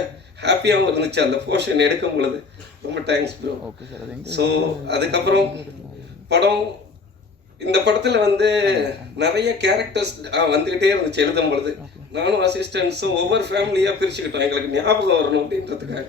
ஹாப்பியாகவும் இருந்துச்சு அந்த போர்ஷன் எடுக்கும் பொழுது. ரொம்ப தேங்க்ஸ் ப்ரோ. ஸோ அதுக்கப்புறம் படம், இந்த படத்தில் வந்து நிறைய கேரக்டர்ஸ் வந்துக்கிட்டே இருந்துச்சு எழுதும் பொழுது. நானும் அசிஸ்டன்ஸும் ஒவ்வொரு ஃபேமிலியாக பிரிச்சுக்கிட்டோம், எங்களுக்கு ஞாபகம் வரணும் அப்படின்றதுக்காக.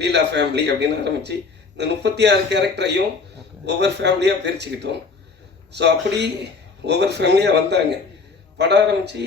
லீலா ஃபேமிலி அப்படின்னு ஆரம்பித்து இந்த 36 கேரக்டரையும் ஒவ்வொரு ஃபேமிலியாக பிரிச்சுக்கிட்டோம். ஸோ அப்படி ஒவ்வொரு ஃபேமிலியாக வந்தாங்க. படம் ஆரம்பித்து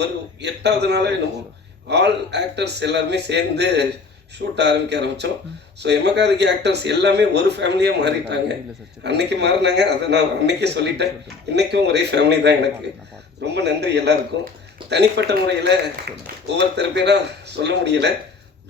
ஒரு 8வது நாள் என்னமோ ஆல் ஆக்டர்ஸ் எல்லாருமே சேர்ந்து ஷூட் ஆரம்பித்தோம். ஸோ எமகாதகி ஆக்டர்ஸ் எல்லாமே ஒரு ஃபேமிலியாக மாறிட்டாங்க. அன்னைக்கு மாறினாங்க, அதை நான் அன்னைக்கே சொல்லிட்டேன். இன்றைக்கும் ஒரே ஃபேமிலி தான் எனக்கு. ரொம்ப நன்றி எல்லாருக்கும். தனிப்பட்ட முறையில் ஒவ்வொருத்தர் பேராக சொல்ல முடியலை,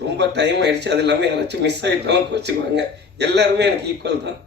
ரொம்ப டைம் ஆகிடுச்சு. அது எல்லாமே யாராச்சும் மிஸ் ஆகிட்டாலும் வச்சுக்குவாங்க. எல்லாருமே எனக்கு ஈக்குவல் தான்.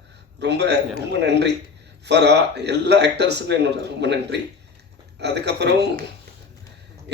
ரொம்ப ரொம்ப நன்றி ஃபார் எல்லா ஆக்டர்ஸுக்கும் என்னோட ரொம்ப நன்றி. அதுக்கப்புறம்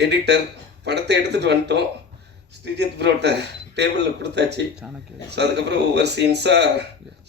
எடிட்டர், படத்தை எடுத்துகிட்டு வந்துட்டோம், ஸ்ரீஜித் ப்ரோட்ட டேபிளில் கொடுத்தாச்சு. ஸோ அதுக்கப்புறம் ஒவ்வொரு சீன்ஸாக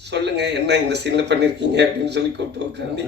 சொல்லுங்கள் என்ன இந்த சீனில் பண்ணியிருக்கீங்க அப்படின்னு சொல்லி கூப்பிட்டு உட்காந்து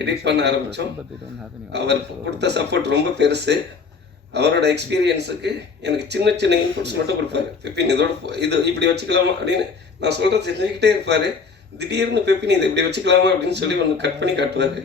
எடிட் பண்ண ஆரம்பித்தோம். அவர் கொடுத்த சப்போர்ட் ரொம்ப பெருசு. அவரோட எக்ஸ்பீரியன்ஸுக்கு எனக்கு சின்ன சின்ன இன்புட்ஸ் மட்டும் கொடுப்பாரு. பெப்பின் இதோட இது இப்படி வச்சுக்கலாமா அப்படின்னு நான் சொல்கிறது செஞ்சுக்கிட்டே இருப்பார். திடீர்னு பெப்பின் இதை இப்படி வச்சுக்கலாமா அப்படின்னு சொல்லி ஒன்று கட் பண்ணி காட்டுவார்.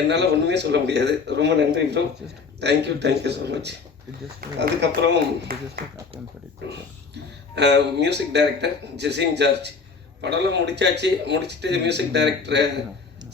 என்னால் ஒன்றுமே சொல்ல முடியாது. ரொம்ப நன்றி ப்ரோ. Thank you so much. அதுக்கப்புறம் மியூசிக் டைரக்டர் ஜெசின் ஜார்ஜ். படம்லாம் முடிச்சுட்டு மியூசிக் டைரக்டரை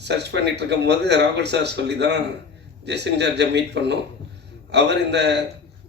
சர்ச் பண்ணிட்டு இருக்கும்போது ராகுல் சார் சொல்லி தான் ஜெசின் ஜார்ஜை மீட் பண்ணோம். அவர் இந்த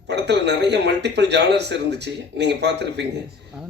படத்தில் நிறைய மல்டிபிள் ஜானர்ஸ் இருந்துச்சு, நீங்கள் பார்த்துருப்பீங்க.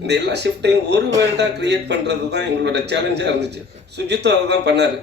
இந்த எல்லா ஷிஃப்டையும் ஒரு வேர்ல்டாக க்ரியேட் பண்ணுறது தான் எங்களோட சேலஞ்சாக இருந்துச்சு. சுஜித்தும் அதை தான் பண்ணார்.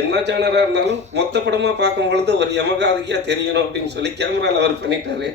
என்ன ஜானராக இருந்தாலும் மொத்த படமாக பார்க்கும் பொழுது ஒரு யமகாதகியாக தெரியணும் அப்படின்னு சொல்லி கேமராவில் அவர் பண்ணிட்டாரு.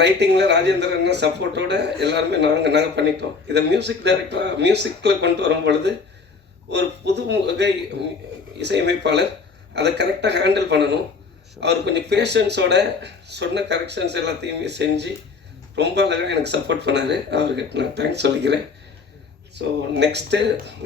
ரைட்டிங்கில் ராஜேந்திரன் சப்போர்ட்டோட எல்லாருமே நாங்கள் பண்ணிட்டோம். இதை மியூசிக் டைரக்டராக மியூசிக்கில் கொண்டு வரும் பொழுது ஒரு புது வகை இசையமைப்பாளர் அதை கரெக்டாக ஹேண்டில் பண்ணணும். அவர் கொஞ்சம் பேஷன்ஸோட சொன்ன கரெக்ஷன்ஸ் எல்லாத்தையுமே செஞ்சு ரொம்ப அழகாக எனக்கு சப்போர்ட் பண்ணார். அவர்கிட்ட நான் தேங்க்ஸ் சொல்லிக்கிறேன். ஸோ நெக்ஸ்ட்டு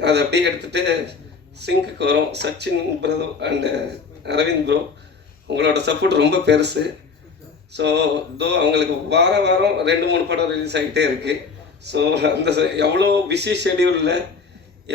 அதை அப்படியே எடுத்துகிட்டு சிங்குக்கு வரும். சச்சின் பிரதோ அண்டு அரவிந்த் ப்ரோ, உங்களோட சப்போர்ட் ரொம்ப பெருசு. ஸோ அவங்களுக்கு வாரம் 2-3 படம் ரிலீஸ் ஆகிட்டே இருக்குது. ஸோ அந்த எவ்வளோ பிஸி ஷெடியூலில்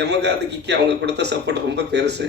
யமகாதகிக்கு அவங்க கொடுத்த சப்போர்ட் ரொம்ப பெருசு.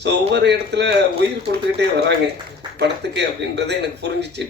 ஸோ ஒவ்வொரு இடத்துல உயிர் கொடுத்துக்கிட்டே வராங்க படத்துக்கு அப்படின்றத எனக்கு புரிஞ்சிச்சு.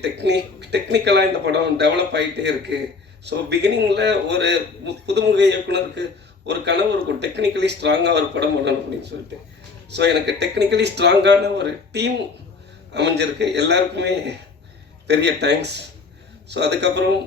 டெக்னிக்கலாக இந்த படம் டெவலப் ஆகிட்டே இருக்குது. ஸோ பிகினிங்கில் ஒரு புதுமுக இயக்குனருக்கு ஒரு கனவு இருக்கும், டெக்னிக்கலி ஸ்ட்ராங்காக ஒரு படம் பண்ணணும் அப்படின்னு சொல்லிட்டு. ஸோ எனக்கு டெக்னிக்கலி ஸ்ட்ராங்கான ஒரு டீம் அமைஞ்சிருக்கு. எல்லாருக்குமே பெரிய தேங்க்ஸ். ஸோ அதுக்கப்புறம்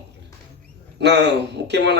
நான் முக்கியமான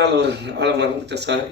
ஆளை மறந்துட்டேன், சாரி.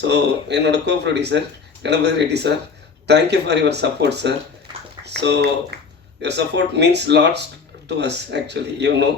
ஸோ என்னோட co producer Ganapathi Reddy sir, thank you for your support, sir. So your support means lots to us actually, you know.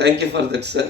Thank you for that, sir.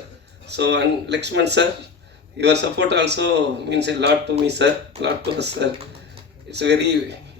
So and Lakshman sir, your support also means a lot to me, sir, lot to us, sir. It's very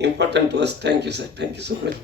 important to us. Thank you, sir. Thank you so much.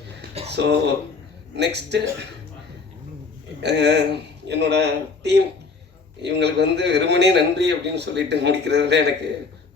So next என்னோட team, இவங்களுக்கு வந்து வெறுமனே நன்றி அப்படின்னு சொல்லிட்டு முடிக்கிறதுல எனக்கு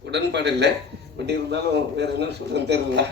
உடன்பாடு இல்லை. பட் இருந்தாலும் வேறு என்ன சொல்கிறேன்னு தெரியல.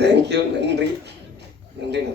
தேங்க்யூ, நன்றி.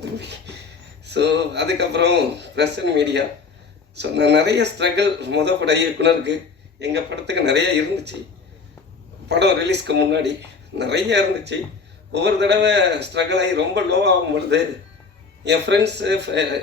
தம்பி. ஸோ அதுக்கப்புறம் ப்ரெஸ் அண்ட் மீடியா. ஸோ நான் நிறைய ஸ்ட்ரகிள் பட இயக்குனருக்கு எங்கள் படத்துக்கு நிறைய இருந்துச்சு. படம் ரிலீஸ்க்கு முன்னாடி நிறைய இருந்துச்சு. ஒவ்வொரு தடவை ஸ்ட்ரகிள் ஆகி ரொம்ப லோ ஆகும் பொழுது என் ஃப்ரெண்ட்ஸு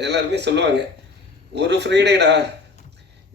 எல்லாருமே சொல்லுவாங்க, ஒரு ஃப்ரைடேடா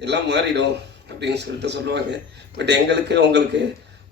எல்லாம் மாறிடும் அப்படின்னு சொல்லிட்டு சொல்லுவாங்க. பட் எங்களுக்கு உங்களுக்கு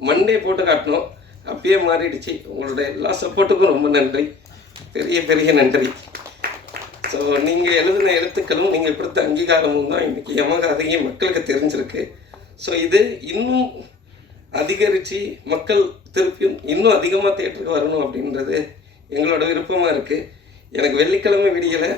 மண்டே போட்டு காட்டணும், அப்பயே மாறிடுச்சு. உங்களோட எல்லா சப்போர்ட்டுக்கும் ரொம்ப நன்றி, பெரிய நன்றி. ஸோ நீங்கள் எழுதின எழுத்துக்களும் நீங்கள் கொடுத்த அங்கீகாரமும் தான் இன்றைக்கி யமகாதகி மக்களுக்கு தெரிஞ்சிருக்கு. ஸோ இது இன்னும் அதிகரித்து மக்கள் திருப்பியும் இன்னும் அதிகமாக தியேட்டருக்கு வரணும் அப்படின்றது எங்களோட விருப்பமாக இருக்குது. எனக்கு வெள்ளிக்கிழமை விடியலை,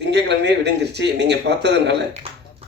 திங்கக்கிழமையே விடிஞ்சிருச்சு. நீங்கள் பார்த்ததுனால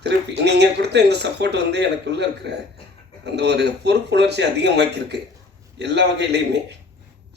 திருப்பி நீங்கள் கொடுத்த இந்த சப்போர்ட் வந்து எனக்குள்ளே இருக்கிற அந்த ஒரு பொறுப்புணர்ச்சி அதிகமாக்கியிருக்கு எல்லா வகையிலையுமே.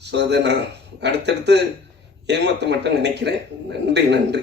ஸோ அதை நான் அடுத்தடுத்து ஏமாற்ற மட்டும் நினைக்கிறேன். நன்றி.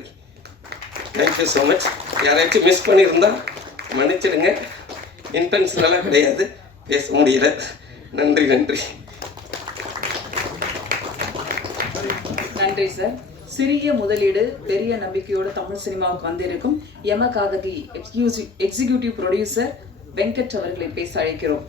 Thank you so much. யாராச்சும் மிஸ் பண்ணியிருந்தால் மன்னிச்சிடுங்க, இன்டென்ஷனலாக கிடையாது, பேச முடியல. நன்றி. நன்றி சார். சிறிய முதலீடு பெரிய நம்பிக்கையோடு தமிழ் சினிமாவுக்கு வந்திருக்கும் யமகாதகி எக்ஸிகியூட்டிவ் ப்ரொடியூசர் வெங்கட் அவர்களை பேச அழைக்கிறோம்.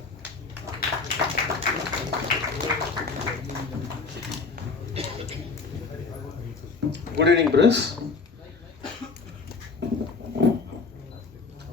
Good evening, press.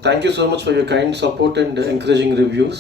Thank you so much for your kind support and encouraging reviews.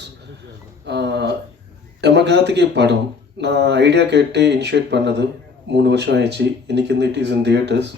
யமகாதகி படம் நான் ஐடியா கேட்டு இனிஷியேட் பண்ணது 3 வருஷம் ஆயிடுச்சு. இன்றைக்கி வந்து இட் இஸ் இன் தியேட்டர்ஸ்.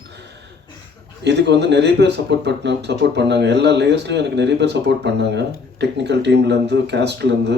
இதுக்கு வந்து நிறைய பேர் சப்போர்ட் பண்ணாங்க. எல்லா லேயர்ஸ்லையும் எனக்கு நிறைய பேர் சப்போர்ட் பண்ணாங்க. டெக்னிக்கல் டீம்லேருந்து, கேஸ்ட்லேருந்து,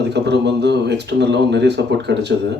அதுக்கப்புறம் வந்து எக்ஸ்டர்னலாகவும் நிறைய சப்போர்ட் கிடச்சிது.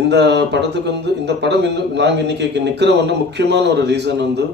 இந்த படத்துக்கு வந்து இந்த படம் இன்னும் நாங்கள் இன்றைக்கி நிற்கிறோம்னா முக்கியமான ஒரு ரீசன் வந்து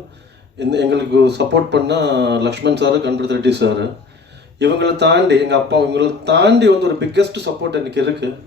எங்களுக்கு சப்போர்ட் பண்ணால் லக்ஷ்மண் சார், கணபதி ரெட்டி சார், இவங்களை தாண்டி எங்கள் அப்பா, இவங்களை தாண்டி வந்து ஒரு பிக்கெஸ்ட் சப்போர்ட் எனக்கு இருக்குது.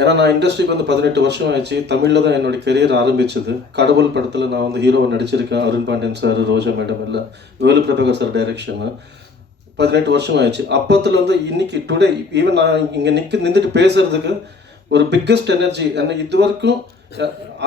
ஏன்னா நான் இண்டஸ்ட்ரிக்கு வந்து 18 வருஷம் ஆயிடுச்சு. தமிழில் தான் என்னுடைய கெரியர் ஆரம்பிச்சது. கடவுள் படத்தில் நான் வந்து ஹீரோவை நடிச்சிருக்கேன். அருண் பாண்டியன் சார், ரோஜா மேடம் இல்லை, வேலு பிரபாகர் சார் டைரக்ஷனு. 18 வருஷம் ஆயிடுச்சு. அப்போத்துல வந்து இன்னைக்கு டுடே ஈவன் நான் இங்கே நின்றுட்டு பேசுகிறதுக்கு ஒரு பிக்கெஸ்ட் எனர்ஜி என்னை இது வரைக்கும்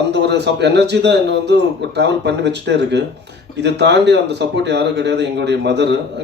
அந்த ஒரு எனர்ஜி தான் என்னை வந்து ட்ராவல் பண்ணி வச்சுட்டே இருக்குது. இதை தாண்டி அந்த சப்போர்ட் யாரும் கிடையாது. எங்களுடைய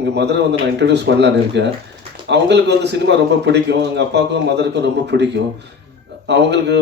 எங்கள் மதரை வந்து நான் இன்ட்ரடியூஸ் பண்ணலான்னு இருக்கேன். அவங்களுக்கு வந்து சினிமா ரொம்ப பிடிக்கும். எங்கள் அப்பாவுக்கும் மதருக்கும் ரொம்ப பிடிக்கும். அவங்களுக்கு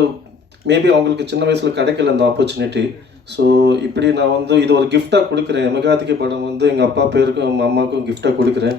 மேபி அவங்களுக்கு சின்ன வயசில் கிடைக்கல அந்த ஆப்பர்ச்சுனிட்டி. ஸோ இப்படி நான் வந்து இது ஒரு கிஃப்டாக கொடுக்குறேன். யமகாதகி படம் வந்து எங்கள் அப்பா பேருக்கும் எங்கள் அம்மாவுக்கும் கிஃப்டாக கொடுக்குறேன்.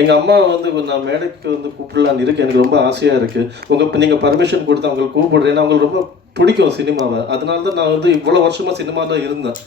எங்கள் அம்மா வந்து நான் மேடைக்கு வந்து கூப்பிடலான்னு இருக்குது. எனக்கு ரொம்ப ஆசையாக இருக்குது. இப்போ நீங்கள் பர்மிஷன் கொடுத்து அவங்களுக்கு கூப்பிடுறேன். ஏன்னா அவங்களுக்கு ரொம்ப பிடிக்கும் சினிமாவை. அதனால தான் நான் வந்து இவ்வளோ வருஷமாக சினிமா தான் இருந்தேன்.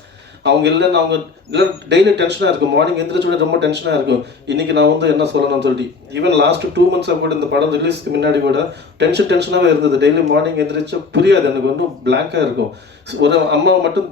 அவங்க இல்லைன்னு அவங்க இல்லை டெய்லி டென்ஷனாக இருக்கும். மார்னிங் எந்திரிச்சோட ரொம்ப டென்ஷனாக இருக்கும். இன்றைக்கி நான் வந்து என்ன சொல்லணும்னு சொல்லிட்டு ஈவன் லாஸ்ட்டு 2 months கூட இந்த படம் ரிலீஸ்க்கு முன்னாடி கூட டென்ஷனாகவே இருந்தது. டெய்லி மார்னிங் எந்திரிச்சா புரியாது, எனக்கு வந்து பிளாங்காக இருக்கும். ஒரு அம்மாவை மட்டும்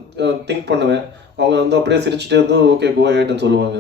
திங்க் பண்ணுவேன். அவங்க வந்து அப்படியே சிரிச்சுட்டே வந்து ஓகே கோ ஆகிட்டுன்னு சொல்லுவாங்க.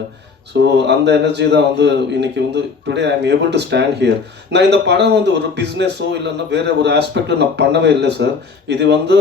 ஸோ அந்த எனர்ஜி தான் வந்து இன்றைக்கி வந்து today I am able to stand here. நான் இந்த படம் வந்து ஒரு பிஸ்னஸோ இல்லைன்னா வேறு ஒரு ஆஸ்பெக்டில் நான் பண்ணவே இல்லை சார். இது வந்து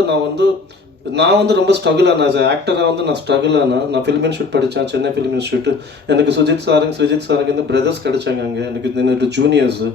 நான் வந்து ரொம்ப ஸ்ட்ரகிள் ஆனேன். ஆஸ் ஆக்டராக வந்து நான் ஸ்ட்ரகிள் ஆனேன். நான் ஃபிலிம் இன்ஸ்டியூட் படித்தேன், சென்னை ஃபிலிம் இன்ஸ்டியூட். எனக்கு சுஜித் சாருங்க இந்த பிரதர்ஸ் கிடைச்சாங்க அங்கே, எனக்கு ஜூனியர்ஸு.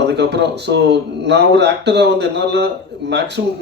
அதுக்கப்புறம் ஸோ நான் ஒரு ஆக்டராக வந்து என்னால் மேக்ஸிமம்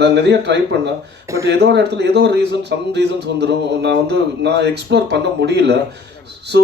நான் நிறைய ட்ரை பண்ணேன். பட் ஏதோ ஒரு இடத்துல ஏதோ ஒரு சம் ரீசன்ஸ் வந்துடும். நான் எக்ஸ்ப்ளோர் பண்ண முடியல. ஸோ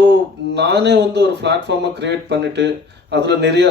நானே வந்து ஒரு பிளாட்ஃபார்மை க்ரியேட் பண்ணிவிட்டு அதில் நிறைய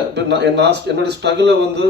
என்னோடய ஸ்ட்ரகிளை வந்து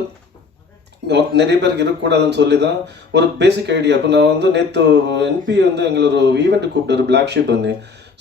நிறைய பேருக்கு இருக்கக்கூடாதுன்னு சொல்லி தான் ஒரு பேசிக் ஐடியா. இப்போ நான் வந்து நேற்று என்பி வந்து எங்களை ஒரு ஈவெண்ட்டு கூப்பிட்டாரு பிளாக் ஷீப் வந்து.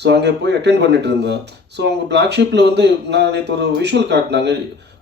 ஸோ அங்கே போய் அட்டென்ட் பண்ணிட்டு இருந்தேன். ஸோ அவங்க பிளாக் ஷீப்பில் வந்து நான் நேற்று ஒரு விஷுவல் காட்டினாங்க.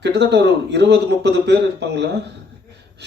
கிட்டத்தட்ட ஒரு 20-30 பேர் இருப்பாங்களா.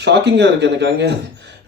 ஷாக்கிங்காக இருக்குது எனக்கு. அங்கே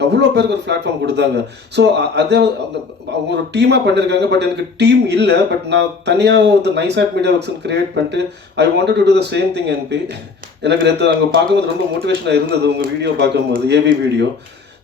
எவ்வளோ பேருக்கு ஒரு பிளாட்ஃபார்ம் கொடுத்தாங்க. ஸோ அதே அவங்க ஒரு டீமாக பண்ணியிருக்காங்க. பட் எனக்கு டீம் இல்லை. பட் நான் தனியாக வந்து நைசாட் மீடியா ஒர்க்ஸ் கிரியேட் பண்ணிட்டு I wanted to do the same thing NP. எனக்கு நேற்று அங்கே பார்க்கும்போது ரொம்ப மோட்டிவேஷனாக இருந்தது உங்கள் வீடியோ பார்க்கும்போது, ஏபி வீடியோ.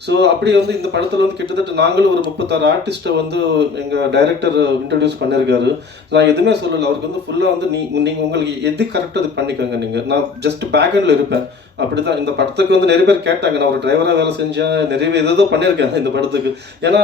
ஸோ அப்படி வந்து இந்த படத்தில் வந்து கிட்டத்தட்ட நாங்களும் ஒரு 36 ஆர்டிஸ்ட்டை வந்து எங்கள் டைரக்டர் இன்ட்ரடியூஸ் பண்ணியிருக்காரு. நான் எதுவுமே சொல்லலை. அவருக்கு வந்து ஃபுல்லாக வந்து நீங்கள் உங்களுக்கு எது கரெக்டாக அது பண்ணிக்கோங்க. நான் ஜஸ்ட் பேக்ஹெண்டில் இருப்பேன். அப்படி தான் இந்த படத்துக்கு வந்து நிறைய பேர் கேட்டாங்க. நான் ஒரு டிரைவராக வேலை செஞ்சேன், நிறைய ஏதோ பண்ணியிருக்கேன் இந்த படத்துக்கு. ஏன்னா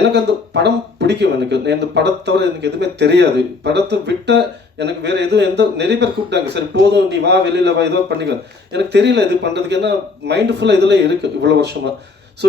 எனக்கு அந்த படம் பிடிக்கும். எனக்கு இந்த படத்தை தவிர எனக்கு எதுவுமே தெரியாது. படத்தை விட்ட எனக்கு வேறு எதுவும் நிறைய பேர் கூப்பிட்டாங்க. சரி போதும், நீ வா வெளியில் வா, ஏதோ பண்ணிக்கலாம். எனக்கு தெரியல இது பண்ணுறதுக்கு. ஏன்னா மைண்டு ஃபுல்லாக இதில் இருக்குது இவ்வளோ வருஷமாக. ஸோ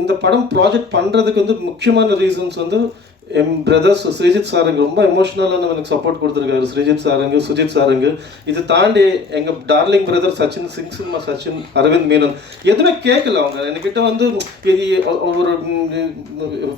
இந்த படம் ப்ராஜெக்ட் பண்ணுறதுக்கு வந்து முக்கியமான ரீசன்ஸ் வந்து என் பிரதர்ஸ் ஸ்ரீஜித் சாருங்க ரொம்ப எமோஷ்னலான எனக்கு சப்போர்ட் கொடுத்துருக்காரு. ஸ்ரீஜித் சாருங்க, சுஜித் சாருங்க. இது தாண்டி எங்கள் darling brother Sachin, cinema Sachin, Aravind Menon எதுவுமே கேட்கல. அவங்க என்கிட்ட வந்து ஒரு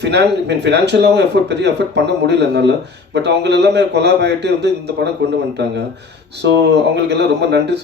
ஃபினான்ஷியலாகவும் பெரிய எஃபர்ட் பண்ண முடியல என்னால். பட் அவங்க எல்லாமே கொலாப் ஆகிட்டு வந்து இந்த படம் கொண்டு வந்துட்டாங்க. ஸோ அவங்களுக்கு எல்லாம் ரொம்ப நன்றி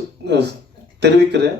தெரிவிக்கிறேன்.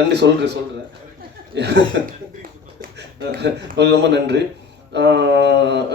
நன்றி சொல்கிறேன். ரொம்ப நன்றி.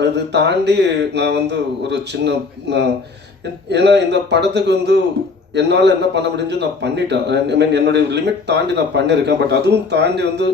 அது தாண்டி நான் வந்து ஒரு ஏன்னா இந்த படத்துக்கு வந்து என்னால் என்ன பண்ண முடிஞ்சு நான் பண்ணிட்டேன். ஐ மீன் என்னுடைய லிமிட் தாண்டி நான் பண்ணியிருக்கேன். பட் அதுவும் தாண்டி வந்து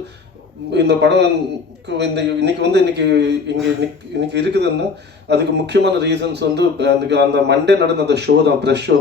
இந்த படம் இன்னைக்கு இருக்குதுன்னா அதுக்கு முக்கியமான ரீசன்ஸ் வந்து அந்த மண்டே நடந்த அந்த ஷோ தான், ப்ரெஸ் ஷோ.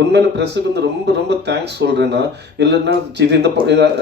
உண்மையில ப்ரெஸ்ஸுக்கு வந்து ரொம்ப ரொம்ப தேங்க்ஸ் சொல்கிறேன்னா. இல்லைன்னா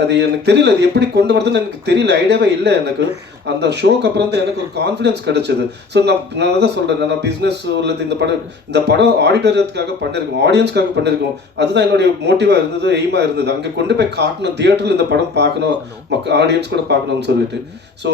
அது எனக்கு தெரியல, அது எப்படி கொண்டு வரதுன்னு எனக்கு தெரியல, ஐடியாவே இல்லை எனக்கு. அந்த ஷோக்கு அப்புறம் தான் எனக்கு ஒரு கான்ஃபிடன்ஸ் கிடைச்சது. ஸோ நான் தான் சொல்கிறேன், நான் பிஸ்னஸ் உள்ளது இந்த படம் ஆடிட்டோரியத்துக்காக பண்ணியிருக்கோம், ஆடியன்ஸ்க்காக பண்ணியிருக்கோம். அதுதான் என்னுடைய மோட்டிவாக இருந்தது, எய்மாக இருந்தது. அங்கே கொண்டு போய் காட்டணும், தியேட்டரில் இந்த படம் பார்க்கணும், ஆடியன்ஸ் கூட பார்க்கணும்னு சொல்லிட்டு. ஸோ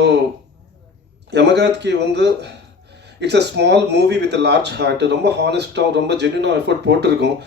யமகாத்கி வந்து it's a small movie with a large heart, ரொம்ப ஹானஸ்ட்டாக ரொம்ப ஜென்யூனாக எஃபோர்ட் போட்டிருக்கோம்.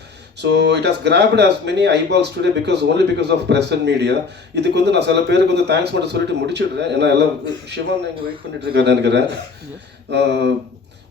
So it has grabbed as many eyeballs today only because of press and media. இதுக்கு வந்து நான் சில பேருக்கு வந்து தேங்க்ஸ் மட்டும் சொல்லிட்டு முடிச்சிடுறேன், ஏன்னா எல்லாம் சிவன் நீங்கள் வெயிட் பண்ணிட்டு இருக்காரு நினைக்கிறேன்.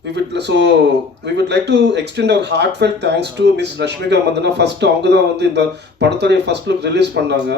we would like to extend our heartfelt thanks to Miss Rashmika Mandana. First அவங்க தான் வந்து இந்த படத்துடைய ஃபர்ஸ்ட் லுக் ரிலீஸ் பண்ணாங்க.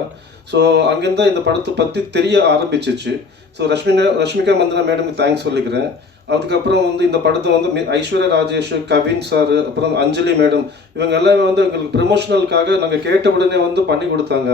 ஸோ அங்கேருந்து இந்த படத்தை பற்றி தெரிய ஆரம்பிச்சிச்சு. ஸோ ரஷ்மிகா மந்தனா மேடமுக்கு தேங்க்ஸ் சொல்லிக்கிறேன். அதுக்கப்புறம் வந்து இந்த படத்தை வந்து ஐஸ்வர்யா ராஜேஷ், கவின் சார், அப்புறம் அஞ்சலி மேடம், இவங்க எல்லாமே வந்து எங்களுக்கு ப்ரமோஷனலுக்காக நாங்கள் கேட்ட உடனே வந்து பண்ணி கொடுத்தாங்க.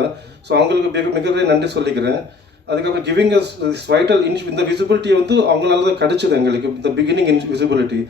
ஸோ அவங்களுக்கு மிகப்பெரிய நன்றி சொல்லிக்கிறேன். அதுக்கப்புறம் கிவிங் அஸ் வைட்டல் இந்த விசிபிலிட்டி வந்து அவங்களால தான் கிடச்சிது எங்களுக்கு, இந்த பிகினிங் விசிபிலிட்டி.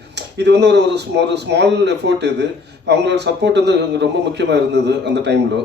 இது வந்து ஒரு ஸ்மால் எஃபோர்ட். இது அவங்களோட சப்போர்ட் வந்து ரொம்ப முக்கியமாக இருந்தது அந்த டைமில்.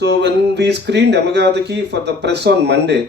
So when we screened Yamagadaki for the press on Monday,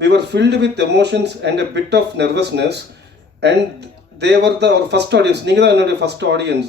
we were filled with emotions and a bit of nervousness, and they were our first audience. நீங்க தான் என்னுடைய first audience.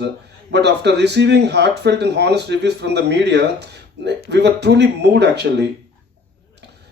But after receiving heartfelt and honest reviews from the media, we were truly moved actually.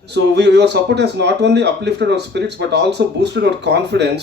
So your support has not only uplifted our spirits but also boosted our confidence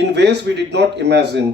in ways we did not imagine.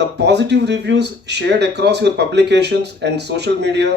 The positive reviews shared across your publications and social media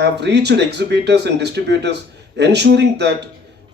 have reached exhibitors and distributors, ensuring that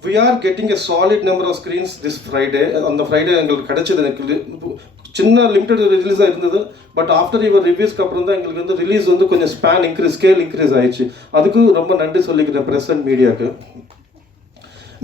we are getting a solid number of screens this Friday. On the Friday எங்களுக்கு கிடைச்சது, எனக்கு சின்ன limited ரிலீஸாக இருந்தது. But after your ரிவ்யூஸ்க்கு அப்புறம் தான் எங்களுக்கு வந்து release வந்து கொஞ்சம் ஸ்கேல் இன்க்ரீஸ் ஆயிடுச்சு. அதுக்கும் ரொம்ப நன்றி சொல்லிக்கிறேன் ப்ரெஸ் அண்ட் மீடியாவுக்கு.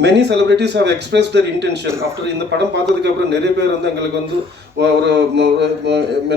Many celebrities have expressed their intention. After இந்த படம் பார்த்ததுக்கு அப்புறம் நிறைய பேர் வந்து எங்களுக்கு வந்து ஒரு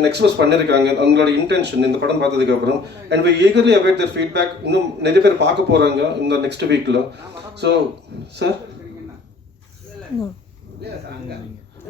எக்ஸ்பிரஸ் பண்ணியிருக்காங்க அவங்களோட இன்டென்ஷன் இந்த படம் பார்த்ததுக்கு அப்புறம். And we eagerly await their feedback. இன்னும் நிறைய பேர் பார்க்க போகிறாங்க இந்த நெக்ஸ்ட் வீக்கில். So sir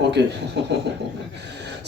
okay.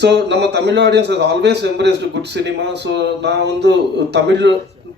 ஸோ நம்ம Tamil audience has always embraced good cinema. So நான் வந்து தமிழ்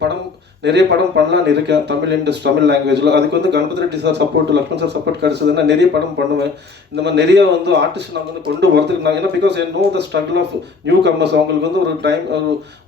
படம் நிறைய படம் பண்ணலான்னு இருக்கேன், தமிழ் இண்டஸ்ட்ரி, தமிழ் லாங்குவேஜில். அதுக்கு வந்து Ganapathi Reddy sir support, Lakshman sir support கிடச்சதுன்னா நிறைய படம் பண்ணுவேன். இந்த மாதிரி நிறைய வந்து ஆர்டிஸ்ட் நாங்கள் வந்து கொண்டு வரதுக்கு நாங்கள் ஏன்னா because I know the struggle of newcomers. அவங்களுக்கு வந்து ஒரு டைம்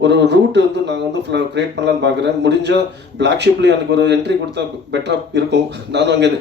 ஒரு ரூட் வந்து நாங்கள் வந்து க்ரியேட் பண்ணலான்னு பார்க்குறேன். முடிஞ்சால் பிளாக் ஷிப்லேயும் எனக்கு ஒரு என்ட்ரி கொடுத்தா பெட்டராக இருக்கும். நானும் அங்கே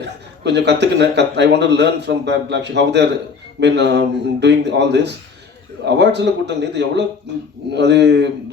கொஞ்சம் கற்றுக்கினேன். I want to learn from Black Sheep how they're been doing all this. அவார்ட்ஸில் கூப்பிட்டாங்க நேற்று, எவ்வளோ அது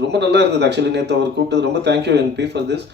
ரொம்ப நல்லா இருந்தது ஆக்சுவலி. நேற்று அவர் கூப்பிட்டது ரொம்ப thank you NP for this.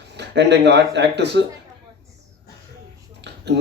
And எங்கள் actors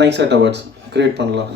nice add awards create பண்ணலாம்.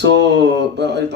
ஸோ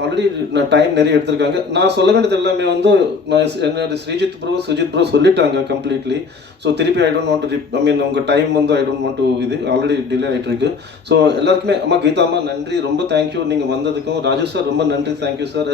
ஆல்ரெடி நான் டைம் நிறைய எடுத்திருக்காங்க. நான் சொல்ல வேண்டியது எல்லாமே வந்து நான் என்னோட சுஜித் ப்ரோ சொல்லிட்டாங்க கம்ப்ளீட்லி. ஸோ திருப்பி I don't want to I mean உங்கள் டைம் வந்து ஐ டோன்ட் வாண்ட் டு இது ஆல்ரெடி டிலே ஆகிட்டு இருக்கு. ஸோ எல்லாருக்குமே அம்மா கீதா அம்மா நன்றி, ரொம்ப தேங்க்யூ நீங்கள் வந்ததுக்கும். ராஜு சார் ரொம்ப நன்றி, தேங்க்யூ சார்.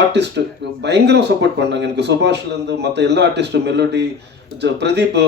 ஆர்டிஸ்ட்டு பயங்கரம் சப்போர்ட் பண்ணாங்க எனக்கு, சுபாஷ்லேருந்து மற்ற எல்லா ஆர்டிஸ்ட்டும், மெலோடி, பிரதீப்,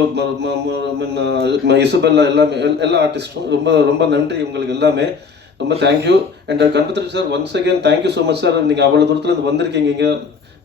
இசபெல்லா, எல்லா ஆர்டிஸ்ட்டும் ரொம்ப ரொம்ப நன்றி உங்களுக்கு எல்லாமே. ரொம்ப thank you. And Ganapathi sir once again thank you so much sir. நீங்கள் அவ்வளோ தூரத்தில் வந்திருக்கீங்க,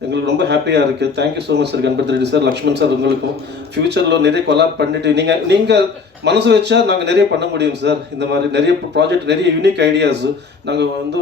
எங்களுக்கு ரொம்ப ஹாப்பியாக இருக்குது. Thank you so much sir Ganapathi Reddy sir, Lakshman sir. உங்களுக்கும் ஃப்யூச்சரில் நிறைய கொலாப் பண்ணிவிட்டு நீங்கள் மனசு வச்சா நாங்கள் நிறைய பண்ண முடியும் சார். இந்த மாதிரி நிறைய ப்ராஜெக்ட், நிறைய யூனிக் ஐடியாஸ் நாங்கள் வந்து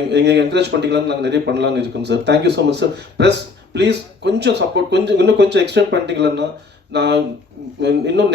நீங்கள் என்கரேஜ் பண்ணிக்கலான்னு நாங்கள் நிறைய பண்ணலான்னு இருக்கோம் sir. Thank you so much sir. Plus please கொஞ்சம் சப்போர்ட் இன்னும் கொஞ்சம் எக்ஸ்டெண்ட் பண்ணிட்டீங்களன்னா நான் இன்னும்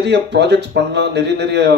நிறைய ப்ராஜெக்ட்ஸ் பண்ணலாம், நிறைய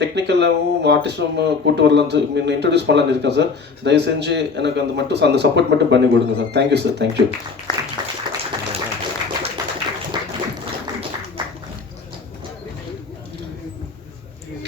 டெக்னிக்கலாகவும் ஆர்டிஸ்டும் கூட்டு வரலான்னு இன்ட்ரடியூஸ் பண்ணலான்னு இருக்கேன் சார். தயவு செஞ்சு எனக்கு அந்த சப்போர்ட் மட்டும் பண்ணி கொடுங்க sir. Thank you sir. Thank you.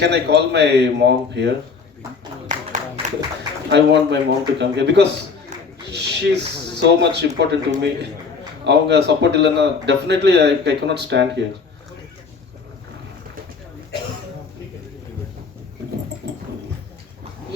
Can I call my mom here? I want my mom to come here because she's so much important to me. அவங்க சப்போர்ட் இல்லைன்னா definitely I cannot stand here.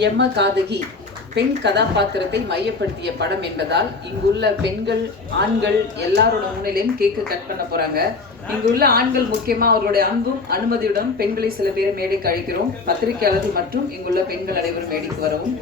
யமகாதகி பெண் கதாபாத்திரத்தை மையப்படுத்திய படம் என்பதால் இங்குள்ள பெண்கள், ஆண்கள் எல்லாரோட முன்னிலையும் கேக்கு கட் பண்ண போறாங்க. இங்குள்ள ஆண்கள் முக்கியமா அவர்களுடைய அன்பும் அனுமதியுடன் பெண்களை சில பேரை மேடைக்கு அழைக்கிறோம். பத்திரிகையாளர்கள் மற்றும் இங்குள்ள பெண்கள் அனைவரும் மேடைக்கு வரவும்.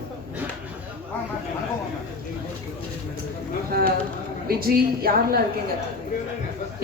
விஜி யாரெல்லாம் இருக்கீங்க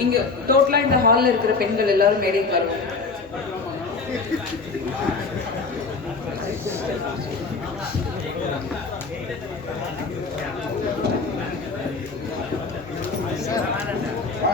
இங்க? டோட்டலா இந்த ஹால்ல இருக்கிற பெண்கள் எல்லாரும் மேடைக்கு வரவும்.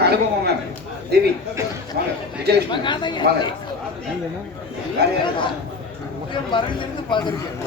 அனுபவம் மேம். தேவி வாங்க, விஜயலட்சுமி வாங்க. மறைஞ்சிருந்து பார்த்துருக்கேன்.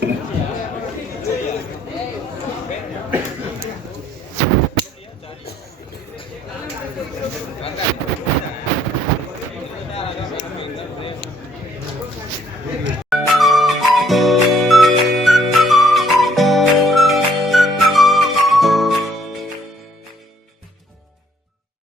Thank you.